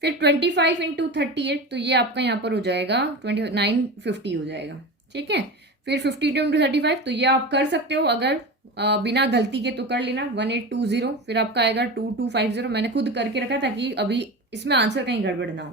फिर 25 इंटू 38 तो ये आपका यहाँ पर हो जाएगा 2950 हो जाएगा, ठीक है। फिर 52 इंटू 35 तो ये आप कर सकते हो अगर बिना गलती के तो कर लेना 1820। फिर आपका आएगा 2250, मैंने खुद करके रखा ताकि अभी इसमें आंसर कहीं गड़बड़ ना हो।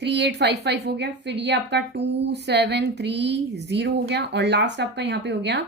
3855 हो गया। फिर ये आपका 2730 हो गया और लास्ट आपका यहाँ पे हो गया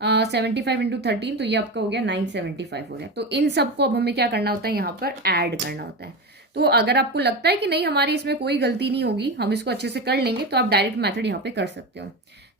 75 इंटू 13 तो ये आपका हो गया 975 हो गया। तो इन सबको अब हमें क्या करना होता है, यहाँ पर ऐड करना होता है। तो अगर आपको लगता है कि नहीं हमारी इसमें कोई गलती नहीं होगी, हम इसको अच्छे से कर लेंगे, तो आप डायरेक्ट मेथड यहाँ पे कर सकते हो।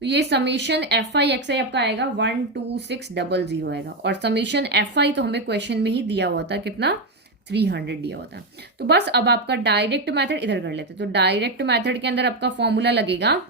तो ये समेशन एफ आई एक्स आई आपका आएगा 12600 आएगा। और समेशन एफ आई तो हमें क्वेश्चन में ही दिया हुआ था, कितना 300 दिया हुआ था। तो बस अब आपका डायरेक्ट मेथड इधर कर लेते। तो डायरेक्ट मेथड के अंदर आपका फॉर्मूला लगेगा,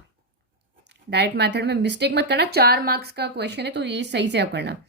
डायरेक्ट मेथड में मिस्टेक मत करना, 4 मार्क्स का क्वेश्चन है तो ये सही से आप करना।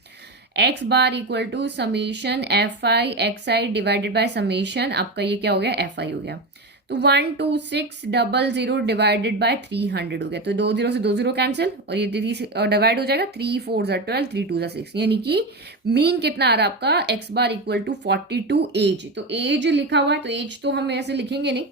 X bar equal to summation F I X I divided by summation आपका ये क्या हो गया एफ आई हो गया। तो 12600 डिवाइडेड बाय 300 हो गया। तो 2 0 से 2 0 कैंसिल और ये डिवाइड हो जाएगा 3 4 12 3 2 6, यानी कि मीन कितना आ रहा है आपका X bar equal to 42 age. तो एज लिखा हुआ है तो एज तो हम ऐसे लिखेंगे नहीं,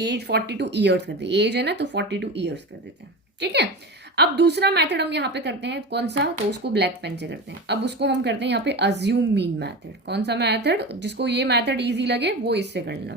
एज 42 ईयर्स कर देते, एज है ना तो 42 ईयर्स कर देते हैं, ठीक है। अब दूसरा मेथड हम यहाँ पे करते हैं, कौन सा, तो उसको ब्लैक पेन से करते हैं। अब उसको हम करते हैं यहाँ पे अज्यूम मीन मेथड। कौन सा मेथड, जिसको ये मेथड इजी लगे वो इससे कर लेना।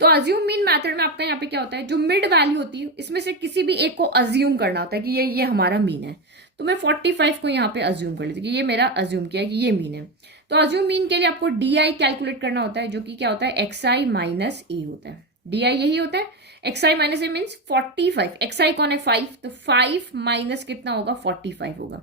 तो अज्यूम मीन मेथड में आपका यहाँ पे क्या होता है, जो मिड वैल्यू होती है इसमें से किसी भी एक को अज्यूम करना होता है कि ये हमारा मीन है। तो मैं 45 को यहाँ पे अज्यूम कर लेती हूँ कि ये मेरा अज्यूम किया कि ये मीन है। तो अज्यूम मीन के लिए आपको डी आई कैलकुलेट करना होता है, जो कि क्या होता है एक्स आई माइनस ए होता है। डी आई यही होता है, x I minus A means 45। X I कौन है 5, तो 5 माइनस कितना होगा 45 होगा।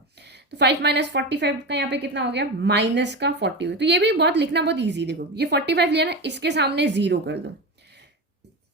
तो 5 माइनस 45 का यहाँ पे कितना हो गया माइनस का 40। तो ये भी बहुत लिखना बहुत इजी, देखो ये 45 लिया ना, इसके सामने 0 कर दो।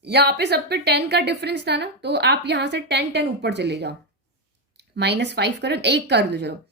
यहाँ पे सब पे 10 का डिफरेंस था ना, तो आप यहाँ से 10 10 ऊपर चले जाओ, -5 करो, 1 कर दो चलो।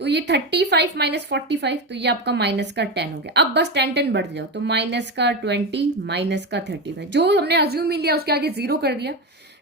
तो ये 35 माइनस 45 तो ये आपका माइनस का 10 हो गया। अब बस 10 10 बढ़ जाओ, तो माइनस का 20 माइनस का 35, जो हमने अज्यूम मीन लिया उसके आगे 0 कर दिया।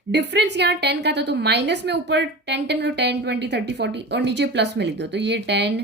डिफरेंस यहाँ 10 का था तो माइनस में ऊपर 10 10 10 20 30 40 और नीचे प्लस में लिख दो। तो ये 10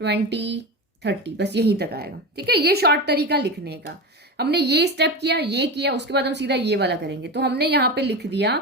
20 30 बस यहीं तक आएगा, ठीक है। ये शॉर्ट तरीका लिखने का, हमने ये स्टेप किया, ये किया, उसके बाद हम सीधा ये वाला करेंगे। तो हमने यहाँ पे लिख दिया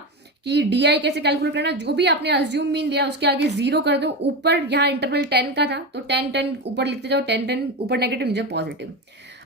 कि डी आई कैसे कैलकुलेट करना, जो भी आपने अज्यूम मीन लिया उसके आगे 0 कर दो। ऊपर यहाँ इंटरवल 10 का था तो 10 10 ऊपर लिखते जाओ, 10 10 ऊपर नेगेटिव नीचे पॉजिटिव।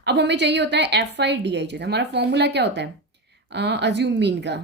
अब हमें चाहिए होता है एफ आई डी आई चाहिए। हमारा फॉर्मूला क्या होता है अज्यूम मीन का,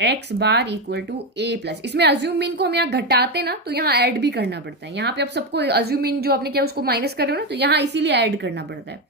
X bar equal to A plus, इसमें अज्यूम मीन को हम यहाँ घटाते ना तो यहाँ ऐड भी करना पड़ता है। यहाँ पे आप सबको अज्यूम मीन जो आपने किया उसको माइनस कर रहे हो ना, तो यहाँ इसीलिए ऐड करना पड़ता है।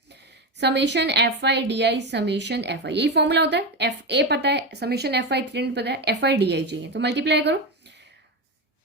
Summation F I D I summation F I, यही फॉर्मूला होता है। एफ ए पता है, समेशन एफ आई 300 पता है, एफ आई डी आई चाहिए तो मल्टीप्लाई करो।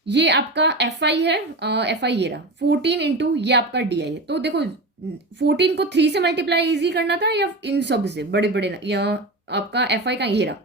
ये आपका एफ आई है, एफ आई ये रहा 14 इंटू ये आपका डी आई है। तो देखो 14 को 3 से मल्टीप्लाई इजी करना था या इन सब से बड़े बड़े, या आपका एफ आई का ये रहा,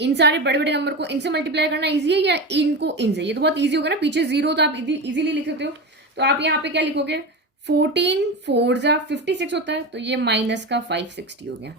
इन सारे बड़े बड़े नंबर को इनसे मल्टीप्लाई करना इजी है या इनको इनसे, ये तो बहुत इजी होगा ना, पीछे 0 तो आप इजीली लिख सकते हो। तो आप यहाँ पे क्या लिखोगे 14 4 जा 56 होता है तो ये माइनस का 560 हो गया।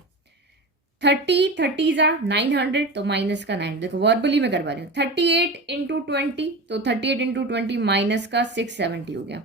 30 30 जा 900 तो माइनस का 9, देखो वर्बली में करवा रही हूँ। 38 इंटू 20 तो 38 इंटू 20 माइनस का 670 हो गया।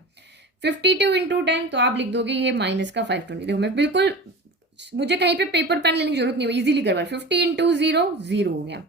52 इंटू 10 तो आप लिख दोगे ये माइनस का 520। देखो मैं बिल्कुल, मुझे कहीं पे पेपर पेन लेने की जरूरत नहीं है, इजीली करवा। 50 इंटू 0 0 हो गया।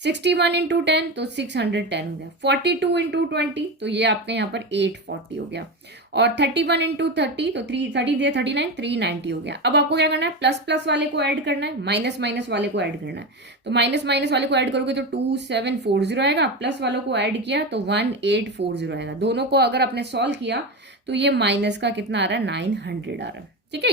61 इंटू 10 तो 610 हो गया। 42 इंटू 20 तो ये आपका यहाँ पर 840 हो गया। और 31 इंटू 30 तो 39 390 हो गया। अब आपको क्या करना है, प्लस प्लस वाले को ऐड करना है, माइनस माइनस वाले को ऐड करना है। तो माइनस माइनस वाले को ऐड करोगे तो 2740 आएगा, प्लस वालों को ऐड किया तो 1840 आएगा। दोनों को अगर आपने सॉल्व किया तो ये माइनस का कितना आ रहा है, 900 आ रहा है। ठीक है,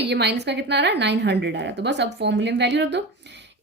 ये माइनस का कितना आ रहा है, 900 आ रहा है। तो बस अब फॉर्मूले में वैल्यू रख दो।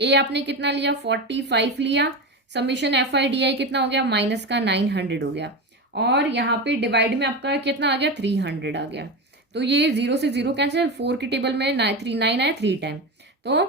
ए आपने कितना लिया, 45 लिया, समीशन एफ आई डी आई कितना हो गया, माइनस का 900 हो गया। और यहाँ पे डिवाइड में आपका कितना आ गया, 300 आ गया। तो ये 0 से 0 कैंसिल, 4 की टेबल में 9 आया 3 टाइम, तो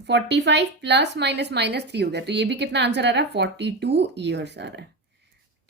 45 प्लस माइनस माइनस 3 हो गया। तो ये भी कितना आंसर आ रहा है, 42 ईयर्स आ रहा है।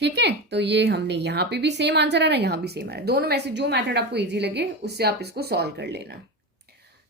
ठीक है, तो ये हमने यहाँ पे भी सेम आंसर आ रहा है, यहाँ भी सेम आ रहा है। दोनों में से जो मेथड आपको इजी लगे उससे आप इसको सॉल्व कर लेना।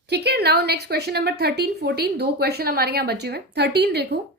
ठीक है, नाउ नेक्स्ट क्वेश्चन नंबर 13 14, दो क्वेश्चन हमारे यहाँ बचे हुए। 13 देखो,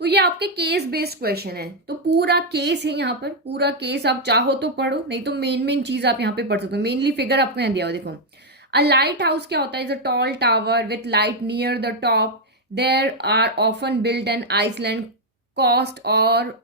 तो ये आपके केस बेस्ड क्वेश्चन है, तो पूरा केस है यहाँ पर, पूरा केस आप चाहो तो पढ़ो, नहीं तो मेन चीज आप यहाँ पे पढ़ सकते हो। मेनली फिगर आपको यहाँ दिया हो, देखो अ लाइट हाउस क्या होता है, is a tall tower with light near the top, there are often built an island coast और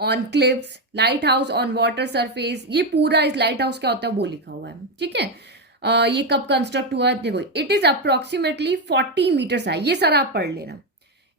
on cliffs, lighthouse on water surface. ये पूरा इस लाइट हाउस क्या होता है वो लिखा हुआ है। ठीक है, ये कब कंस्ट्रक्ट हुआ है, देखो इट इज अप्रोक्सीमेटली 40 मीटर्स है, ये सारा आप पढ़ लेना।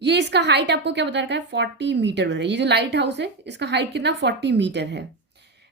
ये इसका हाइट आपको क्या बता रखा है, 40 मीटर बता रहा है। ये जो लाइट हाउस है इसका हाइट कितना, 40 मीटर है।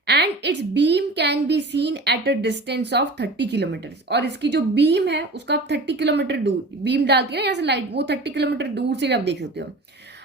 And it's beam can be seen at a distance of 30 kilometre. और इसकी जो बीम है उसका आप 30 किलोमीटर दूर बीम डालती है ना यहाँ से लाइट, वो 30 किलोमीटर दूर से भी आप देख सकते हो।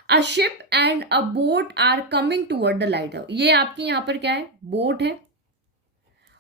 A ship and a boat are coming toward the lighthouse. ये आपकी यहाँ पर क्या है, बोट है,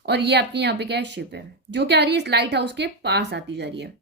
और ये आपकी यहाँ पे क्या है, शिप है, जो क्या आ रही है इस लाइट हाउस के पास आती जा रही है।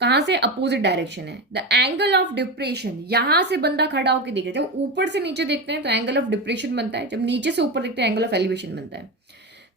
कहां से, अपोजिट डायरेक्शन है। द एंगल ऑफ डिप्रेशन, यहां से बंदा खड़ा होकर देख रहा है। जब ऊपर से नीचे देखते हैं तो एंगल ऑफ डिप्रेशन बनता है, जब नीचे से ऊपर देखते हैं एंगल ऑफ एलिवेशन बनता है।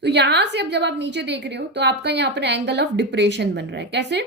तो यहां से अब जब आप नीचे देख रहे हो तो आपका यहाँ पर एंगल ऑफ डिप्रेशन बन रहा है। कैसे,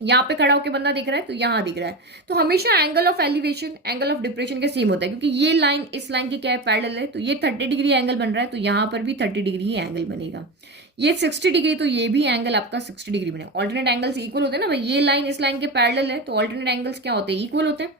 यहाँ पे खड़ा होकर बंदा दिख रहा है तो यहाँ दिख रहा है। तो हमेशा angle of elevation angle of depression के सेम होता है, क्योंकि ये लाइन इस लाइन की क्या है, पैरेलल है। तो ये 30 डिग्री एंगल बन रहा है, तो यहाँ पर भी 30 डिग्री ही एंगल बनेगा। ये 60 डिग्री, तो ये भी एंगल आपका 60 डिग्री बनेगा। ऑल्टरनेट एंगल्स इक्वल होते हैं ना भाई, ये लाइन इस लाइन के पैरेलल है, तो ऑल्टरनेट एंगल्स क्या होते हैं, इक्वल होते हैं।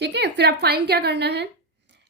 ठीक है, फिर आप फाइंड क्या करना है,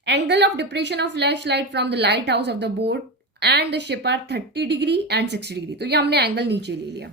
angle of depression of flash light from the lighthouse of the boat and the ship are 30 degree and 60 degree. तो ये हमने एंगल नीचे ले लिया।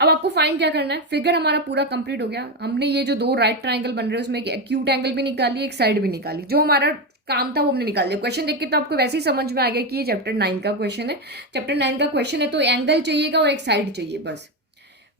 अब आपको फाइंड क्या करना है, फिगर हमारा पूरा कंप्लीट हो गया। हमने ये जो दो राइट ट्राइंगल बन रहे हैं उसमें एक एक्यूट एंगल भी निकाली, एक साइड भी निकाली। जो हमारा काम था वो हमने निकाल दिया। क्वेश्चन देख के तो आपको वैसे ही समझ में आ गया कि ये चैप्टर 9 का क्वेश्चन है। चैप्टर 9 का क्वेश्चन है तो एंगल चाहिएगा और एक साइड चाहिए बस।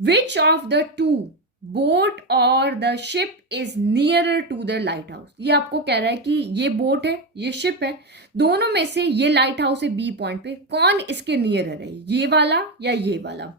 Which of the two, boat और the ship is nearer to the lighthouse. ये आपको कह रहा है कि ये बोट है ये शिप है, दोनों में से ये लाइट हाउस है बी पॉइंट पे, कौन इसके नियरर है, ये वाला या ये वाला।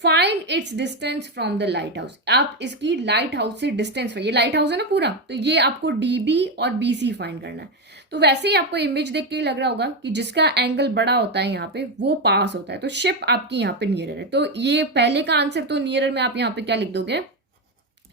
Find its distance from the light house. आप इसकी लाइट हाउस से डिस्टेंस, ये लाइट हाउस है ना पूरा, तो ये आपको डीबी और बीसी फाइंड करना है। तो वैसे ही आपको इमेज देख के लग रहा होगा कि जिसका एंगल बड़ा होता है यहाँ पे वो पास होता है। तो शिप आपकी यहाँ पे नियरर है, तो ये पहले का आंसर तो नियरर में आप यहाँ पे क्या लिख दोगे,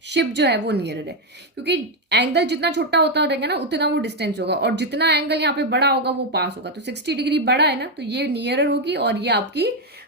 शिप जो है वो नियरर है, क्योंकि एंगल जितना छोटा होता रहेगा ना उतना वो डिस्टेंस होगा, और जितना एंगल यहाँ पे बड़ा होगा वो पास होगा। तो 60 डिग्री बड़ा है ना, तो ये नियरर होगी और ये आपकी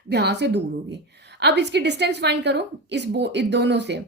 यहाँ से दूर होगी। अब इसकी डिस्टेंस फाइंड करो इस दोनों से।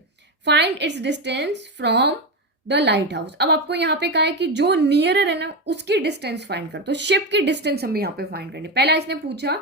Find its distance from the light house. अब आपको यहाँ पे कहा है कि जो नियरर है ना उसकी डिस्टेंस फाइंड कर, तो शिप की डिस्टेंस हमें यहाँ पे फाइंड करनी। पहला इसने पूछा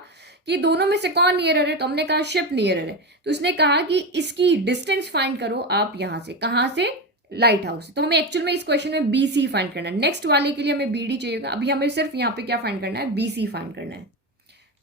कि दोनों में से कौन नियरर है, तो हमने कहा शिप नियरर है। तो इसने कहा कि इसकी डिस्टेंस फाइंड करो आप यहाँ से, कहाँ से, लाइट हाउस। तो हमें एक्चुअल में इस क्वेश्चन में बीसी फाइंड करना है। नेक्स्ट वाले के लिए हमें बीडी चाहिएगा, अभी हमें सिर्फ यहाँ पे क्या फाइंड करना है, बीसी फाइंड करना है।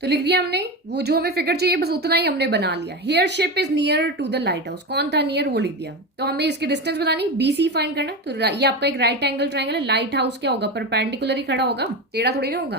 तो लिख दिया हमने, वो जो हमें फिगर चाहिए बस उतना ही हमने बना लिया। Here ship is near to the lighthouse, कौन था नियर वो लिख दिया। तो हमें इसकी डिस्टेंस बतानी, बीसी फाइंड करना। तो ये आपका एक राइट एंगल ट्राइंगल है, लाइट हाउस क्या होगा, परपेंडिकुलर ही खड़ा होगा, टेढ़ा थोड़ी ना होगा।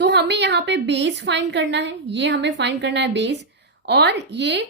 तो हमें यहाँ पे बेस फाइंड करना है, ये हमें फाइंड करना है बेस, और ये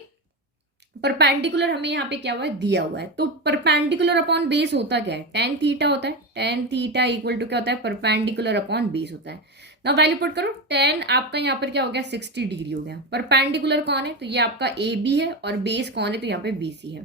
परपेंडिकुलर हमें यहाँ पे क्या हुआ है, दिया हुआ है। तो परपेंडिकुलर अपॉन बेस होता क्या है, टेन थीटा होता है। टेन थीटा इक्वल टू क्या होता है, परपेंडिकुलर अपॉन बेस होता है ना। वैल्यू पुट करो, 10 आपका यहाँ पर क्या हो गया, 60 डिग्री हो गया। परपेंडिकुलर कौन है, तो ये आपका ए बी है, और बेस कौन है, तो यहाँ पे बीसी है।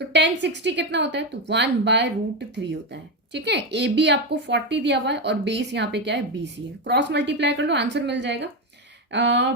तो 10 60 कितना होता है, तो 1/√3 होता है। ठीक है, ए बी आपको 40 दिया हुआ है और बेस यहाँ पे क्या है, बीसी है। क्रॉस मल्टीप्लाई कर लो, आंसर मिल जाएगा।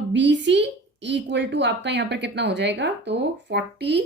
बीसी इक्वल टू आपका यहाँ पर कितना हो जाएगा, तो 40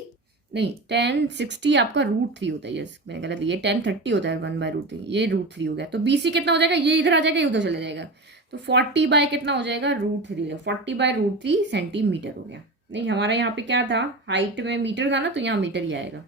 नहीं, 1060 आपका √3 होता है, यस मैंने गलत, ये 1030 होता है 1/√3, ये √3 हो गया। तो BC कितना हो जाएगा, ये इधर आ जाएगा, ये उधर चला जाएगा, तो 40 बाय कितना हो जाएगा, √3, 40/√3 सेंटीमीटर हो गया। नहीं, हमारा यहाँ पे क्या था, हाइट में मीटर था ना, तो यहाँ मीटर ही आएगा।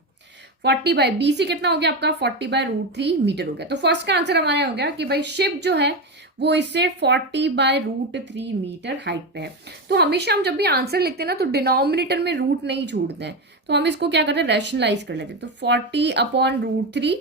40/BC कितना हो गया आपका, 40/√3 मीटर हो गया। तो फर्स्ट का आंसर हमारा हो गया कि भाई शिप जो है वो इससे 40/√3 मीटर हाइट पे है। तो हमेशा हम जब भी आंसर लिखते हैं ना, तो डिनोमिनेटर में रूट नहीं छोड़ते हैं, तो हम इसको क्या करते हैं, रैशनलाइज कर लेते हैं। तो 40/√3,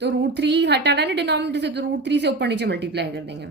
तो √3 हटाना है डिनोमिनेटर से, तो √3 से ऊपर नीचे मल्टीप्लाई कर देंगे,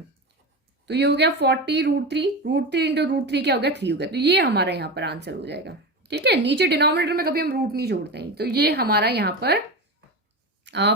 तो ये हो गया 40√3, √3 इंटू √3 क्या हो गया, 3 हो गया। तो ये हमारा यहाँ पर आंसर हो जाएगा। ठीक है, नीचे डिनोमिनेटर में कभी हम रूट नहीं छोड़ते हैं, तो ये हमारा यहाँ पर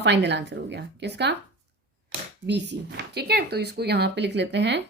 फाइनल आंसर हो गया किसका, BC। ठीक है, तो इसको यहाँ पे लिख लेते हैं,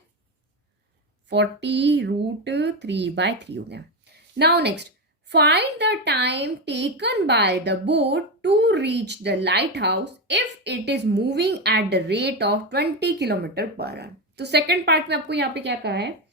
40√3/3 हो गया। Now next, find the time taken by the boat to reach the lighthouse if it is moving at the rate of 20 km/h। तो सेकेंड पार्ट में आपको यहाँ पे क्या कहा है,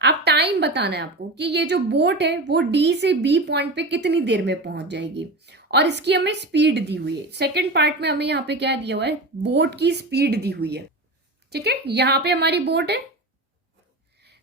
आप टाइम बताना है आपको कि ये जो बोट है वो D से B पॉइंट पे कितनी देर में पहुंच जाएगी, और इसकी हमें स्पीड दी हुई है। सेकंड पार्ट में हमें यहाँ पे क्या दिया हुआ है, बोट की स्पीड दी हुई है। ठीक है, यहाँ पे हमारी बोट है,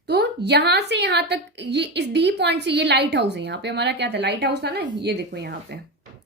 तो यहां से यहां तक ये इस D पॉइंट से, ये लाइट हाउस है, यहाँ पे हमारा क्या था, लाइट हाउस था ना, ये देखो यहाँ पे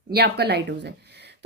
ये आपका लाइट हाउस है।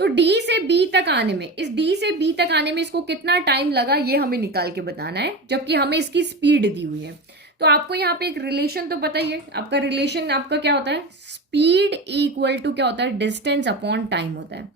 तो D से B तक आने में, इस D से B तक आने में इसको कितना टाइम लगा, ये हमें निकाल के बताना है, जबकि हमें इसकी स्पीड दी हुई है। तो आपको यहाँ पे एक रिलेशन तो पता ही है, आपका रिलेशन आपका क्या होता है, स्पीड इक्वल टू क्या होता है, डिस्टेंस अपॉन टाइम होता है।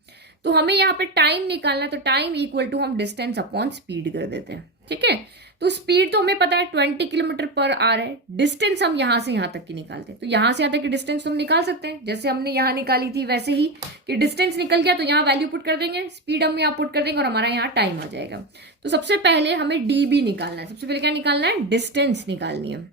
तो हमें यहाँ पे टाइम निकालना है, तो टाइम इक्वल टू हम डिस्टेंस अपॉन स्पीड कर देते हैं। ठीक है, तो स्पीड तो हमें पता है 20 km/h है, डिस्टेंस हम यहां से यहां तक की निकालते हैं। तो यहां से यहां तक की डिस्टेंस तो हम निकाल सकते हैं, जैसे हमने यहां निकाली थी वैसे ही, कि डिस्टेंस निकल गया तो यहां वैल्यू पुट कर देंगे, स्पीड हम यहां पुट कर देंगे और हमारा यहाँ टाइम आ जाएगा। तो सबसे पहले हमें DB निकालना है, सबसे पहले क्या निकालना है, डिस्टेंस निकालनी है,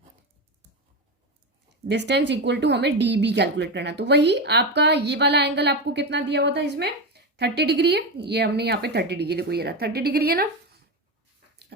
डिस्टेंस इक्वल टू हमें DB कैलकुलेट करना है। तो वही आपका ये वाला एंगल आपको कितना दिया हुआ था, इसमें 30 डिग्री है, ये हमने यहाँ पे 30 डिग्री, देखो ये रहा 30 डिग्री है ना,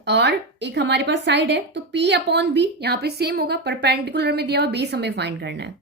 और एक हमारे पास साइड है, तो P/B यहाँ पे सेम होगा, परपेंडिकुलर में दिया हुआ, बेस हमें फाइंड करना है।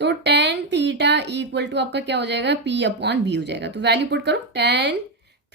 तो tan थीटा इक्वल टू आपका क्या हो जाएगा, P/B हो जाएगा। तो वैल्यू पुट करो, tan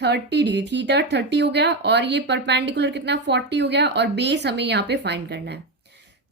30 डिग्री, थीटा 30 हो गया, और ये परपेंडिकुलर कितना 40 हो गया, और बेस हमें यहाँ पे फाइंड करना है।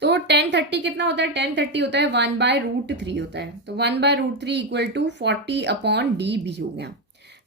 तो tan 30 कितना होता है, tan 30 होता है 1/√3 होता है, तो 1/√3 इक्वल टू 40/DB हो गया।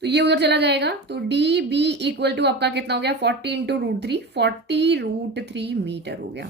तो ये उधर चला जाएगा, तो DB इक्वल टू आपका कितना हो गया, 40 इंटू √3, 40√3 मीटर हो गया।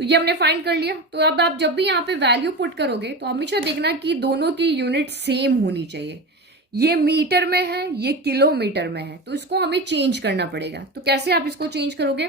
तो ये हमने फाइंड कर लिया। तो अब आप जब भी यहाँ पे वैल्यू पुट करोगे, तो हमेशा देखना कि दोनों की यूनिट सेम होनी चाहिए। ये मीटर में है, ये किलोमीटर में है, तो इसको हमें चेंज करना पड़ेगा। तो कैसे आप इसको चेंज करोगे,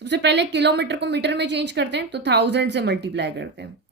सबसे पहले किलोमीटर को मीटर में चेंज करते हैं, तो 1000 से मल्टीप्लाई करते हैं,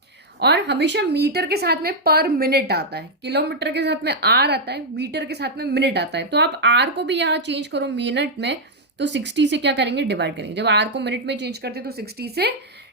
और हमेशा मीटर के साथ में पर मिनट आता है, किलोमीटर के साथ में आर आता है, मीटर के साथ में मिनट आता है। तो आप आर को भी यहाँ चेंज करो मिनट में, तो 60 से क्या करेंगे, डिवाइड करेंगे। जब आर को मिनट में चेंज करते हैं तो 60 से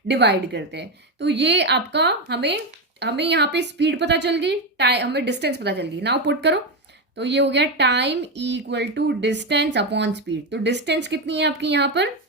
डिवाइड करते हैं। तो ये आपका हमें यहाँ पे स्पीड पता चल गई, हमें डिस्टेंस पता चल गई। नाउ पुट करो, तो ये हो गया time equal to distance upon speed. तो डिस्टेंस कितनी है आपकी यहाँ पर,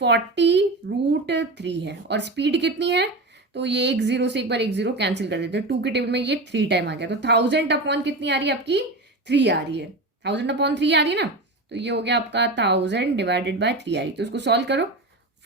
40√3 है, और स्पीड कितनी है, तो ये एक जीरो से एक बार एक जीरो कैंसिल कर देते हैं, 2 के टेबल में ये 3 टाइम आ गया। तो 1000 अपॉन कितनी आ रही है आपकी, 3 आ रही है, 1000/3 आ रही है ना। तो ये हो गया आपका 1000 डिवाइडेड बाय 3 आ रही। तो इसको सॉल्व करो,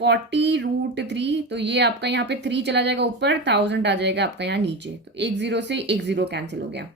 40√3, तो ये आपका यहाँ पे 3 चला जाएगा ऊपर, 1000 आ जाएगा आपका यहाँ नीचे, तो एक जीरो से एक जीरो कैंसिल हो गया।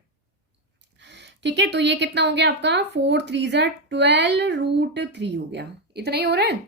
ठीक है, तो ये कितना हो गया आपका, 4 3 12√3 हो गया, इतना ही हो रहा है।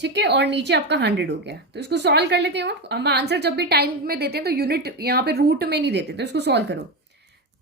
ठीक है, और नीचे आपका 100 हो गया। तो इसको सॉल्व कर लेते हैं, और हम आंसर जब भी टाइम में देते हैं तो यूनिट यहाँ पे रूट में नहीं देते, तो इसको सॉल्व करो।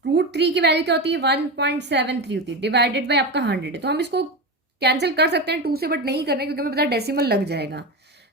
√3 की वैल्यू क्या होती है, 1.73 होती है, डिवाइडेड बाय आपका 100 है। तो हम इसको कैंसिल कर सकते हैं 2 से, बट नहीं करने, क्योंकि हमें पता है डेसिमल लग जाएगा।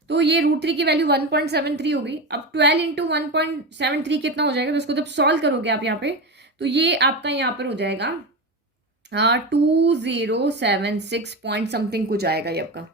तो ये √3 की वैल्यू 1.73 हो गई। अब 12 इंटू 1.73 कितना हो जाएगा, तो इसको जब सॉल्व करोगे आप यहाँ पे, तो ये आपका यहाँ पर हो जाएगा 2076 पॉइंट समथिंग कुछ आएगा ये आपका।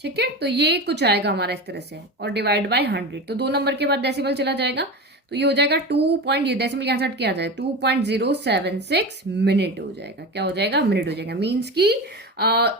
ठीक है, तो ये कुछ आएगा हमारा इस तरह से, और डिवाइड बाय 100, तो 2 नंबर के बाद डेसिमल चला जाएगा, तो ये हो जाएगा 2 पॉइंट, ये डेसिमल यहाँ से हट के आ जाएगा, 2.076 मिनट हो जाएगा। क्या हो जाएगा, मिनट हो जाएगा। मीन्स कि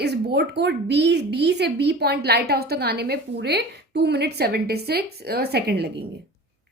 इस बोट को D से B पॉइंट लाइट हाउस तक आने में पूरे 2 मिनट 76 सेकेंड लगेंगे।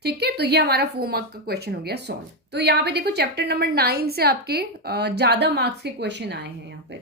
ठीक है, तो ये हमारा 4 मार्क का क्वेश्चन हो गया सॉल्व। तो यहाँ पे देखो चैप्टर नंबर 9 से आपके ज्यादा मार्क्स के क्वेश्चन आए हैं यहाँ पे।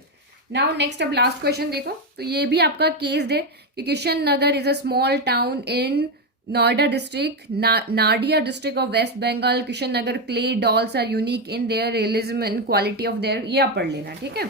नाउ नेक्स्ट अब लास्ट क्वेश्चन देखो, तो ये भी आपका केस है कि Kishan Nagar is a small town in Noida district, Nadia district of West Bengal. Kishan Nagar clay dolls are unique in their realism and quality of their, ये आप पढ़ लेना, ठीक है।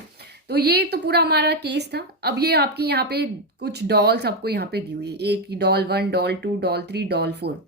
तो ये तो पूरा हमारा केस था। अब ये आपकी यहाँ पे कुछ डॉल्स आपको यहाँ पे दी हुई है, एक doll 1, doll 2, doll 3, doll 4।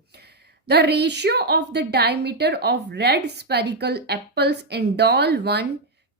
The ratio of the diameter of red spherical apples in doll 1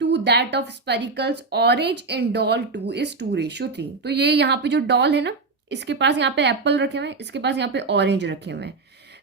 to that of sphericals orange in doll 2 is 2:3। तो ये यहाँ पे जो डॉल है ना, इसके पास यहाँ पे एप्पल रखे हुए हैं, इसके पास यहाँ पे ऑरेंज रखे हुए हैं।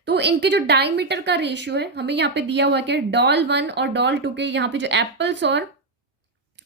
तो इनके जो डायमीटर का रेशियो है हमें यहाँ पे दिया हुआ है, डॉल 1 और डॉल 2 के यहाँ पे जो एप्पल्स और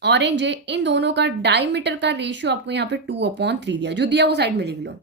ऑरेंज है, इन दोनों का डायमीटर का रेशियो आपको यहाँ पे 2/3 दिया, जो दिया वो साइड में लिख लो।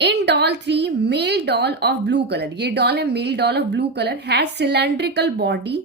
In doll 3 male doll of blue colour, ये डॉल है male doll of blue colour, has cylindrical body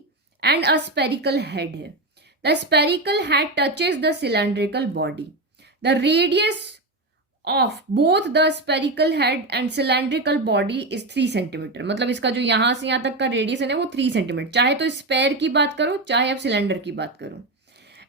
and a spherical head है। The spherical head touches the cylindrical body. The radius of both the spherical head and cylindrical body is 3 centimetre. मतलब इसका जो यहां से यहां तक का रेडियस है ना वो 3 सेंटीमीटर, चाहे तो स्पेयर की बात करो चाहे आप सिलेंडर की बात करो।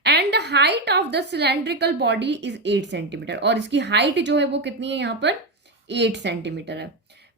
And the height of the cylindrical body is 8 centimetre, और इसकी हाइट जो है वो कितनी है यहाँ पर 8 सेंटीमीटर है।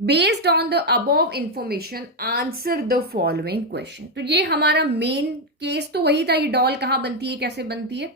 Based on the above information answer the following question. तो ये हमारा मेन केस तो वही था, ये डॉल कहाँ बनती है कैसे बनती है,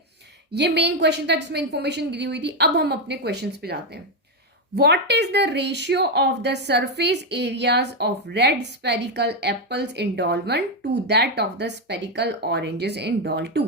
ये मेन क्वेश्चन था जिसमें इंफॉर्मेशन दी हुई थी। अब हम अपने क्वेश्चंस पे जाते हैं। What is the ratio of the surface areas of red spherical apples in doll 1 to that of the spherical oranges in doll 2?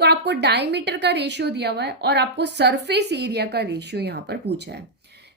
तो आपको डायमीटर का रेशियो दिया हुआ है और आपको सरफेस एरिया का रेशियो यहाँ पर पूछा है।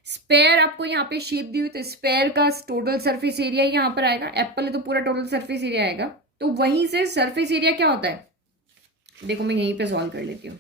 स्पेयर आपको यहाँ पे शेप दी हुई, तो स्पेयर का टोटल सरफेस एरिया यहाँ पर आएगा, एप्पल है तो पूरा टोटल सरफेस एरिया आएगा। तो वहीं से सरफेस एरिया क्या होता है, देखो मैं यहीं पे सॉल्व कर लेती हूँ।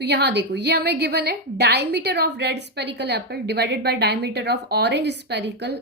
तो यहां देखो ये हमें गिवन है, diameter of red spherical apple divided by diameter of orange spherical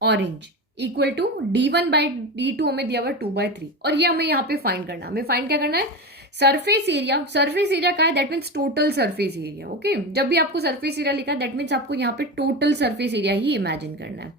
orange equal to D1 by D2 हमें दिया हुआ 2/3, और ये हमें यहाँ पे फाइंड करना है। हमें फाइंड क्या करना है, सरफेस एरिया। सरफेस एरिया का है that means total surface area. Okay, जब भी आपको सरफेस एरिया लिखा है दैट मीन्स आपको यहाँ पे टोटल सरफेस एरिया ही इमेजिन करना है।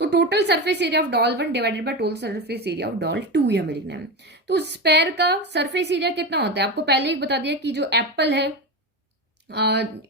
तो total surface area of doll 1 divided by total surface area of doll 2 ये हमें लिखना है। तो स्पेयर का सरफेस एरिया कितना होता है, आपको पहले ही बता दिया कि जो एप्पल है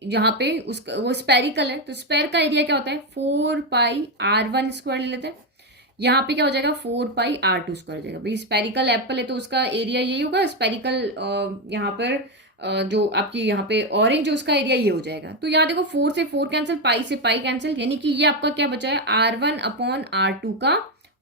यहाँ पे उसका वो स्पेरिकल है, तो स्पेयर का एरिया क्या होता है 4πr1 स्क्वायर ले लेते हैं। यहाँ पे क्या हो जाएगा 4πr2 स्क्वायर हो जाएगा। भाई स्पेरिकल एप्पल है तो उसका एरिया यही होगा, स्पेरिकल यहाँ पर जो आपकी यहाँ पे ऑरेंज है उसका एरिया ये हो जाएगा। तो यहाँ देखो 4 से 4 कैंसिल, पाई से पाई कैंसिल, यानी कि ये आपका क्या बचा है R1/R2 का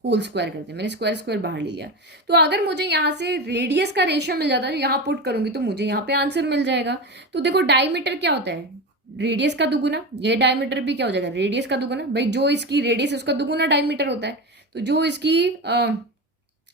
होल स्क्वायर करते हैं। मैंने स्क्वायर स्क्वायर बाहर ले लिया। तो अगर मुझे यहाँ से रेडियस का रेशियो मिल जाता है, यहाँ पुट करूंगी तो मुझे यहाँ पे आंसर मिल जाएगा। तो देखो डायमीटर क्या होता है, रेडियस का दुगुना, ये डायमीटर भी क्या हो जाएगा रेडियस का दुगुना। भाई जो इसकी रेडियस है उसका दुगुना डायमीटर होता है, तो जो इसकी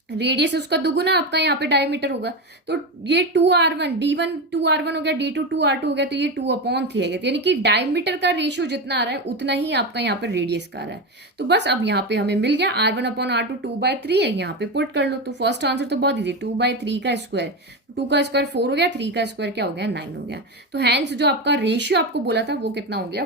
रेडियस है उसका दुगुना आपका यहाँ पे डायमीटर होगा। तो ये 2r1 D1 2r1 हो गया, D2 2r2 हो गया, तो ये 2/3 है। यानी कि डायमीटर का रेशियो जितना आ रहा है उतना ही आपका यहाँ पर रेडियस का आ रहा है। तो बस अब यहाँ पे हमें मिल गया R1/R2 2/3 है, यहाँ पे पुट कर लो। तो फर्स्ट आंसर तो बहुत इजी, 2/3 का स्क्वायर, 2 का स्क्वायर 4 हो गया, 3 का स्क्वायर क्या हो गया 9 हो गया। तो हैंस जो आपका रेशियो आपको बोला था वो कितना हो गया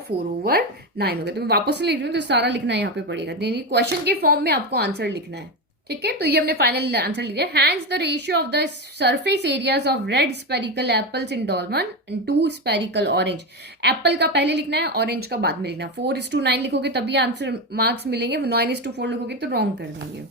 4/9 हो गया। तो मैं वापस लिख रही हूँ, तो सारा लिखना यहाँ पे पड़ेगा, क्वेश्चन के फॉर्म में आपको आंसर लिखना है। ठीक है, तो ये हमने फाइनल आंसर लिया। Hence the ratio of the surface areas of red spherical apples in doll 1 and 2 spherical orange. Apple का पहले लिखना है, ऑरेंज का बाद में लिखना। 4:9 लिखोगे तभी आंसर मार्क्स मिलेंगे, 9:4 लिखोगे तो रॉन्ग कर देंगे।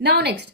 Now next,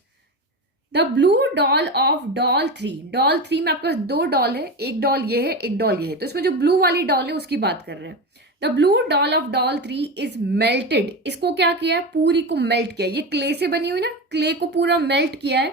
the blue doll of doll 3। Doll 3 में आपके पास 2 डॉल है, एक डॉल ये है एक डॉल ये है। तो इसमें जो ब्लू वाली डॉल है उसकी बात कर रहे हैं। The blue doll of doll 3 is melted. इसको क्या किया है, पूरी को मेल्ट किया। ये क्ले से बनी हुई ना, क्ले को पूरा मेल्ट किया है।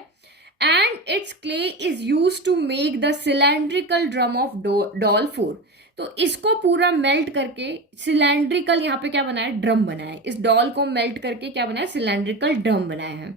And its clay is use to make the cylindrical drum of doll 4। तो इसको पूरा मेल्ट करके सिलेंड्रिकल यहाँ पे क्या बनाया है, ड्रम बनाया है। इस डॉल को मेल्ट करके क्या बनाया, सिलेंड्रिकल ड्रम बनाया है।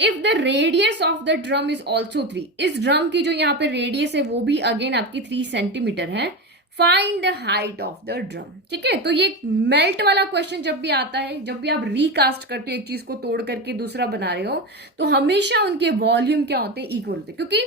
If the radius of the drum is also 3, इस ड्रम की जो यहाँ पे रेडियस है वो भी अगेन आपकी 3 सेंटीमीटर है। Find the height of the drum. ठीक है, तो ये मेल्ट वाला क्वेश्चन जब भी आता है, जब भी आप रिकास्ट करते हो, एक चीज को तोड़ करके दूसरा बना रहे हो, तो हमेशा उनके वॉल्यूम क्या होते हैं, इक्वल होते हैं, क्योंकि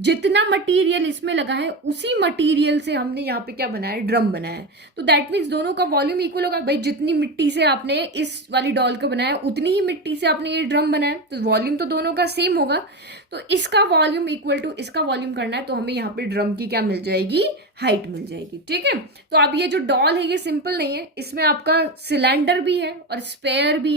जितना मटेरियल इसमें लगा है उसी मटेरियल से हमने यहाँ पे क्या बनाया है, ड्रम बनाया है। तो दैट मीन्स दोनों का वॉल्यूम इक्वल होगा। भाई जितनी मिट्टी से आपने इस वाली डॉल को बनाया उतनी ही मिट्टी से आपने ये ड्रम बनाया, तो वॉल्यूम तो दोनों का सेम होगा। तो इसका वॉल्यूम इक्वल टू इसका वॉल्यूम करना है, तो हमें यहाँ पे ड्रम की क्या मिल जाएगी, हाइट मिल जाएगी। ठीक है, तो अब ये जो डॉल है ये सिंपल नहीं है, इसमें आपका सिलेंडर भी है और स्पेयर भी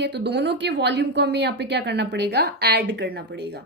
है, तो दोनों के वॉल्यूम को हमें यहाँ पे क्या करना पड़ेगा, ऐड करना पड़ेगा।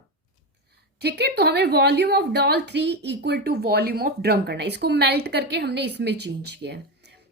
ठीक है, तो हमें volume of doll 3 equal to volume of drum करना है। इसको मेल्ट करके हमने इसमें चेंज किया है।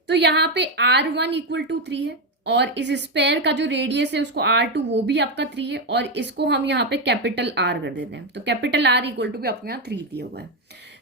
तो यहाँ पे R1 इक्वल टू 3 है, और इस स्पेयर का जो रेडियस है उसको R2 वो भी आपका 3 है, और इसको हम यहाँ पे कैपिटल R कर देते हैं। तो कैपिटल R इक्वल टू भी आपके यहाँ 3 दिया हुआ है।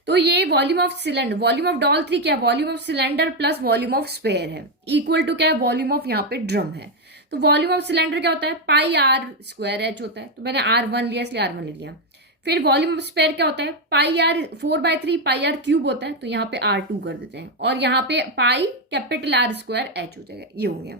तो ये volume of cylinder, volume of doll 3 क्या है, volume of cylinder plus volume of sphere है, इक्वल टू क्या है, वॉल्यूम ऑफ यहाँ पे ड्रम है। तो वॉल्यूम ऑफ सिलेंडर क्या होता है, पाई R स्क्वायर H होता है, तो मैंने R1 लिया इसलिए R1 ले लिया। फिर वॉल्यूम ऑफ स्पेयर क्या होता है, पाई R 4/3 पाई R क्यूब होता है, तो यहाँ पे R2 कर देते हैं, और यहाँ पे पाई कैपिटल R स्क्वायर H हो जाएगा। ये हो गया।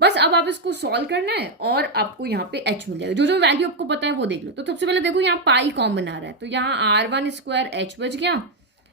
बस अब आप इसको सॉल्व करना है और आपको यहाँ पे H मिल जाएगा। जो जो वैल्यू आपको पता है वो देख लो। तो सबसे पहले देखो यहाँ पाई कॉमन आ रहा है, तो यहाँ R1 स्क्वायर H बच गया,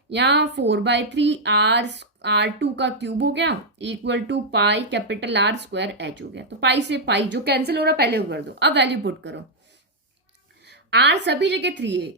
यहाँ 4/3 R2 का क्यूब हो गया, equal to pi capital R square H हो गया। तो पाई से पाई जो कैंसिल हो रहा है पहले वो कर दो। अब वैल्यू पुट करो। R सभी जगह 3 है,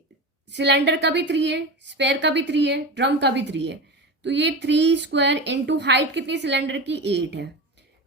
सिलेंडर का भी 3 है, स्पेयर का भी 3 है, ड्रम का भी 3 है, तो ये 3 स्क्वायर इंटू हाइट कितनी सिलेंडर की 8 है,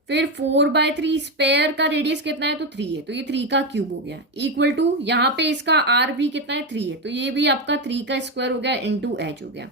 फिर 4/3 स्पेयर का रेडियस कितना है, तो 3 है, तो ये 3 का क्यूब हो गया, इक्वल टू यहाँ पे इसका R भी कितना है, 3 है, तो ये भी आपका 3 का स्क्वायर हो गया इंटू H हो गया।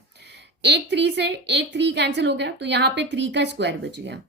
एक 3 से एक 3 कैंसिल हो गया, तो यहाँ पे 3 का स्क्वायर बच गया।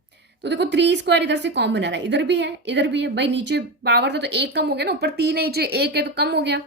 तो देखो 3 स्क्वायर इधर से कॉमन आ रहा है, इधर भी है इधर भी है। भाई नीचे पावर था तो एक कम हो गया ना, ऊपर 3 है नीचे 1 है तो कम हो गया।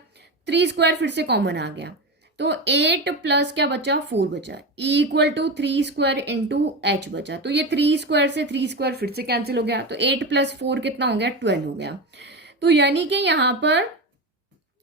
3 स्क्वायर फिर से कॉमन आ गया, तो 8 प्लस क्या बचा, 4 बचा, equal to 3 square into H बचा। तो ये 3 स्क्वायर से 3 स्क्वायर फिर से कैंसिल हो गया, तो 8 प्लस 4 कितना हो गया, 12 हो गया। तो यानी कि यहाँ पर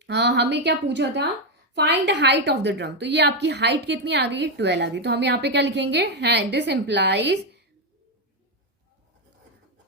हमें क्या पूछा था, find height of the drum. तो ये आपकी हाइट कितनी आ गई, 12 आ गई। तो हम यहाँ पे क्या लिखेंगे, है this implies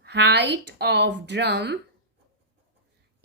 height of drum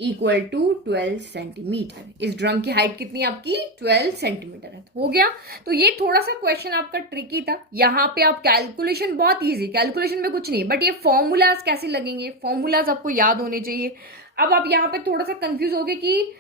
equal to 12 centimetre. इस ड्रम की हाइट कितनी आपकी, 12 सेंटीमीटर है। हो गया। तो ये थोड़ा सा क्वेश्चन आपका ट्रिकी था। यहाँ पे आप कैलकुलेशन बहुत इजी, कैलकुलेशन में कुछ नहीं, बट ये फॉर्मूलाज कैसे लगेंगे, फॉर्मूलाज आपको याद होने चाहिए। अब आप यहाँ पे थोड़ा सा कंफ्यूज हो गए कि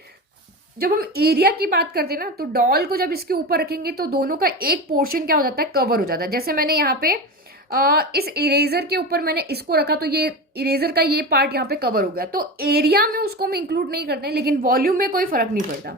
जब हम एरिया की बात करते हैं ना, तो डॉल को जब इसके ऊपर रखेंगे तो दोनों का एक पोर्शन क्या हो जाता है, कवर हो जाता है। जैसे मैंने यहाँ पे इस इरेजर के ऊपर मैंने इसको रखा, तो ये इरेजर का ये पार्ट यहाँ पे कवर हो गया। तो एरिया में उसको हम इंक्लूड नहीं करते हैं, लेकिन वॉल्यूम में कोई फर्क नहीं पड़ता।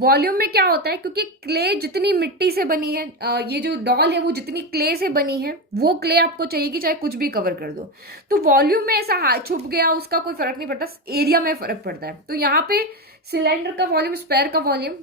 वॉल्यूम में क्या होता है, क्योंकि क्ले जितनी मिट्टी से बनी है, ये जो डॉल है वो जितनी क्ले से बनी है, वो क्ले आपको चाहिए कि चाहे कुछ भी कवर कर दो। तो वॉल्यूम में ऐसा छुप गया उसका कोई फर्क नहीं पड़ता, एरिया में फर्क पड़ता है। तो यहाँ पे सिलेंडर का वॉल्यूम, स्पेयर का वॉल्यूम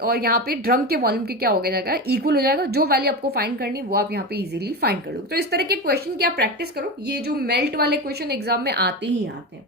और यहाँ पे ड्रम के वॉल्यूम के क्या हो जाएगा, इक्वल हो जाएगा। जो वैल्यू आपको फाइंड करनी वो आप यहाँ पे इजीली फाइंड कर लोगे। तो इस तरह के क्वेश्चन की आप प्रैक्टिस करो, ये जो मेल्ट वाले क्वेश्चन एग्जाम में आते ही आते हैं।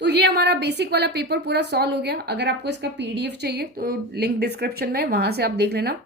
तो ये हमारा बेसिक वाला पेपर पूरा सॉल्व हो गया। अगर आपको इसका PDF चाहिए तो लिंक डिस्क्रिप्शन में, वहां से आप देख लेना।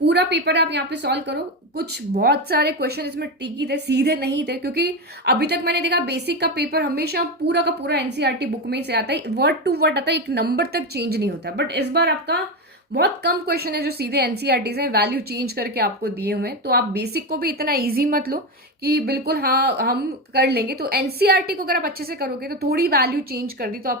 पूरा पेपर आप यहाँ पे सॉल्व करो। कुछ बहुत सारे क्वेश्चन इसमें ट्रिकी थे, सीधे नहीं थे, क्योंकि अभी तक मैंने देखा बेसिक का पेपर हमेशा पूरा का पूरा NCERT बुक में से आता है, वर्ड टू वर्ड आता है, एक नंबर तक चेंज नहीं होता। बट इस बार आपका बहुत कम क्वेश्चन है जो सीधे NCERT से वैल्यू चेंज करके आपको दिए हुए हैं। तो आप बेसिक को भी इतना इजी मत लो कि बिल्कुल हाँ हम कर लेंगे। तो NCERT को अगर आप अच्छे से करोगे तो थोड़ी वैल्यू चेंज कर दी तो आप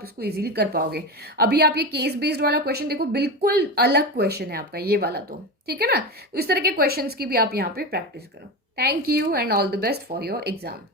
इसको इजीली कर पाओगे। अभी आप ये केस बेस्ड वाला क्वेश्चन देखो, बिल्कुल अलग क्वेश्चन है आपका ये वाला, तो ठीक है ना। तो इस तरह के क्वेश्चंस की भी आप यहाँ पे प्रैक्टिस करो। Thank you and all the best for your exam.